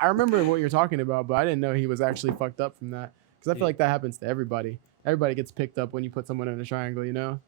I remember what you're talking about, but I didn't know he was actually fucked up from that. Because I feel Yeah. like that happens to everybody. Everybody gets picked up when you put someone in a triangle, you know?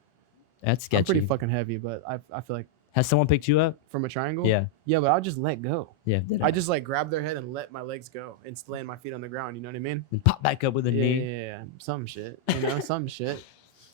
That's I'm sketchy. pretty fucking heavy, but I feel like Has someone picked you up? from a triangle? Yeah. Yeah, but I'll just let go. Yeah. I just like grab their head and let my legs go and land my feet on the ground. You know what I mean? and pop back up with a Yeah, knee. yeah, yeah. Some shit. You know, some shit.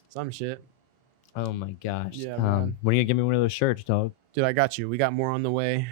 Some shit. Oh my gosh. Yeah, man. When are you gonna give me one of those shirts, dog? Dude, I got you. We got more on the way.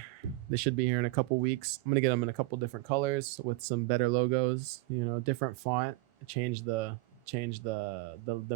They should be here in a couple weeks. I'm gonna get them in a couple different colors with some better logos. You know, different font. Change the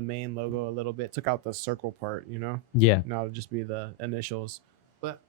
main logo a little bit. Took out the circle part. You know, Yeah. now it'll just be the initials. But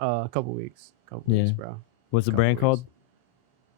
a couple weeks. Yeah. Weeks, bro. What's the Couple brand weeks. called?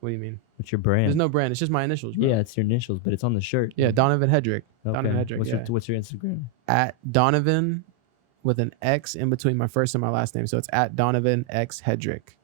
What do you mean? What's your brand? There's no brand. It's just my initials, bro. Yeah, it's your initials, but it's on the shirt. Yeah, Donavon Hedrick. Okay. Donovan Hedrick, What's, yeah. what's your Instagram? At Donovan with an X in between my first and my last name. So it's at Donovan X Hedrick.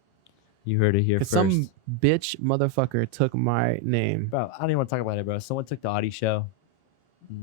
You heard it here Because first. some bitch motherfucker took my name. Bro, I don't even want to talk about it, bro. Someone took the Audie show.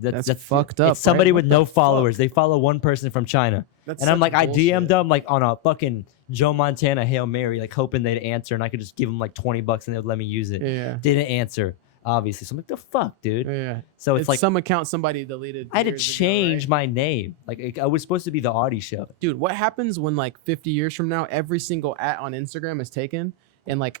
That's fucked up, It's somebody right? with What no the followers. fuck? They follow one person from China. That's And I'm such like, I DM'd bullshit. them like on a fucking Joe Montana Hail Mary, like hoping they'd answer and I could just give them like $20 and they'd let me use it. Yeah. Didn't answer, obviously. So I'm like, the fuck, dude? Yeah. So it's like, some account somebody deleted. I had to years ago, change right? my name. Like, I was supposed to be the Audie show. Dude, what happens when like 50 years from now, every single @ on Instagram is taken and like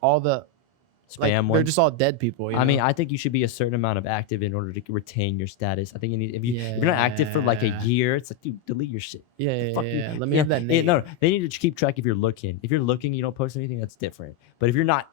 all the like Spam they're ones. just all dead people. You I mean, know? I think you should be a certain amount of active in order to retain your status. I think you need if you're not active for like a Yeah. year, it's like, dude, delete your shit. yeah. Fuck you. Let me have that name. No, they need to keep track if you're looking. If you're looking, you don't post anything. That's different. But if you're not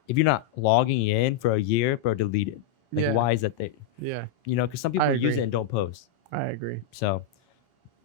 logging in for a year, bro, delete it. Like, Yeah. why is that there? Yeah, You know, because some people I use agree. it and don't post. I agree. So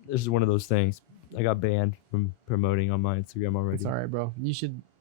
this is one of those things. I got banned from promoting on my Instagram already. It's all right, bro.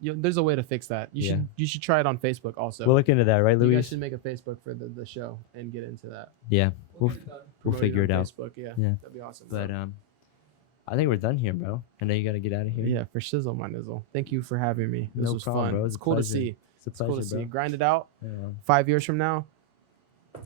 There's a way to fix that. Yeah. You should try it on Facebook also. We'll look into that, right, you guys Luis? should make a Facebook for the show and get into that. Yeah, we'll get it done. we'll Promote figure on it out. Facebook, yeah. Yeah. That'd be awesome. But I think we're done here, bro. I know you got to get out of here. yeah, for shizzle, my nizzle. Thank you for having me. This No was problem, fun. bro. It's It's a cool to pleasure. see. It's a It's cool pleasure, to see. bro. Grind it out. Yeah. 5 years from now,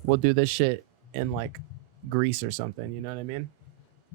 we'll do this shit in like Greece or something. You know what I mean?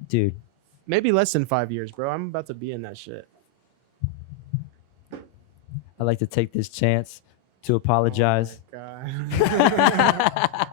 Dude, Maybe less than 5 years, bro. I'm about to be in that shit. I'd like to take this chance to apologize. Oh my God.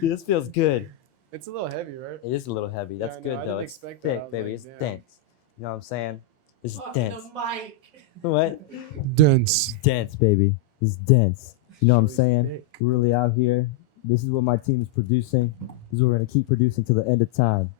Dude, this feels good. It's a little heavy, right? It is a little heavy. That's I know, good I though. didn't It's expect that. I thick, was baby. like, It's damn. dense. You know what I'm saying? This is Fuck dense. the mic. What? Dense. Dense, baby. This is dense. You know what I'm Shorty's saying? thick. We're really out here. This is what my team is producing. This is what we're gonna keep producing till the end of time.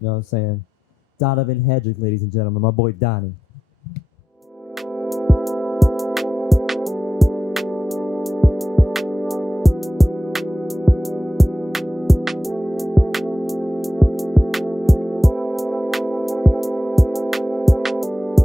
You know what I'm saying? Donavon Hedrick, ladies and gentlemen, my boy Donnie.